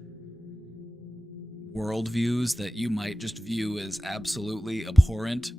worldviews that you might just view as absolutely abhorrent,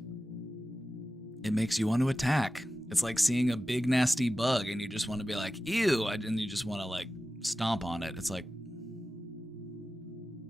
it makes you want to attack. It's like seeing a big nasty bug and you just want to be like, ew, and you just want to like stomp on it. It's like,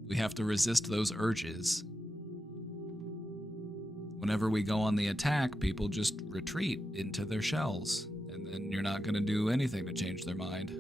we have to resist those urges. Whenever we go on the attack, people just retreat into their shells, and then you're not going to do anything to change their mind.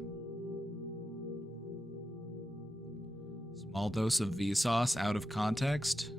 Small dose of Vsauce out of context.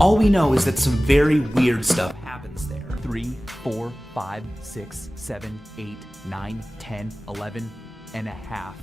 All we know is that some very weird stuff happens there. 3, 4, 5, 6, 7, 8, 9, 10, 11 and a half.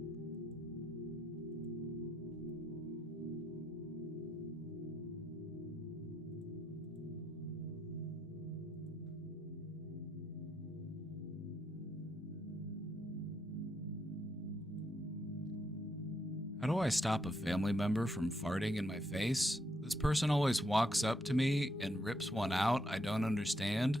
How do I stop a family member from farting in my face? This person always walks up to me and rips one out. I don't understand.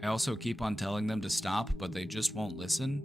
I also keep on telling them to stop, but they just won't listen.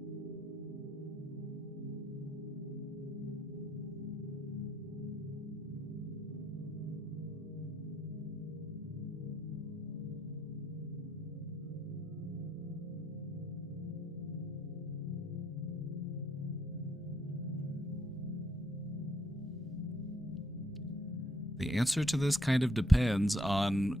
The answer to this kind of depends on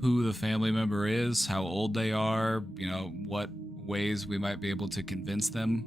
who the family member is, how old they are, you know, what ways we might be able to convince them.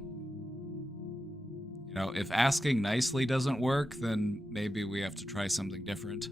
You know, if asking nicely doesn't work, then maybe we have to try something different.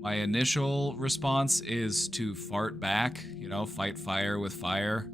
My initial response is to fart back, you know, fight fire with fire.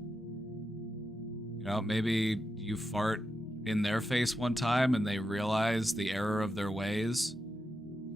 You know, maybe you fart in their face one time and they realize the error of their ways.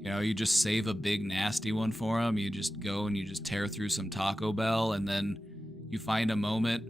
You know, you just save a big nasty one for them. You just go and you just tear through some Taco Bell, and then you find a moment.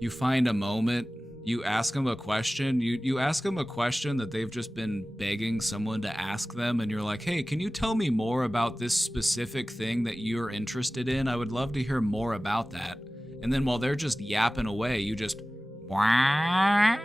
You ask them a question. You ask them a question that they've just been begging someone to ask them, and you're like, hey, can you tell me more about this specific thing that you're interested in? I would love to hear more about that. And then while they're just yapping away, you just wah.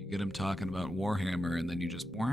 You get them talking about Warhammer, and then you just wah.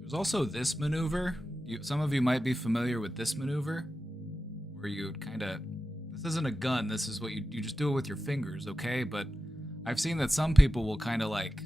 There's also this maneuver. Some of you might be familiar with this maneuver, where you kind of, this isn't a gun, this is what you just do it with your fingers, okay? But I've seen that some people will kind of like,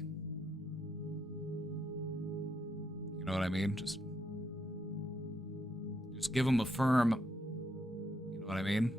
you know what I mean? Just give them a firm, you know what I mean?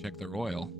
Check their oil.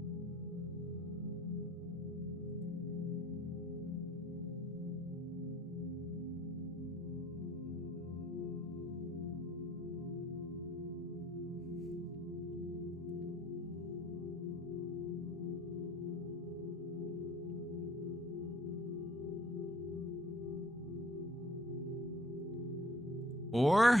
Or,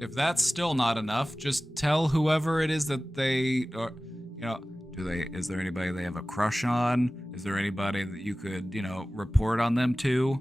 if that's still not enough, just tell whoever it is that they are, you know, is there anybody they have a crush on? Is there anybody that you could, you know, report on them to?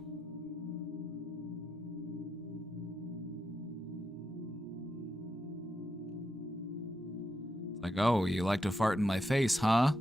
Like, oh, you like to fart in my face, huh?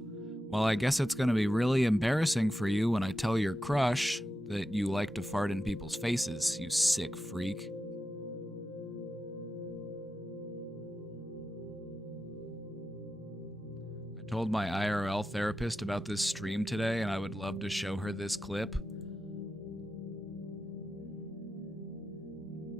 Well, I guess it's gonna be really embarrassing for you when I tell your crush that you like to fart in people's faces, you sick freak. I told my IRL therapist about this stream today, and I would love to show her this clip.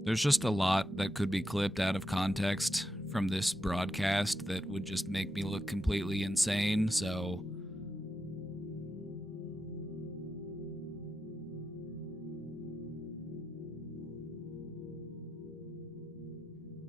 There's just a lot that could be clipped out of context from this broadcast that would just make me look completely insane, so...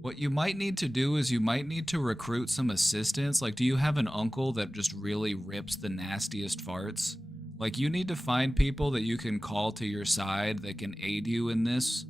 What you might need to do is you might need to recruit some assistants. Like, do you have an uncle that just really rips the nastiest farts? Like, you need to find people that you can call to your side that can aid you in this.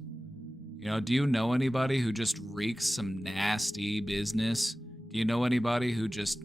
You know, do you know anybody who just reeks some nasty business? Do you know anybody who just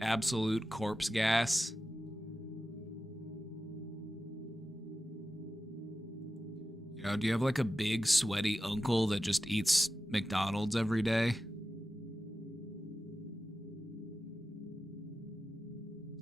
absolute corpse gas? You know, do you have like a big sweaty uncle that just eats McDonald's every day?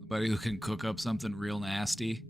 Somebody who can cook up something real nasty?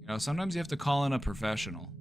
You know, sometimes you have to call in a professional.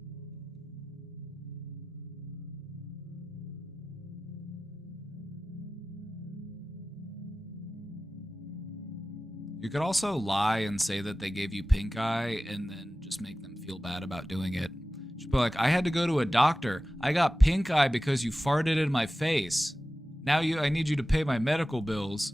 You could also lie and say that they gave you pink eye and then just make them feel bad about doing it. Just be like, I had to go to a doctor. I got pink eye because you farted in my face. Now I need you to pay my medical bills.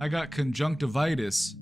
I got conjunctivitis.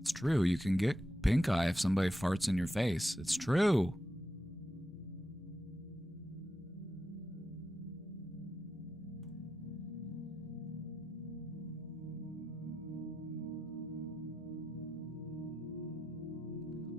It's true. You can get pink eye if somebody farts in your face. It's true.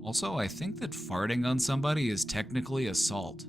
Also, I think that farting on somebody is technically assault.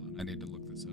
Hold on, I need to look this up.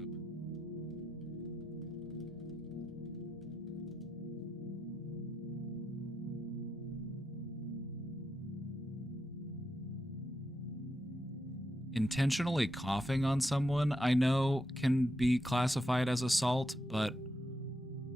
Intentionally coughing on someone, I know, can be classified as assault, but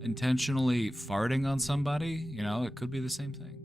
intentionally farting on somebody, you know, it could be the same thing.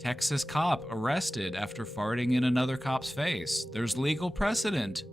Texas cop arrested after farting in another cop's face. There's legal precedent.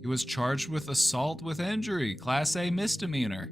He was charged with assault with injury, Class A misdemeanor.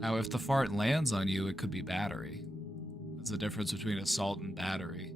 Now, if the fart lands on you, it could be battery. That's the difference between assault and battery.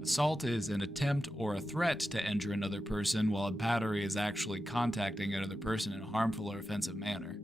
Assault is an attempt or a threat to injure another person, while a battery is actually contacting another person in a harmful or offensive manner.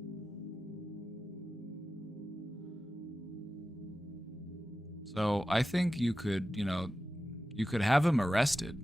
So I think you could, you could have him arrested.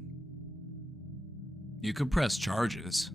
You could press charges.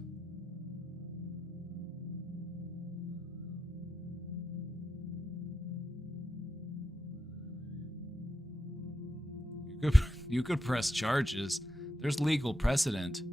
You could press charges. There's legal precedent.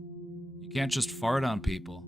You can't just fart on people.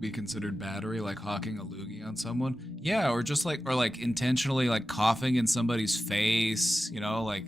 Be considered battery, like hawking a loogie on someone? Yeah, or just like, or like intentionally like coughing in somebody's face, like,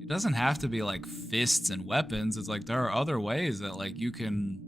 it doesn't have to be like fists and weapons. It's like there are other ways that like you can,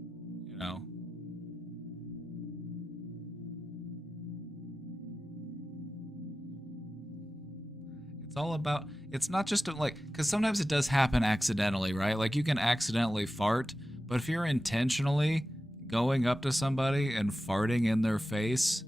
it's all about, it's not just like, because sometimes it does happen accidentally, right? Like you can accidentally fart. But if you're intentionally going up to somebody and farting in their face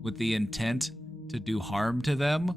with the intent to do harm to them,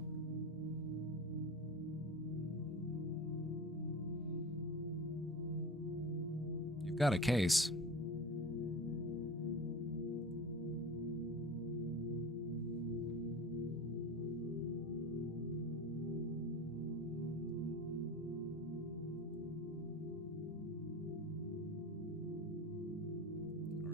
you've got a case.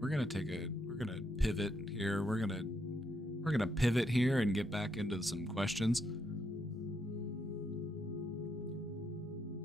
we're gonna pivot here. We're gonna pivot here and get back into some questions.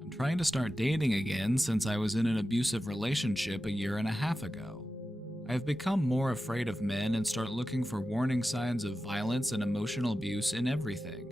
I'm trying to start dating again since I was in an abusive relationship a year and a half ago. I have become more afraid of men and start looking for warning signs of violence and emotional abuse in everything.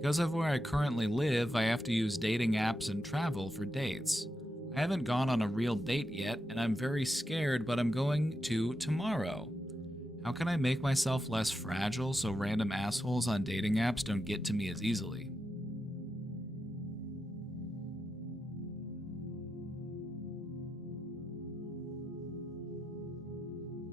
Because of where I currently live, I have to use dating apps and travel for dates. I haven't gone on a real date yet, and I'm very scared, but I'm going to tomorrow. How can I make myself less fragile so random assholes on dating apps don't get to me as easily?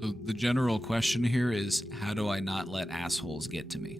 So the general question here is, how do I not let assholes get to me?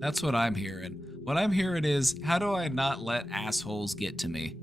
That's what I'm hearing. What I'm hearing is, how do I not let assholes get to me?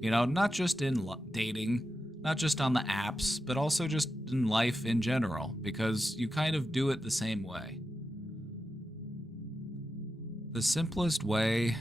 You know, not just in dating, not just on the apps, but also just in life in general, because you kind of do it the same way. The simplest way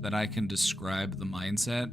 that I can describe the mindset: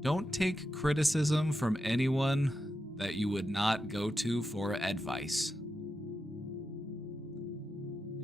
don't take criticism from anyone that you would not go to for advice.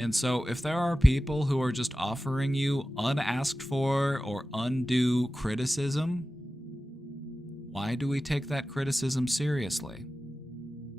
And so if there are people who are just offering you unasked for or undue criticism, why do we take that criticism seriously?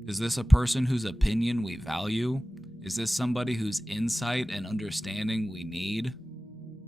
Is this a person whose opinion we value? Is this somebody whose insight and understanding we need?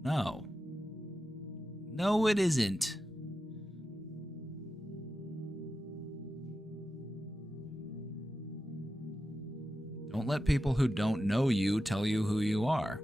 No. No, it isn't. Don't let people who don't know you tell you who you are.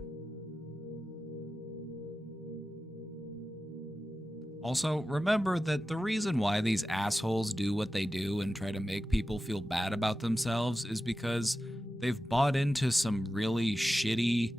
Also, remember that the reason why these assholes do what they do and try to make people feel bad about themselves is because they've bought into some really shitty,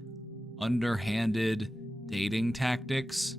underhanded dating tactics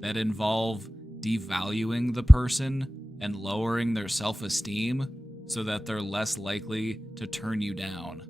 that involve devaluing the person and lowering their self-esteem so that they're less likely to turn you down.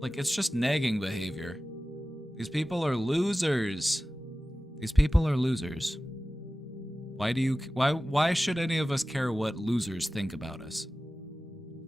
Like, it's just nagging behavior. These people are losers. These people are losers. Why should any of us care what losers think about us?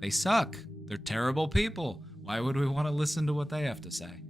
They suck. They're terrible people. Why would we want to listen to what they have to say?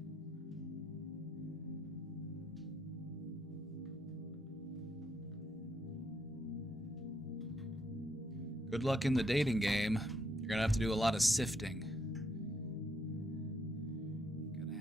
Good luck in the dating game. You're gonna have to do a lot of sifting.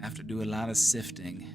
Have to do a lot of sifting.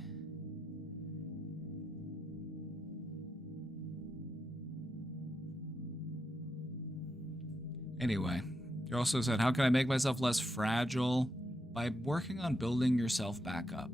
Anyway, you also said, how can I make myself less fragile? By working on building yourself back up.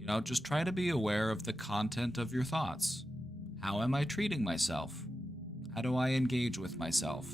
You know, just try to be aware of the content of your thoughts. How am I treating myself? How do I engage with myself?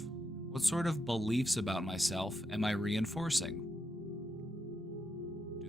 What sort of beliefs about myself am I reinforcing?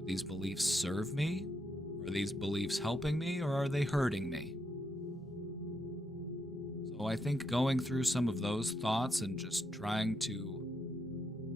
These beliefs serve me? Are these beliefs helping me, or are they hurting me? So I think going through some of those thoughts and just trying to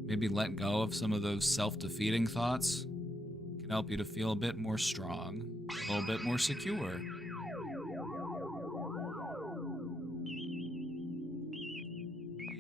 maybe let go of some of those self-defeating thoughts can help you to feel a bit more strong, a little bit more secure.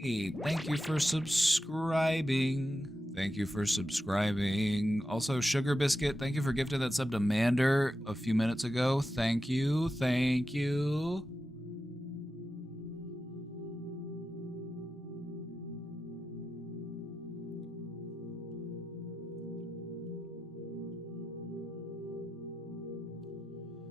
Hey, thank you for subscribing. Thank you for subscribing. Also, Sugar Biscuit, thank you for gifting that sub to Mander a few minutes ago. Thank you. Thank you.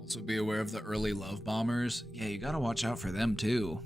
Also, be aware of the early love bombers. Yeah, you gotta watch out for them too.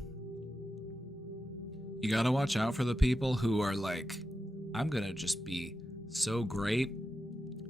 You gotta watch out for the people who are like, I'm gonna just be so great.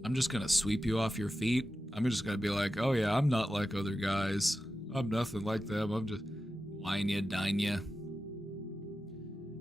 I'm just gonna sweep you off your feet. I'm just gonna be like, oh yeah, I'm not like other guys. I'm nothing like them. I'm just wine ya, dine ya.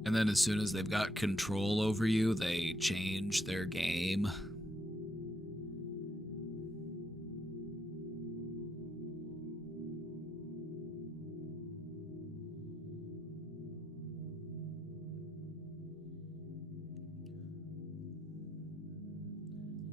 And then as soon as they've got control over you, they change their game.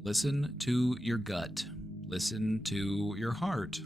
listen to your gut. Listen to your heart.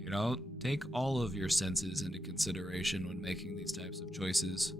You know, take all of your senses into consideration when making these types of choices.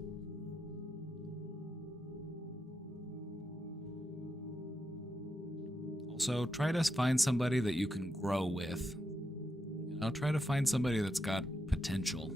Also, try to find somebody that you can grow with. You know, try to find somebody that's got potential.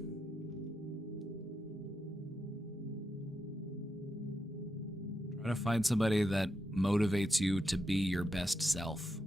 Try to find somebody that motivates you to be your best self.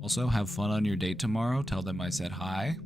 Also, have fun on your date tomorrow. Tell them I said hi.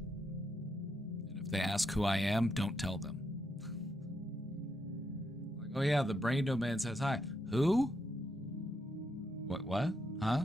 And if they ask who I am, don't tell them. Like, oh yeah, the brain domain says hi. Who? What? Huh?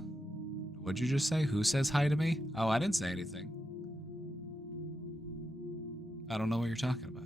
What'd you just say? Who says hi to me? Oh, I didn't say anything. I don't know what you're talking about.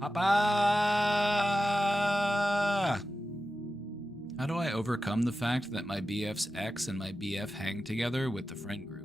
Papa! How do I overcome the fact that my BF's ex and my BF hang together with the friend group?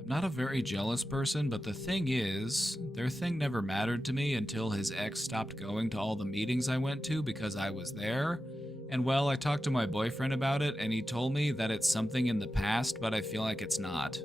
I'm not a very jealous person, but the thing is, their thing never mattered to me until his ex stopped going to all the meetings I went to because I was there. And well, I talked to my boyfriend about it, and he told me that it's something in the past, but I feel like it's not.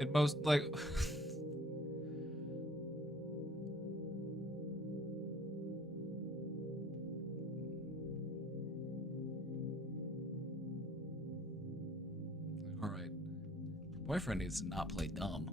It most, like... Alright. Boyfriend needs to not play dumb.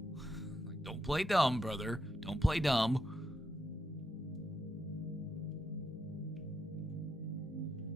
Like, don't play dumb, brother. Don't play dumb.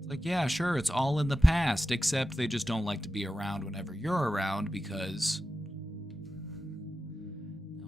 It's like, yeah, sure, it's all in the past, except they just don't like to be around whenever you're around because...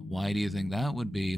Why do you think that would be,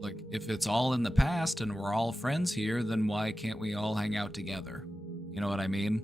Like, if it's all in the past and we're all friends here, then why can't we all hang out together? You know what I mean?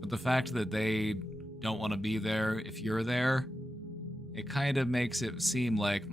But the fact that they don't want to be there if you're there, it kind of makes it seem like,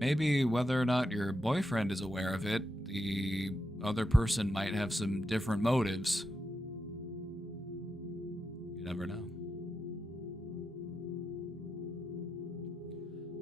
maybe whether or not your boyfriend is aware of it, the other person might have some different motives. You never know.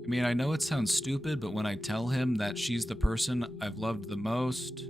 I mean, I know it sounds stupid, but when I tell him that she's the person I've loved the most,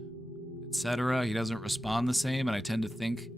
etc., he doesn't respond the same, and I tend to think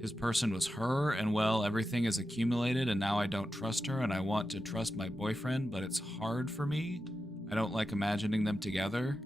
his person was her, and well, everything is accumulated, and now I don't trust her, and I want to trust my boyfriend, but it's hard for me. I don't like imagining them together.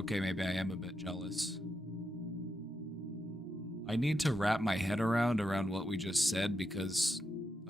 Okay, maybe I am a bit jealous. I need to wrap my head around what we just said because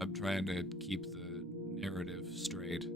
I'm trying to keep the narrative straight.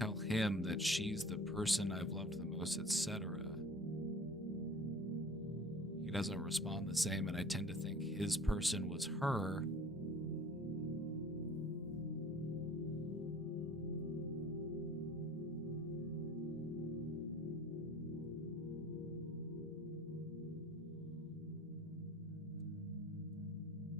Tell him that she's the person I've loved the most, etc. He doesn't respond the same, and I tend to think his person was her.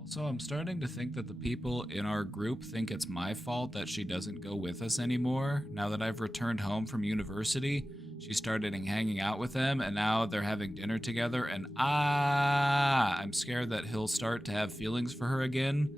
Also, I'm starting to think that the people in our group think it's my fault that she doesn't go with us anymore. Now that I've returned home from university, she started hanging out with them, and now they're having dinner together, and I'm scared that he'll start to have feelings for her again,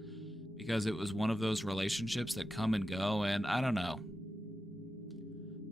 because it was one of those relationships that come and go, and I don't know.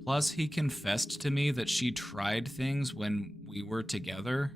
Plus, he confessed to me that she tried things when we were together.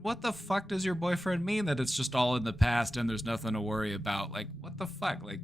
What the fuck does your boyfriend mean that it's just all in the past and there's nothing to worry about? Like, what the fuck? Like,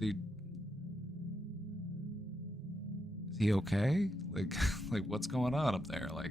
is he okay? Like, like what's going on up there? Like,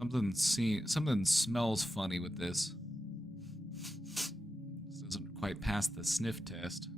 Something smells funny with this. This doesn't quite pass the sniff test.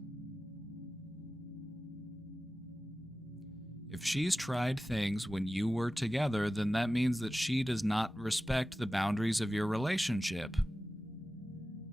If she's tried things when you were together, then that means that she does not respect the boundaries of your relationship.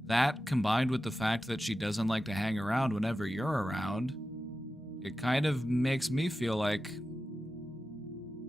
That, combined with the fact that she doesn't like to hang around whenever you're around, it kind of makes me feel like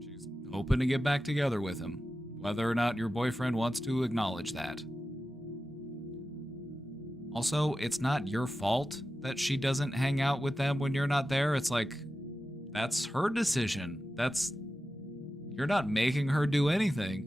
she's hoping to get back together with him, whether or not your boyfriend wants to acknowledge that. Also, it's not your fault that she doesn't hang out with them when you're not there. It's like, that's her decision. You're not making her do anything.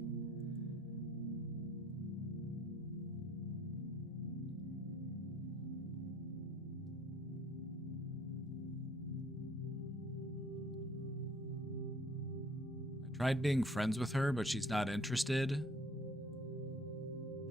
I tried being friends with her, but she's not interested.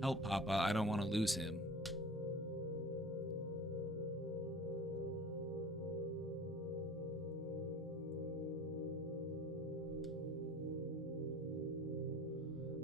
Help, Papa. I don't want to lose him.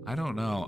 I don't know.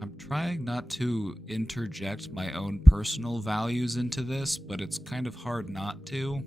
I'm trying not to interject my own personal values into this, but it's kind of hard not to.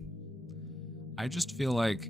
I just feel like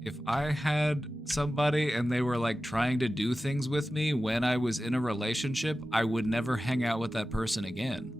if I had somebody and they were like trying to do things with me when I was in a relationship, I would never hang out with that person again.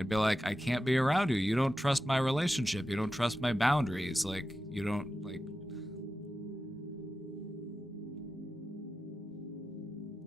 I'd be like, I can't be around you. You don't trust my relationship. You don't trust my boundaries. Like, you don't, like...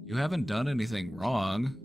You haven't done anything wrong.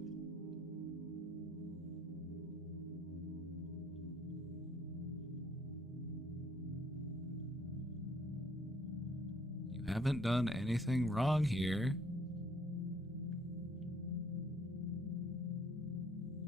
You haven't done anything wrong here.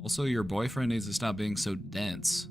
Also, your boyfriend needs to stop being so dense.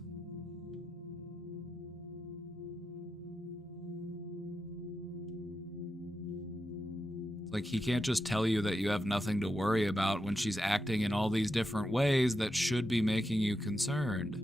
Like, he can't just tell you that you have nothing to worry about when she's acting in all these different ways that should be making you concerned.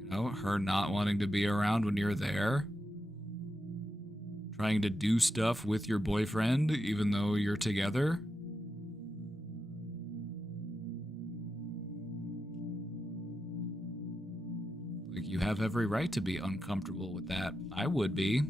You know, her not wanting to be around when you're there. Trying to do stuff with your boyfriend even though you're together. Like, you have every right to be uncomfortable with that. I would be.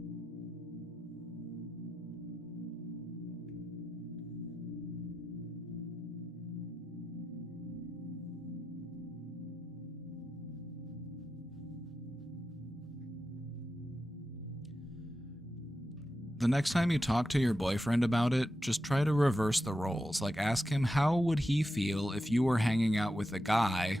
The next time you talk to your boyfriend about it, just try to reverse the roles. Like, ask him how would he feel if you were hanging out with a guy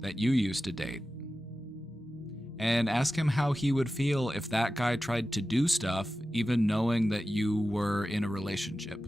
that you used to date. And ask him how he would feel if that guy tried to do stuff even knowing that you were in a relationship.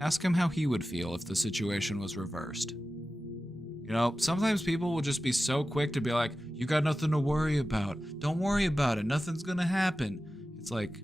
Ask him how he would feel if the situation was reversed. You know, sometimes people will just be so quick to be like, you got nothing to worry about. Don't worry about it. Nothing's gonna happen. It's like,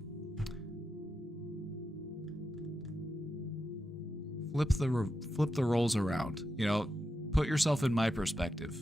flip the roles around. You know, put yourself in my perspective.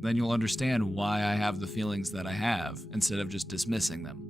Then you'll understand why I have the feelings that I have instead of just dismissing them.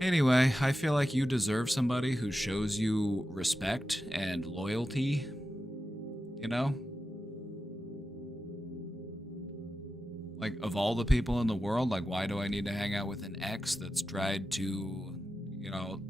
Anyway, I feel like you deserve somebody who shows you respect and loyalty, you know? Like, of all the people in the world, like, why do I need to hang out with an ex that's tried to, you know,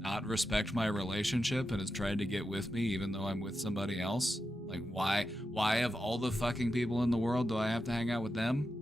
not respect my relationship and has tried to get with me even though I'm with somebody else? Like, why of all the fucking people in the world do I have to hang out with them?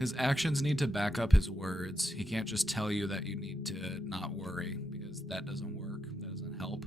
His actions need to back up his words. He can't just tell you that you need to not worry, because that doesn't work. That doesn't help.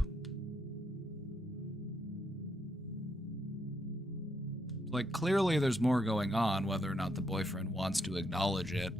Like, clearly there's more going on, whether or not the boyfriend wants to acknowledge it.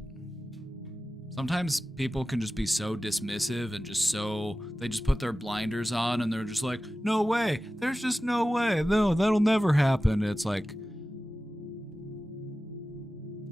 Sometimes people can just be so dismissive and just so they just put their blinders on and they're just like, no way, there's just no way, no, that'll never happen. It's like,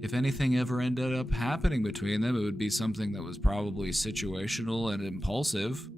if anything ever ended up happening between them, it would be something that was probably situational and impulsive.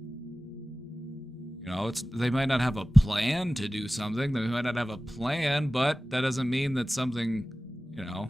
You know, they might not have a plan to do something, they might not have a plan, but that doesn't mean that something, you know,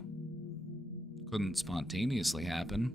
couldn't spontaneously happen.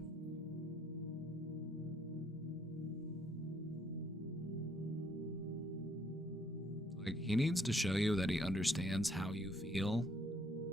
Like, he needs to show you that he understands how you feel,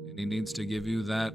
and he needs to give you that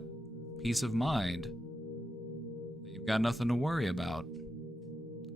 peace of mind that you've got nothing to worry about.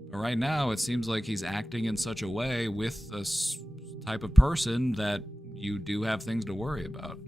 But right now, it seems like he's acting in such a way with this type of person that you do have things to worry about.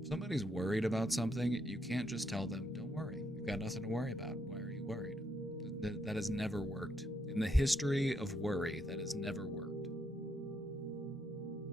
If somebody's worried about something, you can't just tell them, don't worry, you've got nothing to worry about. Why are you worried? That has never worked. In the history of worry, that has never worked.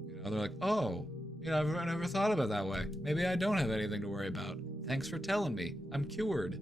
You know, they're like, oh, you know, I never thought about it that way. Maybe I don't have anything to worry about. Thanks for telling me. I'm cured.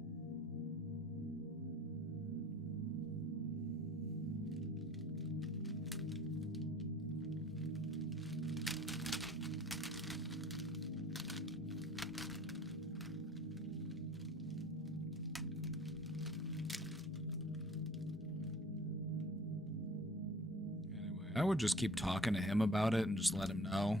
I would just keep talking to him about it and just let him know.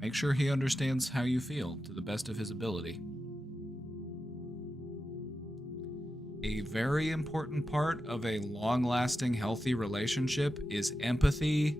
Make sure he understands how you feel to the best of his ability. A very important part of a long-lasting, healthy relationship is empathy,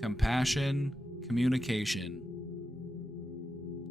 compassion, communication.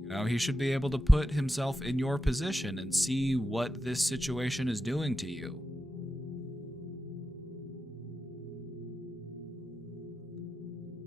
You know, he should be able to put himself in your position and see what this situation is doing to you.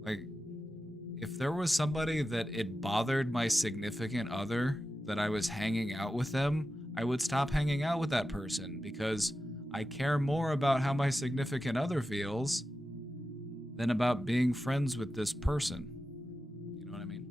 Like, if there was somebody that it bothered my significant other that I was hanging out with them, I would stop hanging out with that person because I care more about how my significant other feels than about being friends with this person. You know what I mean?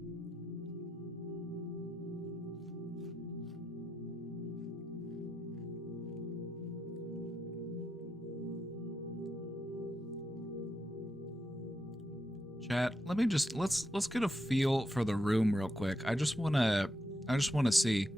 Chat, let's get a feel for the room real quick. I just want to see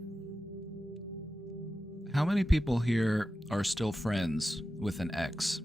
how many people here are still friends with an ex.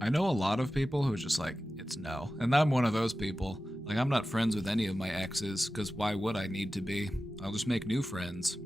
I know a lot of people who are just like, it's no. And I'm one of those people. Like, I'm not friends with any of my exes, because why would I need to be? I'll just make new friends.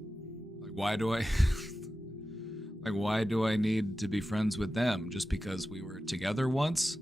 Like, why do I... like, why do I need to be friends with them? Just because we were together once?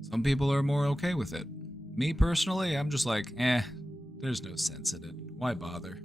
Some people are more okay with it. Me personally, I'm just like, there's no sense in it. Why bother?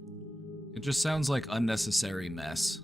It just sounds like unnecessary mess.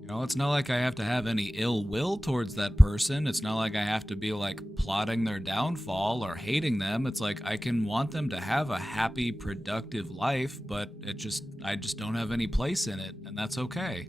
You know, it's not like I have to have any ill will towards that person. It's not like I have to be like plotting their downfall or hating them. It's like I can want them to have a happy, productive life, but I just don't have any place in it, and that's okay.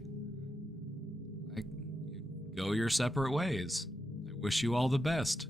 Like, go your separate ways. I wish you all the best.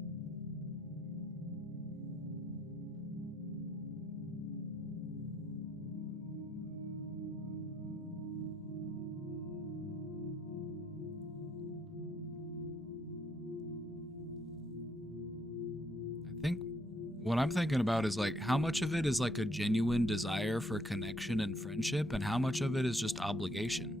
What I'm thinking about is like how much of it is like a genuine desire for connection and friendship, and how much of it is just obligation.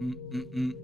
You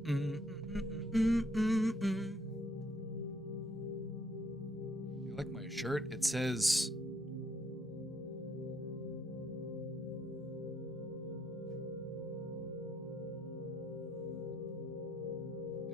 like my shirt? It says.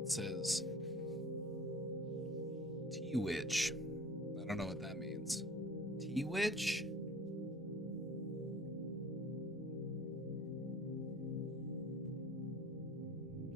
It says. T-Witch. I don't know what that means. T-Witch?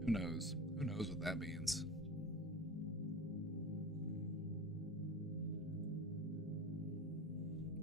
Who knows? Who knows what that means?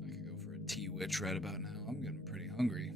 I could go for a T-Witch right about now. I'm getting pretty hungry.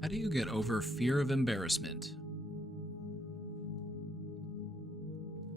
How do you get over fear of embarrassment?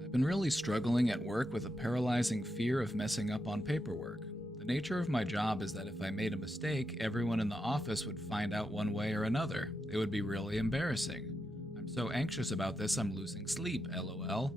I've been really struggling at work with a paralyzing fear of messing up on paperwork. The nature of my job is that if I made a mistake, everyone in the office would find out one way or another. It would be really embarrassing. I'm so anxious about this, I'm losing sleep, lol.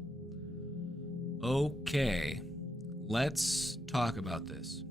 Okay, let's talk about this.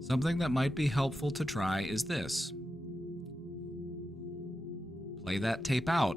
Something that might be helpful to try is this. Play that tape out.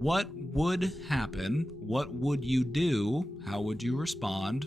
What would happen? What would you do? How would you respond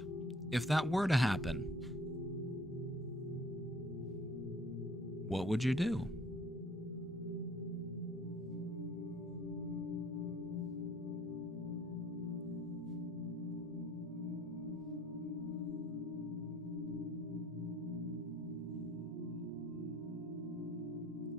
if that were to happen? What would you do?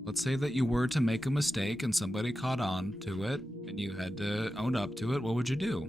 Let's say that you were to make a mistake and somebody caught on to it and you had to own up to it. What would you do?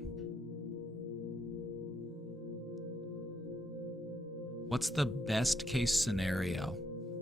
What's the best case scenario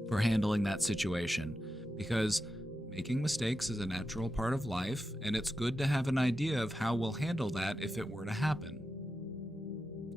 for handling that situation? Because making mistakes is a natural part of life, and it's good to have an idea of how we'll handle that if it were to happen.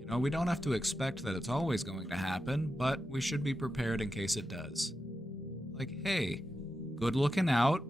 You know, we don't have to expect that it's always going to happen, but we should be prepared in case it does. Like, hey, good looking out.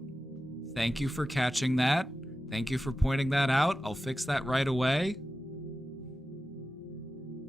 Thank you for catching that. Thank you for pointing that out. I'll fix that right away.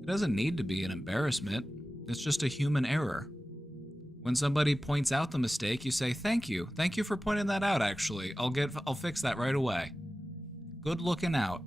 It doesn't need to be an embarrassment. It's just a human error. When somebody points out the mistake, you say, thank you. Thank you for pointing that out, actually. I'll fix that right away. Good looking out.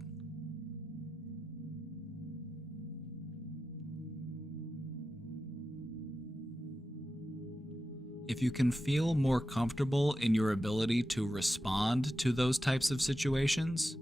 If you can feel more comfortable in your ability to respond to those types of situations,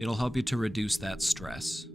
it'll help you to reduce that stress.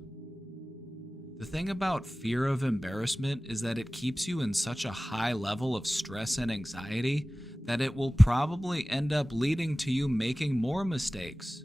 The thing about fear of embarrassment is that it keeps you in such a high level of stress and anxiety that it will probably end up leading to you making more mistakes.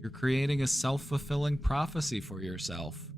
You're creating a self-fulfilling prophecy for yourself.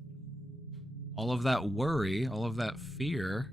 All of that worry, all of that fear,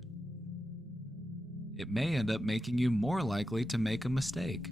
it may end up making you more likely to make a mistake.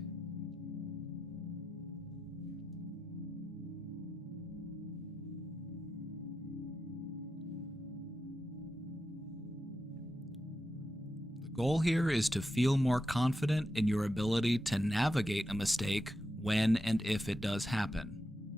The goal here is to feel more confident in your ability to navigate a mistake when and if it does happen.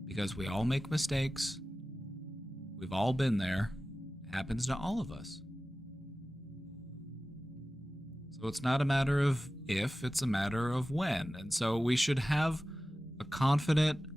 Because we all make mistakes. We've all been there. It happens to all of us. So it's not a matter of if, it's a matter of when. And so we should have a confident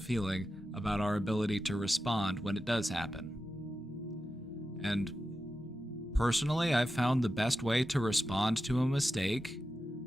feeling about our ability to respond when it does happen. And personally, I've found the best way to respond to a mistake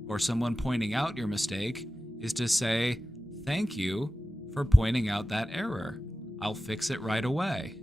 or someone pointing out your mistake is to say, thank you for pointing out that error. I'll fix it right away.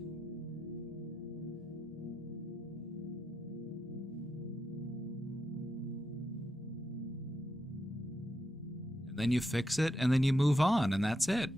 And then you fix it and then you move on, and that's it.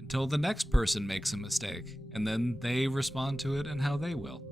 Until the next person makes a mistake, and then they respond to it and how they will.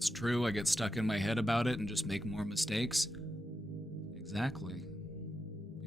It's true, I get stuck in my head about it and just make more mistakes. Exactly.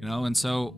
You know, and so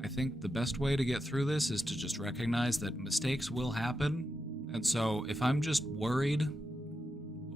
I think the best way to get through this is to just recognize that mistakes will happen. And so if I'm just worried,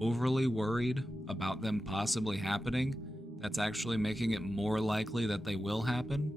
overly worried about them possibly happening, that's actually making it more likely that they will happen.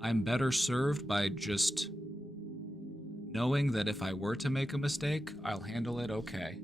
I'm better served by just knowing that if I were to make a mistake, I'll handle it okay.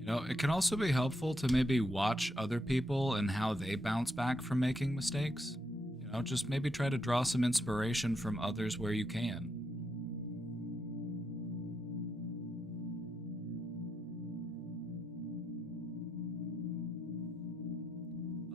You know, it can also be helpful to maybe watch other people and how they bounce back from making mistakes. You know, just maybe try to draw some inspiration from others where you can.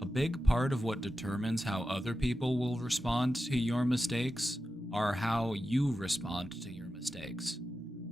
A big part of what determines how other people will respond to your mistakes are how you respond to your mistakes.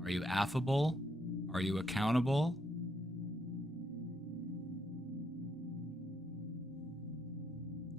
Are you affable? Are you accountable?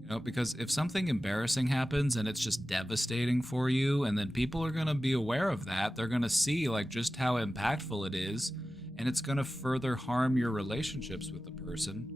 You know, because if something embarrassing happens and it's just devastating for you, and then people are going to be aware of that, they're going to see like just how impactful it is, and it's going to further harm your relationships with the person.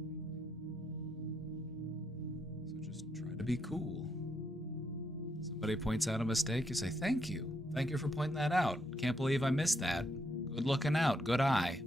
So just try to be cool. Somebody points out a mistake, you say, "Thank you. Thank you for pointing that out. Can't believe I missed that. Good looking out. Good eye."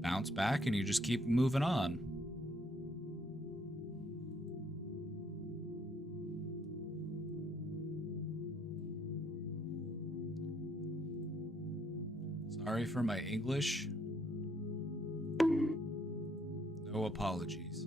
Bounce back and you just keep moving on. Sorry for my English. No apologies.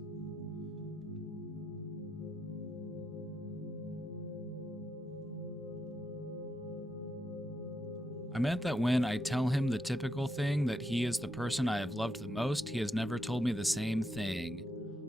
I meant that when I tell him the typical thing that he is the person I have loved the most, he has never told me the same thing.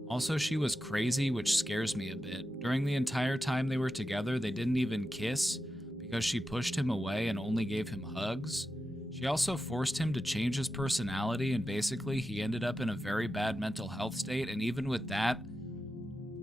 Also, she was crazy, which scares me a bit. During the entire time they were together, they didn't even kiss because she pushed him away and only gave him hugs. She also forced him to change his personality, and basically he ended up in a very bad mental health state, and even with that,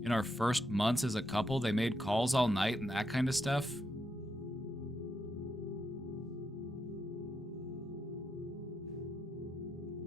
in our first months as a couple, they made calls all night and that kind of stuff.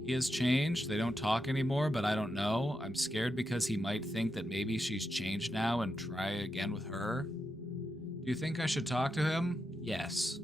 He has changed. They don't talk anymore, but I don't know. I'm scared because he might think that maybe she's changed now and try again with her. Do you think I should talk to him? Yes.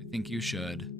I think you should.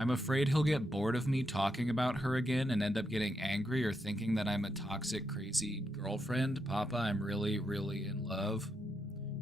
I'm afraid he'll get bored of me talking about her again and end up getting angry or thinking that I'm a toxic, crazy girlfriend. Papa, I'm really, really in love.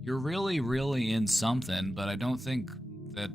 You're really, really in something, but I don't think that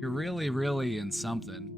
you're really, really in something.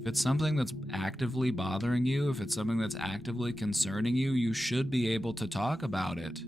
If it's something that's actively bothering you, if it's something that's actively concerning you, you should be able to talk about it.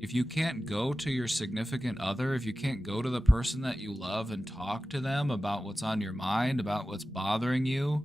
If you can't go to your significant other, if you can't go to the person that you love and talk to them about what's on your mind, about what's bothering you,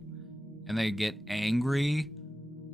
and they get angry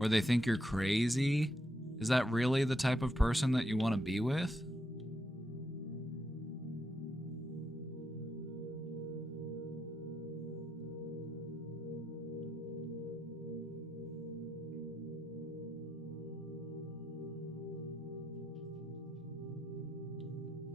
or they think you're crazy, is that really the type of person that you want to be with?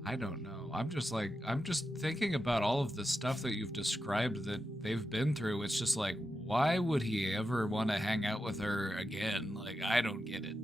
I don't know. I'm just thinking about all of the stuff that you've described that they've been through. It's just like, why would he ever want to hang out with her again? Like, I don't get it.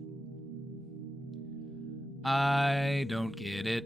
I don't get it.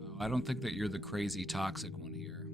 No, I don't think that you're the crazy toxic one here.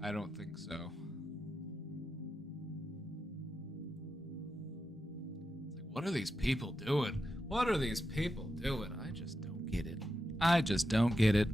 I don't think so. It's like, what are these people doing? What are these people doing? I just don't get it. I just don't get it.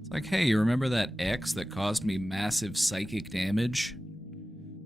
It's like, hey, you remember that ex that caused me massive psychic damage?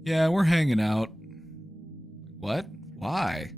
Yeah, we're hanging out. What? Why?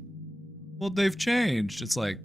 Well, they've changed. It's like,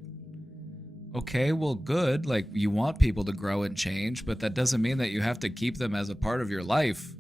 okay, well, good. Like, you want people to grow and change, but that doesn't mean that you have to keep them as a part of your life.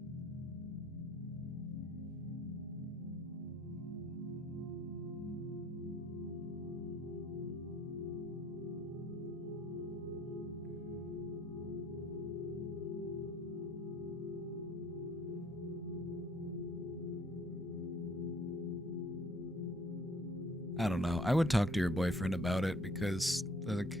I don't know. I would talk to your boyfriend about it because, like,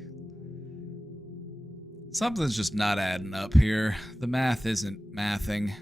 something's just not adding up here. The math isn't mathing.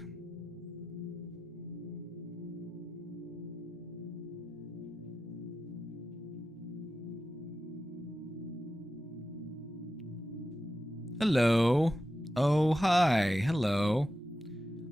Hello. Oh, hi. Hello.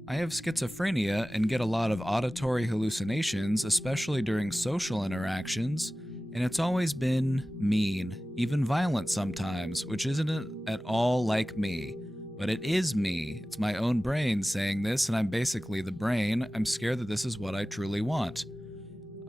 I have schizophrenia and get a lot of auditory hallucinations, especially during social interactions, and it's always been mean, even violent sometimes, which isn't at all like me. But it is me. It's my own brain saying this, and I'm basically the brain. I'm scared that this is what I truly want.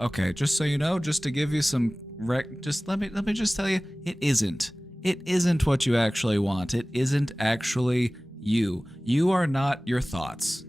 Okay, just so you know, just to give you some just let me just tell you, it isn't. It isn't what you actually want. It isn't actually you. You are not your thoughts.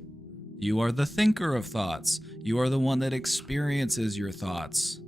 You are the thinker of thoughts. You are the one that experiences your thoughts.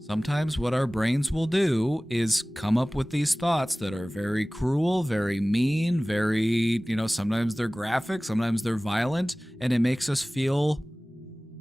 Sometimes what our brains will do is come up with these thoughts that are very cruel, very mean, very, sometimes they're graphic, sometimes they're violent, and it makes us feel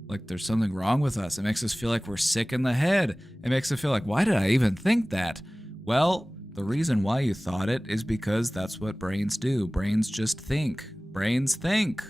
like there's something wrong with us. It makes us feel like we're sick in the head. It makes us feel like, why did I even think that? Well, the reason why you thought it is because that's what brains do. Brains just think. Brains think.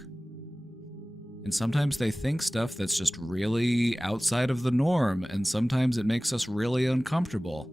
And sometimes they think stuff that's just really outside of the norm, and sometimes it makes us really uncomfortable.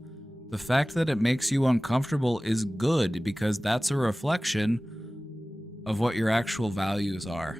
The fact that it makes you uncomfortable is good because that's a reflection of what your actual values are.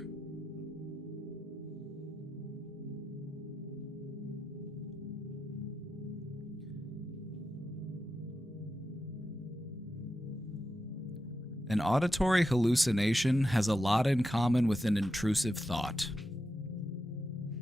An auditory hallucination has a lot in common with an intrusive thought.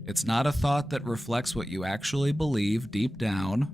It's not a thought that reflects what you actually believe deep down.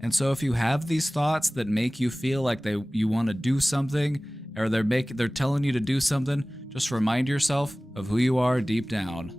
And so if you have these thoughts that make you feel like you want to do something, or they're telling you to do something, just remind yourself of who you are deep down.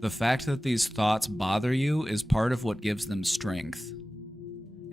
The fact that these thoughts bother you is part of what gives them strength.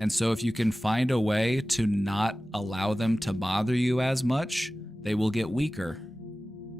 And so if you can find a way to not allow them to bother you as much, they will get weaker.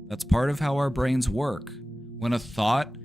That's part of how our brains work. When a thought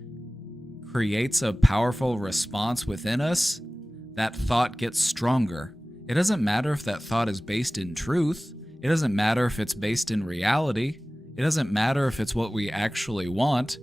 creates a powerful response within us, that thought gets stronger. It doesn't matter if that thought is based in truth. It doesn't matter if it's based in reality. It doesn't matter if it's what we actually want.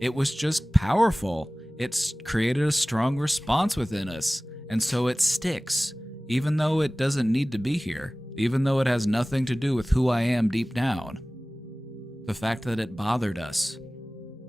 It was just powerful. It's created a strong response within us. And so it sticks, even though it doesn't need to be here, even though it has nothing to do with who I am deep down. The fact that it bothered us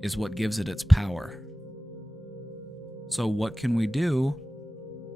is what gives it its power. So what can we do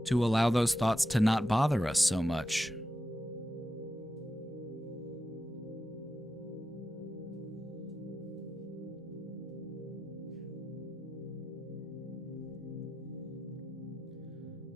to allow those thoughts to not bother us so much?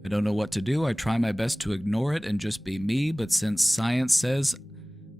I don't know what to do. I try my best to ignore it and just be me, but since science says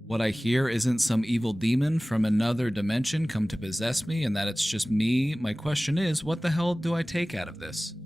what I hear isn't some evil demon from another dimension come to possess me and that it's just me, my question is, what the hell do I take out of this?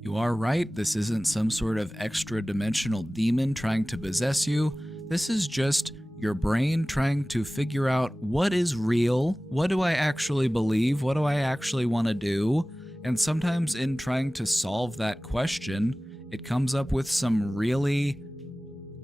You are right, this isn't some sort of extra-dimensional demon trying to possess you. This is just your brain trying to figure out what is real, what do I actually believe, what do I actually want to do, and sometimes in trying to solve that question, it comes up with some really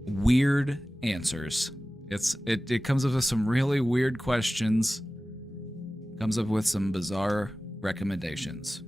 weird answers. It comes up with some really weird questions. Comes up with some bizarre recommendations.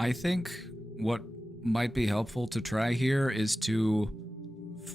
I think what might be helpful to try here is to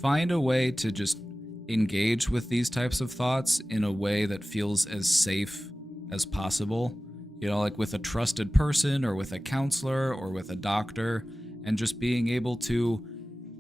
find a way to just engage with these types of thoughts in a way that feels as safe as possible. You know, like with a trusted person or with a counselor or with a doctor, and just being able to,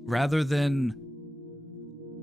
rather than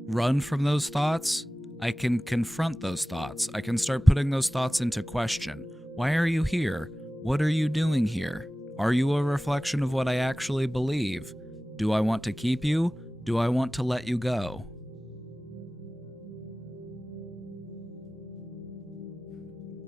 run from those thoughts, I can confront those thoughts. I can start putting those thoughts into question. Why are you here? What are you doing here? Are you a reflection of what I actually believe? Do I want to keep you? Do I want to let you go?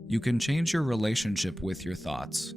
You can change your relationship with your thoughts.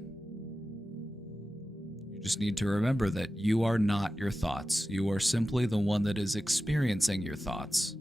You just need to remember that you are not your thoughts. You are simply the one that is experiencing your thoughts.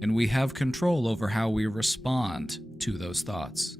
And we have control over how we respond to those thoughts.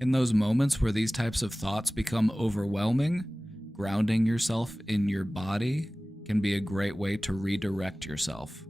In those moments where these types of thoughts become overwhelming, grounding yourself in your body can be a great way to redirect yourself.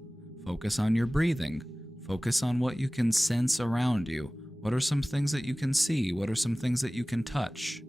Focus on your breathing. Focus on what you can sense around you. What are some things that you can see? What are some things that you can touch?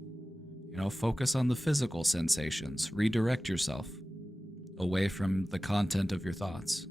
You know, focus on the physical sensations. Redirect yourself away from the content of your thoughts.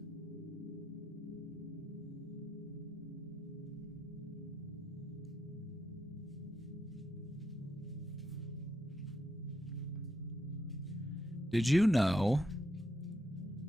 Did you know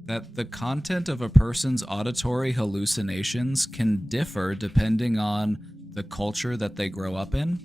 that the content of a person's auditory hallucinations can differ depending on the culture that they grow up in?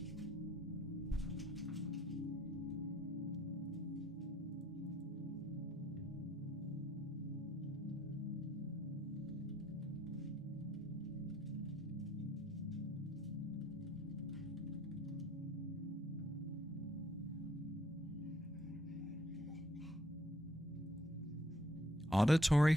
Auditory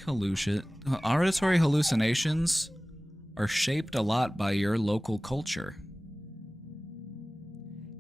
hallucinations are shaped a lot by your local culture.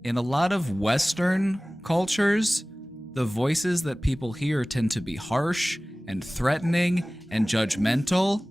In a lot of Western cultures, the voices that people hear tend to be harsh and threatening and judgmental.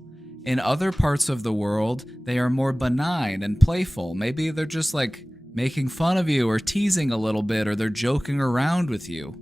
In other parts of the world, they are more benign and playful. Maybe they're just like making fun of you or teasing a little bit, or they're joking around with you.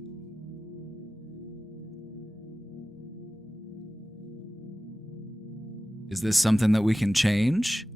Is this something that we can change?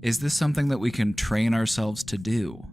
Is this something that we can train ourselves to do?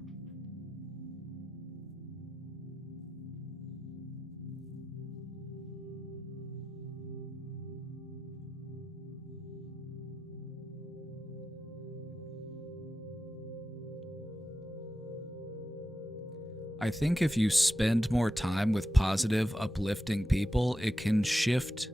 I think if you spend more time with positive, uplifting people, it can shift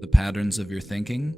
the patterns of your thinking.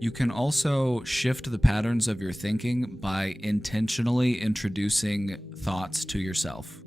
You can also shift the patterns of your thinking by intentionally introducing thoughts to yourself.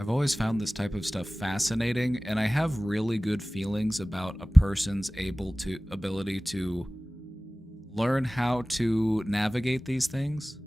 I've always found this type of stuff fascinating, and I have really good feelings about a person's ability to learn how to navigate these things.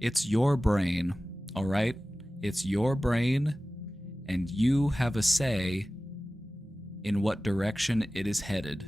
It's your brain, all right? It's your brain, and you have a say in what direction it is headed.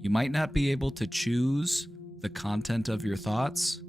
You might not be able to choose the content of your thoughts.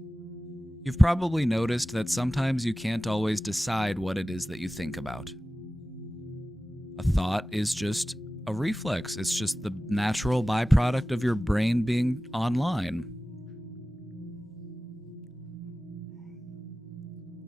You've probably noticed that sometimes you can't always decide what it is that you think about. A thought is just a reflex. It's just the natural byproduct of your brain being online.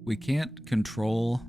we can't control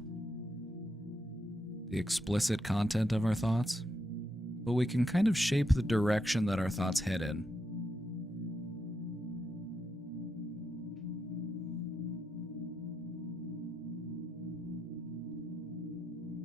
the explicit content of our thoughts, but we can kind of shape the direction that our thoughts head in.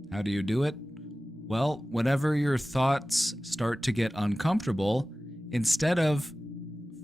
How do you do it? Well, whenever your thoughts start to get uncomfortable, instead of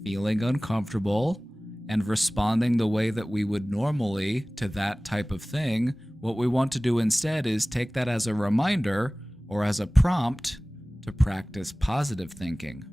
feeling uncomfortable and responding the way that we would normally to that type of thing, what we want to do instead is take that as a reminder or as a prompt to practice positive thinking.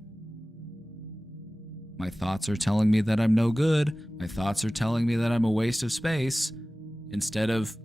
My thoughts are telling me that I'm no good. My thoughts are telling me that I'm a waste of space. Instead of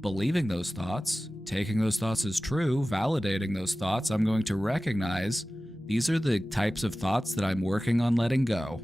believing those thoughts, taking those thoughts as true, validating those thoughts, I'm going to recognize these are the types of thoughts that I'm working on letting go.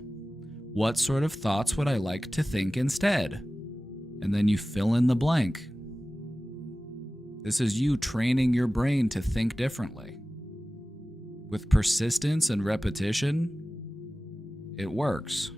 What sort of thoughts would I like to think instead? And then you fill in the blank. This is you training your brain to think differently. With persistence and repetition, it works.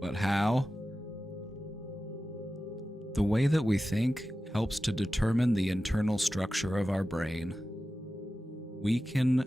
But how? The way that we think helps to determine the internal structure of our brain. We can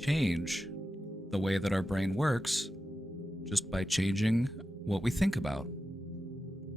change the way that our brain works just by changing what we think about.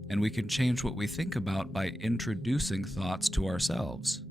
And we can change what we think about by introducing thoughts to ourselves.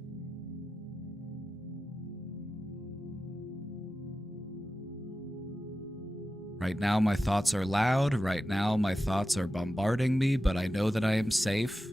Right now, my thoughts are loud. Right now, my thoughts are bombarding me, but I know that I am safe.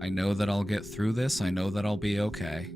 I know that I'll get through this. I know that I'll be okay.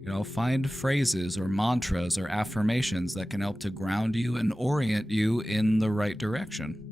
You know, find phrases or mantras or affirmations that can help to ground you and orient you in the right direction.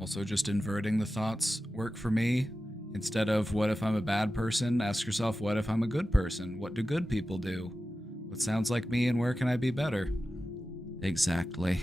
Also, just inverting the thoughts work for me. Instead of what if I'm a bad person, ask yourself what if I'm a good person? What do good people do? What sounds like me and where can I be better? Exactly.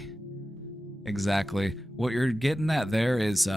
What you're getting at there is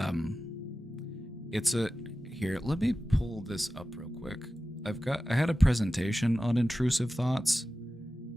here, let me pull this up real quick. I had a presentation on intrusive thoughts,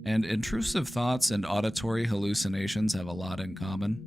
and intrusive thoughts and auditory hallucinations have a lot in common.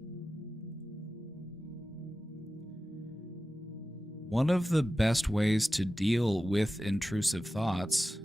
One of the best ways to deal with intrusive thoughts,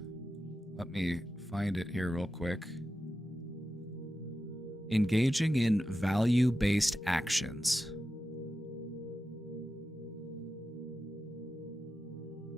let me find it here real quick. Engaging in value-based actions.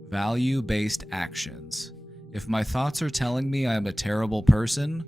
Value-based actions. If my thoughts are telling me I'm a terrible person,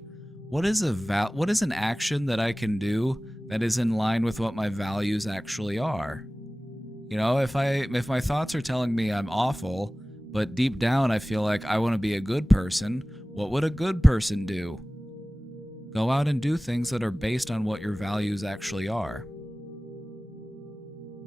what is an action that I can do that is in line with what my values actually are? You know, if my thoughts are telling me I'm awful, but deep down I feel like I want to be a good person, what would a good person do? Go out and do things that are based on what your values actually are.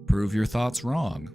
Prove your thoughts wrong.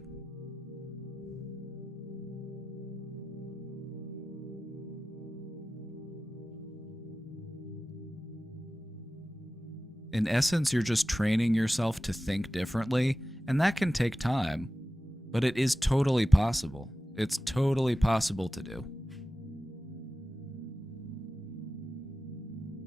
In essence, you're just training yourself to think differently, and that can take time, but it is totally possible. It's totally possible to do.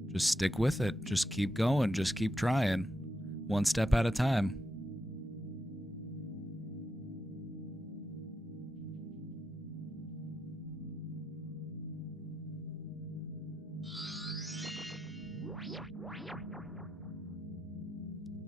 Just stick with it. Just keep going. Just keep trying. One step at a time.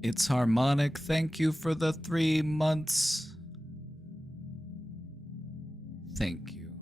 It's Harmonic. Thank you for the 3 months. Thank you.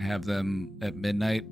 I have them at midnight.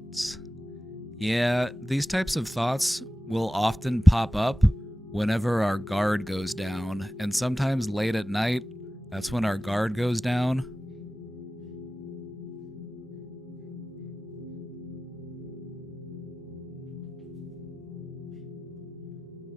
Yeah, these types of thoughts will often pop up whenever our guard goes down, and sometimes late at night, that's when our guard goes down.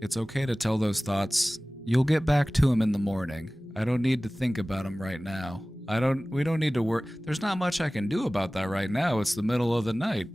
It's okay to tell those thoughts, you'll get back to them in the morning. I don't need to think about them right now. We don't need to worry. There's not much I can do about that right now. It's the middle of the night.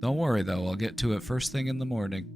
Don't worry though, I'll get to it first thing in the morning.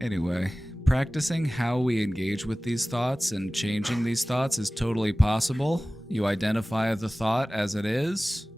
Anyway, practicing how we engage with these thoughts and changing these thoughts is totally possible. You identify the thought as it is.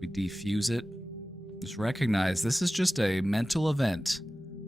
We defuse it. Just recognize this is just a mental event.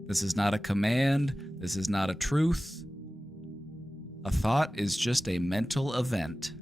This is not a command. This is not a truth. A thought is just a mental event.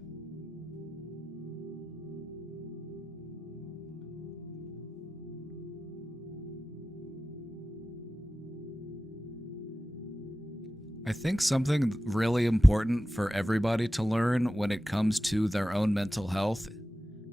I think something really important for everybody to learn when it comes to their own mental health,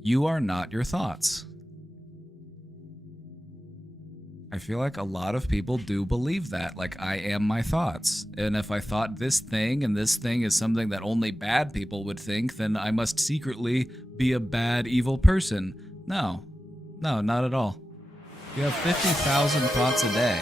you are not your thoughts. I feel like a lot of people do believe that, like I am my thoughts. And if I thought this thing and this thing is something that only bad people would think, then I must secretly be a bad, evil person. No, not at all. You have 50,000 thoughts a day.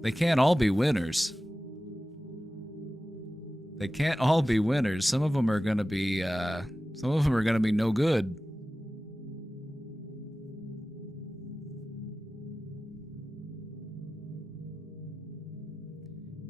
They can't all be winners. They can't all be winners. Some of them are gonna be no good.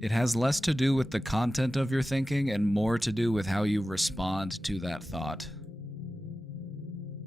It has less to do with the content of your thinking and more to do with how you respond to that thought.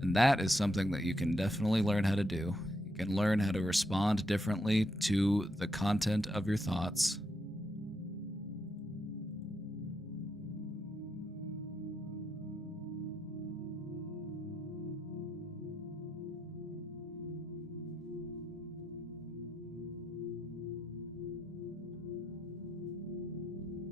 And that is something that you can definitely learn how to do. You can learn how to respond differently to the content of your thoughts.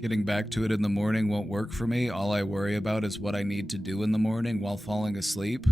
Getting back to it in the morning won't work for me. All I worry about is what I need to do in the morning while falling asleep.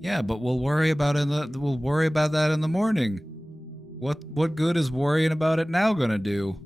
Yeah, but we'll worry about that in the morning. What good is worrying about it now gonna do?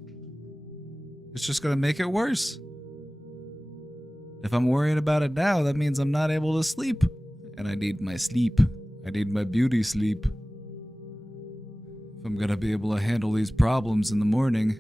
It's just gonna make it worse. If I'm worrying about it now, that means I'm not able to sleep. And I need my sleep. I need my beauty sleep. If I'm gonna be able to handle these problems in the morning,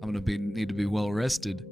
I'm gonna need to be well rested.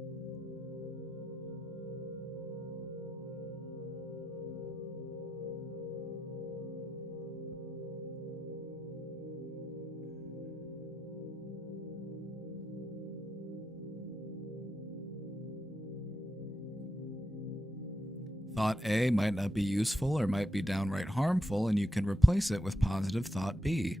Thought A might not be useful or might be downright harmful, and you can replace it with positive thought B.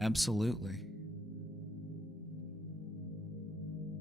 Absolutely.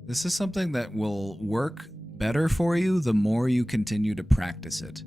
This is something that will work better for you the more you continue to practice it.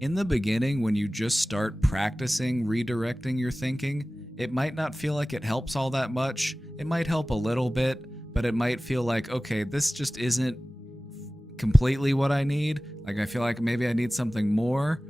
In the beginning, when you just start practicing redirecting your thinking, it might not feel like it helps all that much. It might help a little bit, but it might feel like, okay, this just isn't completely what I need. Like, I feel like maybe I need something more.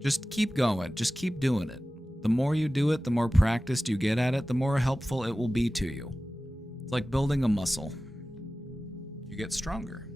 Just keep going. Just keep doing it. The more you do it, the more practiced you get at it, the more helpful it will be to you. It's like building a muscle. You get stronger.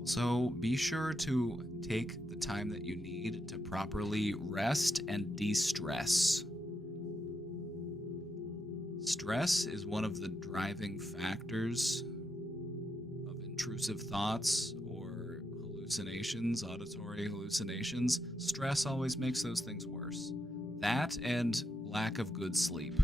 Also, be sure to take the time that you need to properly rest and de-stress. Stress is one of the driving factors of intrusive thoughts or hallucinations, auditory hallucinations. Stress always makes those things worse. That and lack of good sleep.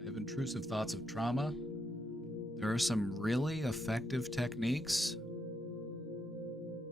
I have intrusive thoughts of trauma. There are some really effective techniques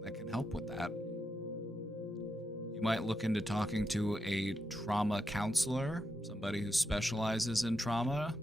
that can help with that. You might look into talking to a trauma counselor, somebody who specializes in trauma.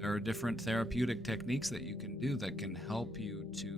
There are different therapeutic techniques that you can do that can help you to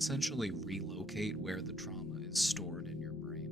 essentially relocate where the trauma is stored in your brain.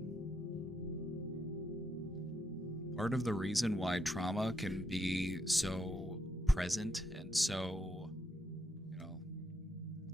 Part of the reason why trauma can be so present and so,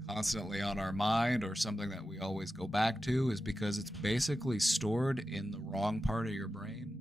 constantly on our mind, or something that we always go back to, is because it's basically stored in the wrong part of your brain.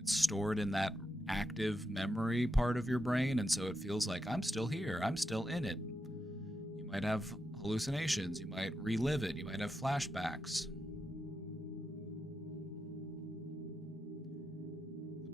It's stored in that active memory part of your brain, and so it feels like I'm still here, I'm still in it. You might have hallucinations, you might relive it, you might have flashbacks.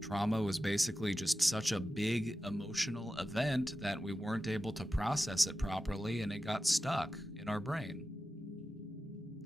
Trauma was basically just such a big emotional event that we weren't able to process it properly, and it got stuck in our brain.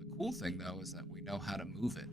The cool thing, though, is that we know how to move it.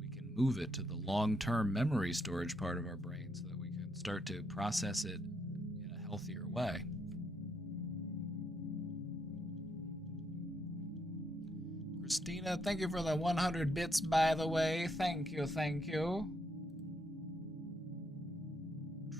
We can move it to the long-term memory storage part of our brain so that we can start to process it in a healthier way. Christina, thank you for the 100 bits, by the way. Thank you, thank you.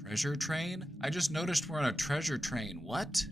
Treasure train? I just noticed we're on a treasure train. What?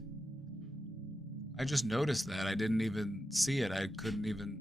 I just noticed that. I didn't even see it. I couldn't even...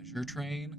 Treasure train?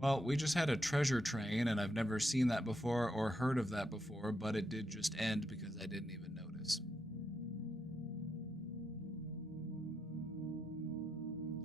Well, we just had a treasure train, and I've never seen that before or heard of that before, but it did just end because I didn't even notice.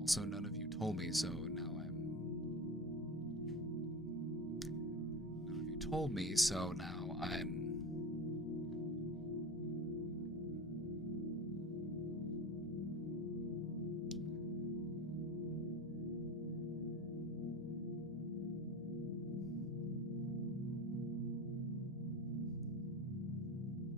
Also, none of you told me, so now I'm... None of you told me, so now I'm...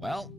Well.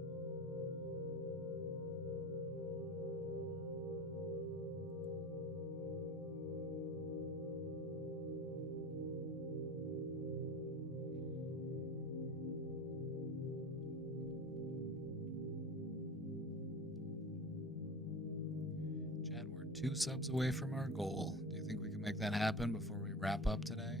Chad, we're 2 subs away from our goal. Do you think we can make that happen before we wrap up today?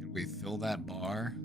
Can we fill that bar?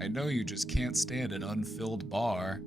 I know you just can't stand an unfilled bar.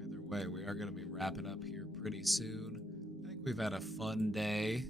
Either way, we are going to be wrapping up here pretty soon. I think we've had a fun day.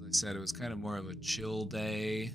As I said, it was kind of more of a chill day.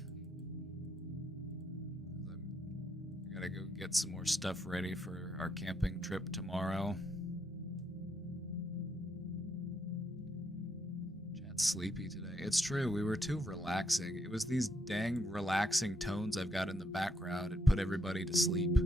I gotta go get some more stuff ready for our camping trip tomorrow. Chad's sleepy today. It's true, we were too relaxing. It was these dang relaxing tones I've got in the background. It put everybody to sleep.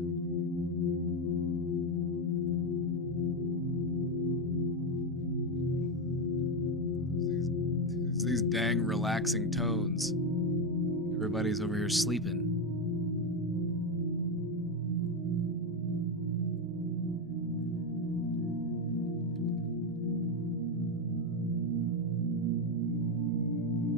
These dang relaxing tones. Everybody's over here sleeping.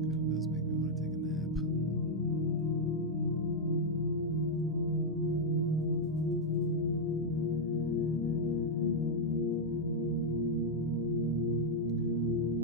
Kinda does make me want to take a nap.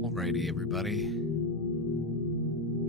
Alrighty, everybody.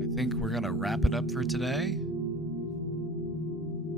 I think we're gonna wrap it up for today.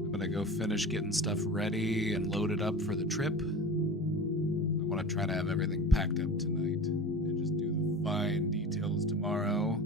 I'm gonna go finish getting stuff ready and loaded up for the trip. I want to not try to have everything packed up tonight and just do the fine details tomorrow.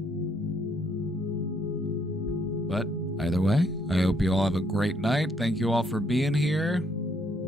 But either way, I hope you all have a great night. Thank you all for being here.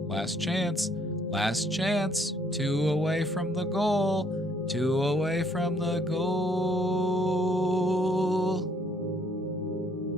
Last chance. Last chance. 2 away from the goal. 2 away from the goal.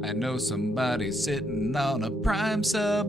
I know somebody's sitting on a Prime sub.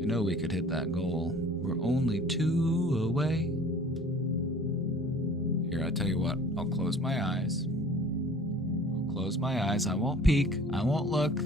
I know we could hit that goal. We're only 2 away. Here, I tell you what. I'll close my eyes. Close my eyes. I won't peek. I won't look.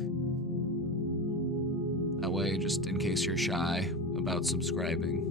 That way, just in case you're shy about subscribing,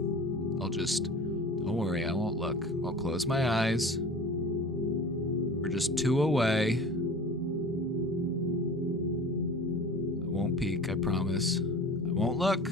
don't worry, I won't look. I'll close my eyes. We're just 2 away. I won't peek, I promise. I won't look.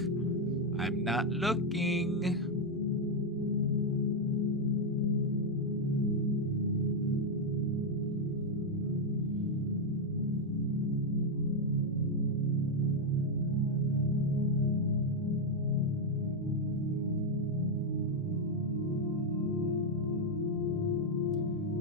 I'm not looking.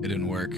It didn't work.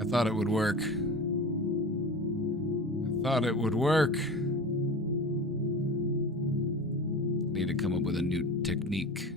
I thought it would work. I thought it would work. Need to come up with a new technique.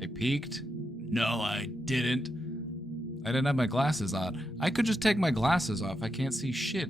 I peeked? No, I didn't. I didn't have my glasses on. I could just take my glasses off. I can't see shit.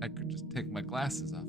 I could just take my glasses off.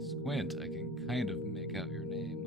Squint, I can kind of make out your name.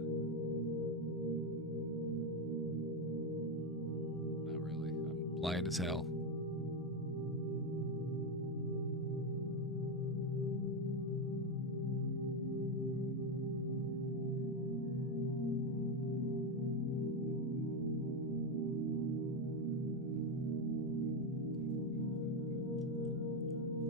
Not really. I'm blind as hell.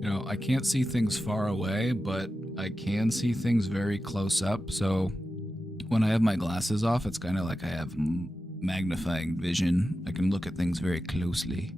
You know, I can't see things far away, but I can see things very close up. So when I have my glasses off, it's kind of like I have magnifying vision. I can look at things very closely.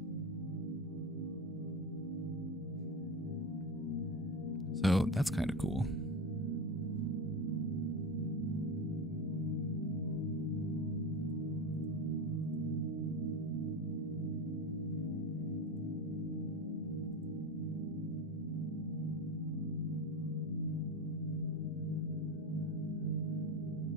So that's kind of cool.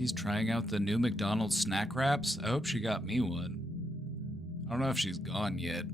Casey's trying out the new McDonald's snack wraps. I hope she got me one. I don't know if she's gone yet.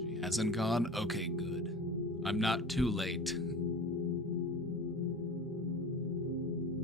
She hasn't gone? Okay, good. I'm not too late.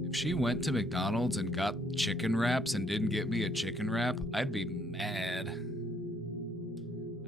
If she went to McDonald's and got chicken wraps and didn't get me a chicken wrap, I'd be mad.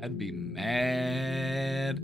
I'd be mad.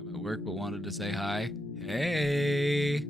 I'm at work but wanted to say hi. Hey!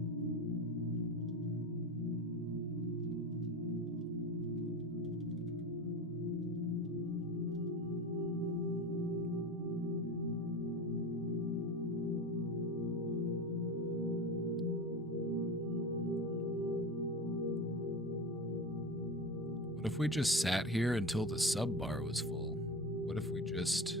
What if we just sat here until the sub bar was full? What if we just...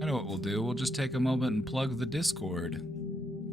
I know what we'll do. We'll just take a moment and plug the Discord.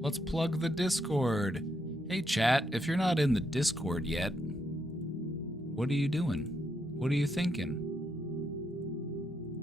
Let's plug the Discord. Hey chat, if you're not in the Discord yet, what are you doing? What are you thinking?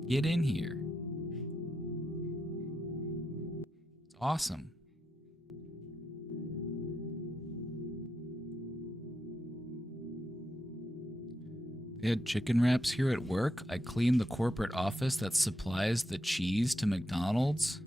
Get in here. It's awesome. They had chicken wraps here at work. I cleaned the corporate office that supplies the cheese to McDonald's.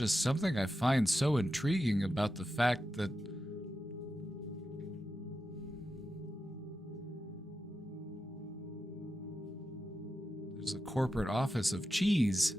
just something I find so intriguing about the fact that there's a corporate office of cheese.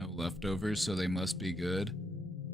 No leftovers, so they must be good.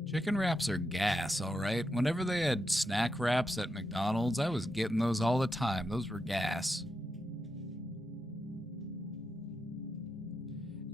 Chicken wraps are gas, alright? Whenever they had snack wraps at McDonald's, I was getting those all the time. Those were gas.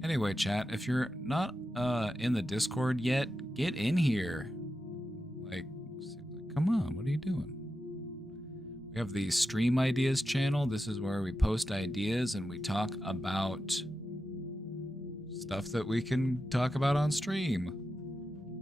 Anyway, chat, if you're not in the Discord yet, get in here. Like, come on, what are you doing? We have the Stream Ideas channel. This is where we post ideas and we talk about stuff that we can talk about on stream.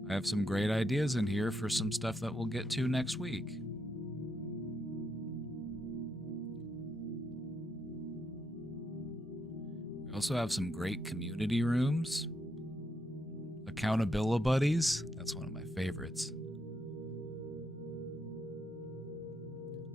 I have some great ideas in here for some stuff that we'll get to next week. We also have some great community rooms. Accountability Buddies, that's one of my favorites.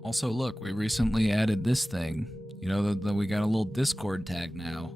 Also, look, we recently added this thing. You know, that we got a little Discord tag now.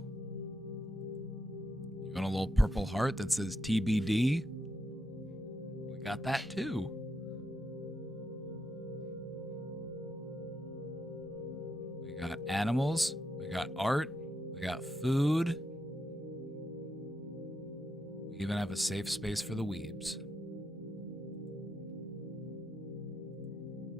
You want a little purple heart that says TBD? We got that too. We got animals, we got art, we got food. We even have a safe space for the weebs.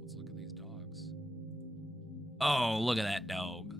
Let's look at these dogs. Oh, look at that dog.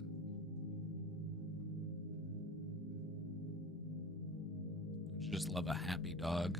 Don't you just love a happy dog?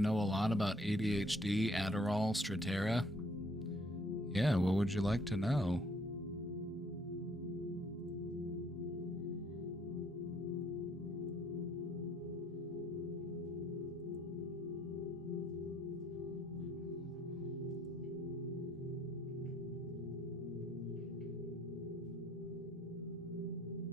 Know a lot about ADHD, Adderall, Strattera? Yeah, what would you like to know?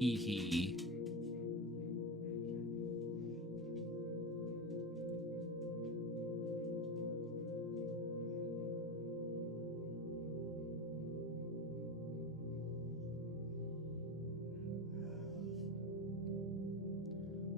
Hee hee.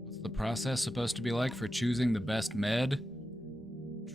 What's the process supposed to be like for choosing the best med?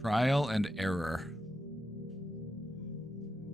Trial and error.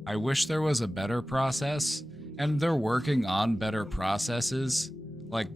I wish there was a better process. And they're working on better processes, like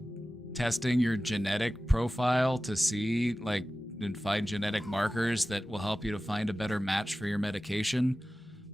testing your genetic profile to see, like, and find genetic markers that will help you to find a better match for your medication.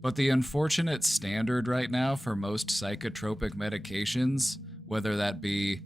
But the unfortunate standard right now for most psychotropic medications, whether that be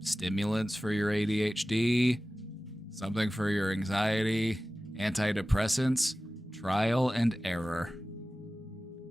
stimulants for your ADHD, something for your anxiety, antidepressants, trial and error.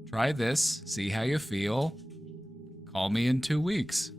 Try this, see how you feel. Call me in 2 weeks.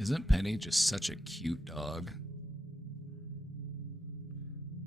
Isn't Penny just such a cute dog?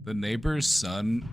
The neighbor's son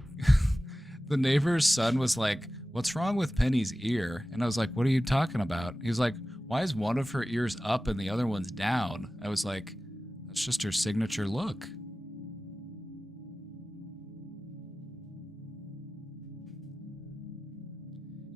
the neighbor's son was like, "What's wrong with Penny's ear?" And I was like, "What are you talking about?" He was like, "Why is one of her ears up and the other one's down?" I was like, "That's just her signature look."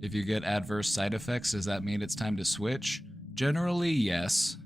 If you get adverse side effects, does that mean it's time to switch? Generally, yes.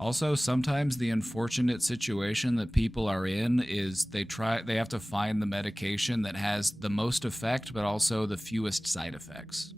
Also, sometimes the unfortunate situation that people are in is they have to find the medication that has the most effect but also the fewest side effects.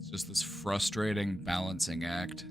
It's just this frustrating balancing act.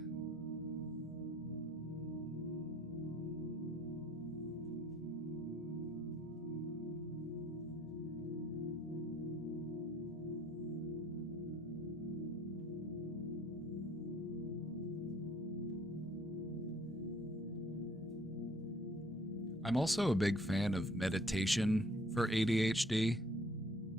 I'm also a big fan of meditation for ADHD.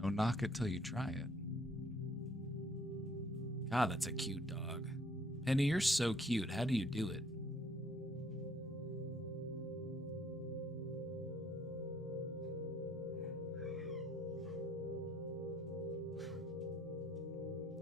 Don't knock it till you try it. God, that's a cute dog. Penny, you're so cute. How do you do it?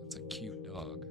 That's a cute dog.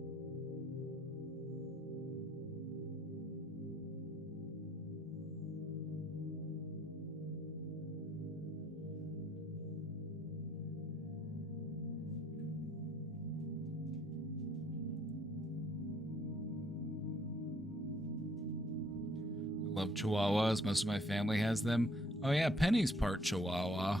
I love Chihuahuas. Most of my family has them. Oh yeah, Penny's part Chihuahua.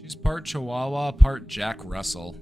She's part Chihuahua, part Jack Russell.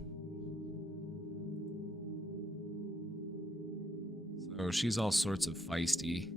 So she's all sorts of feisty.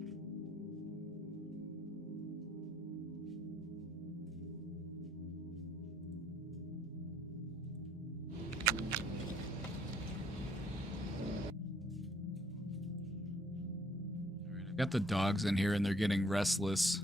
I've got the dogs in here and they're getting restless.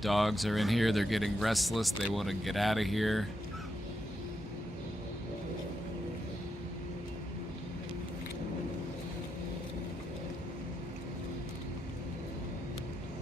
Dogs are in here, they're getting restless, they want to get out of here.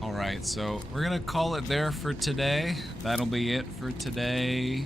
Alright, so we're gonna call it there for today. That'll be it for today.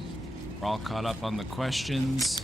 We're all caught up on the questions.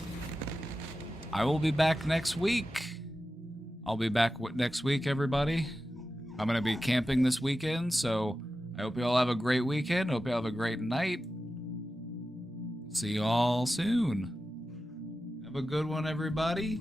I will be back next week. I'll be back next week, everybody. I'm going to be camping this weekend, so I hope you all have a great weekend. Hope you all have a great night. See you all soon. Have a good one, everybody.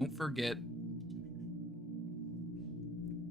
And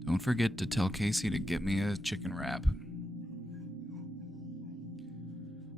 don't forget to tell Casey to get me a chicken wrap.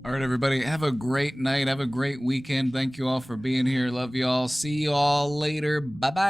All right, everybody, have a great night. Have a great weekend. Thank you all for being here. Love you all. See you all later. Bye-bye.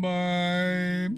Bye.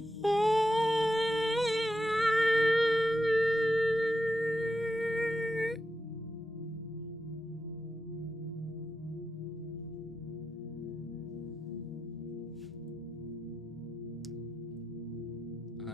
I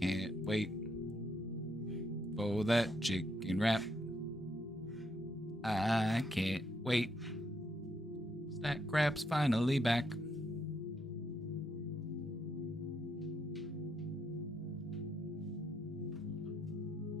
can't wait for that chicken wrap. I can't wait. Snack Crab's finally back.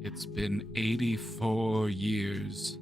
It's been 84 years.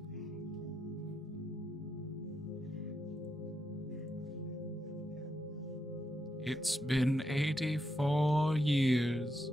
It's been 84 years.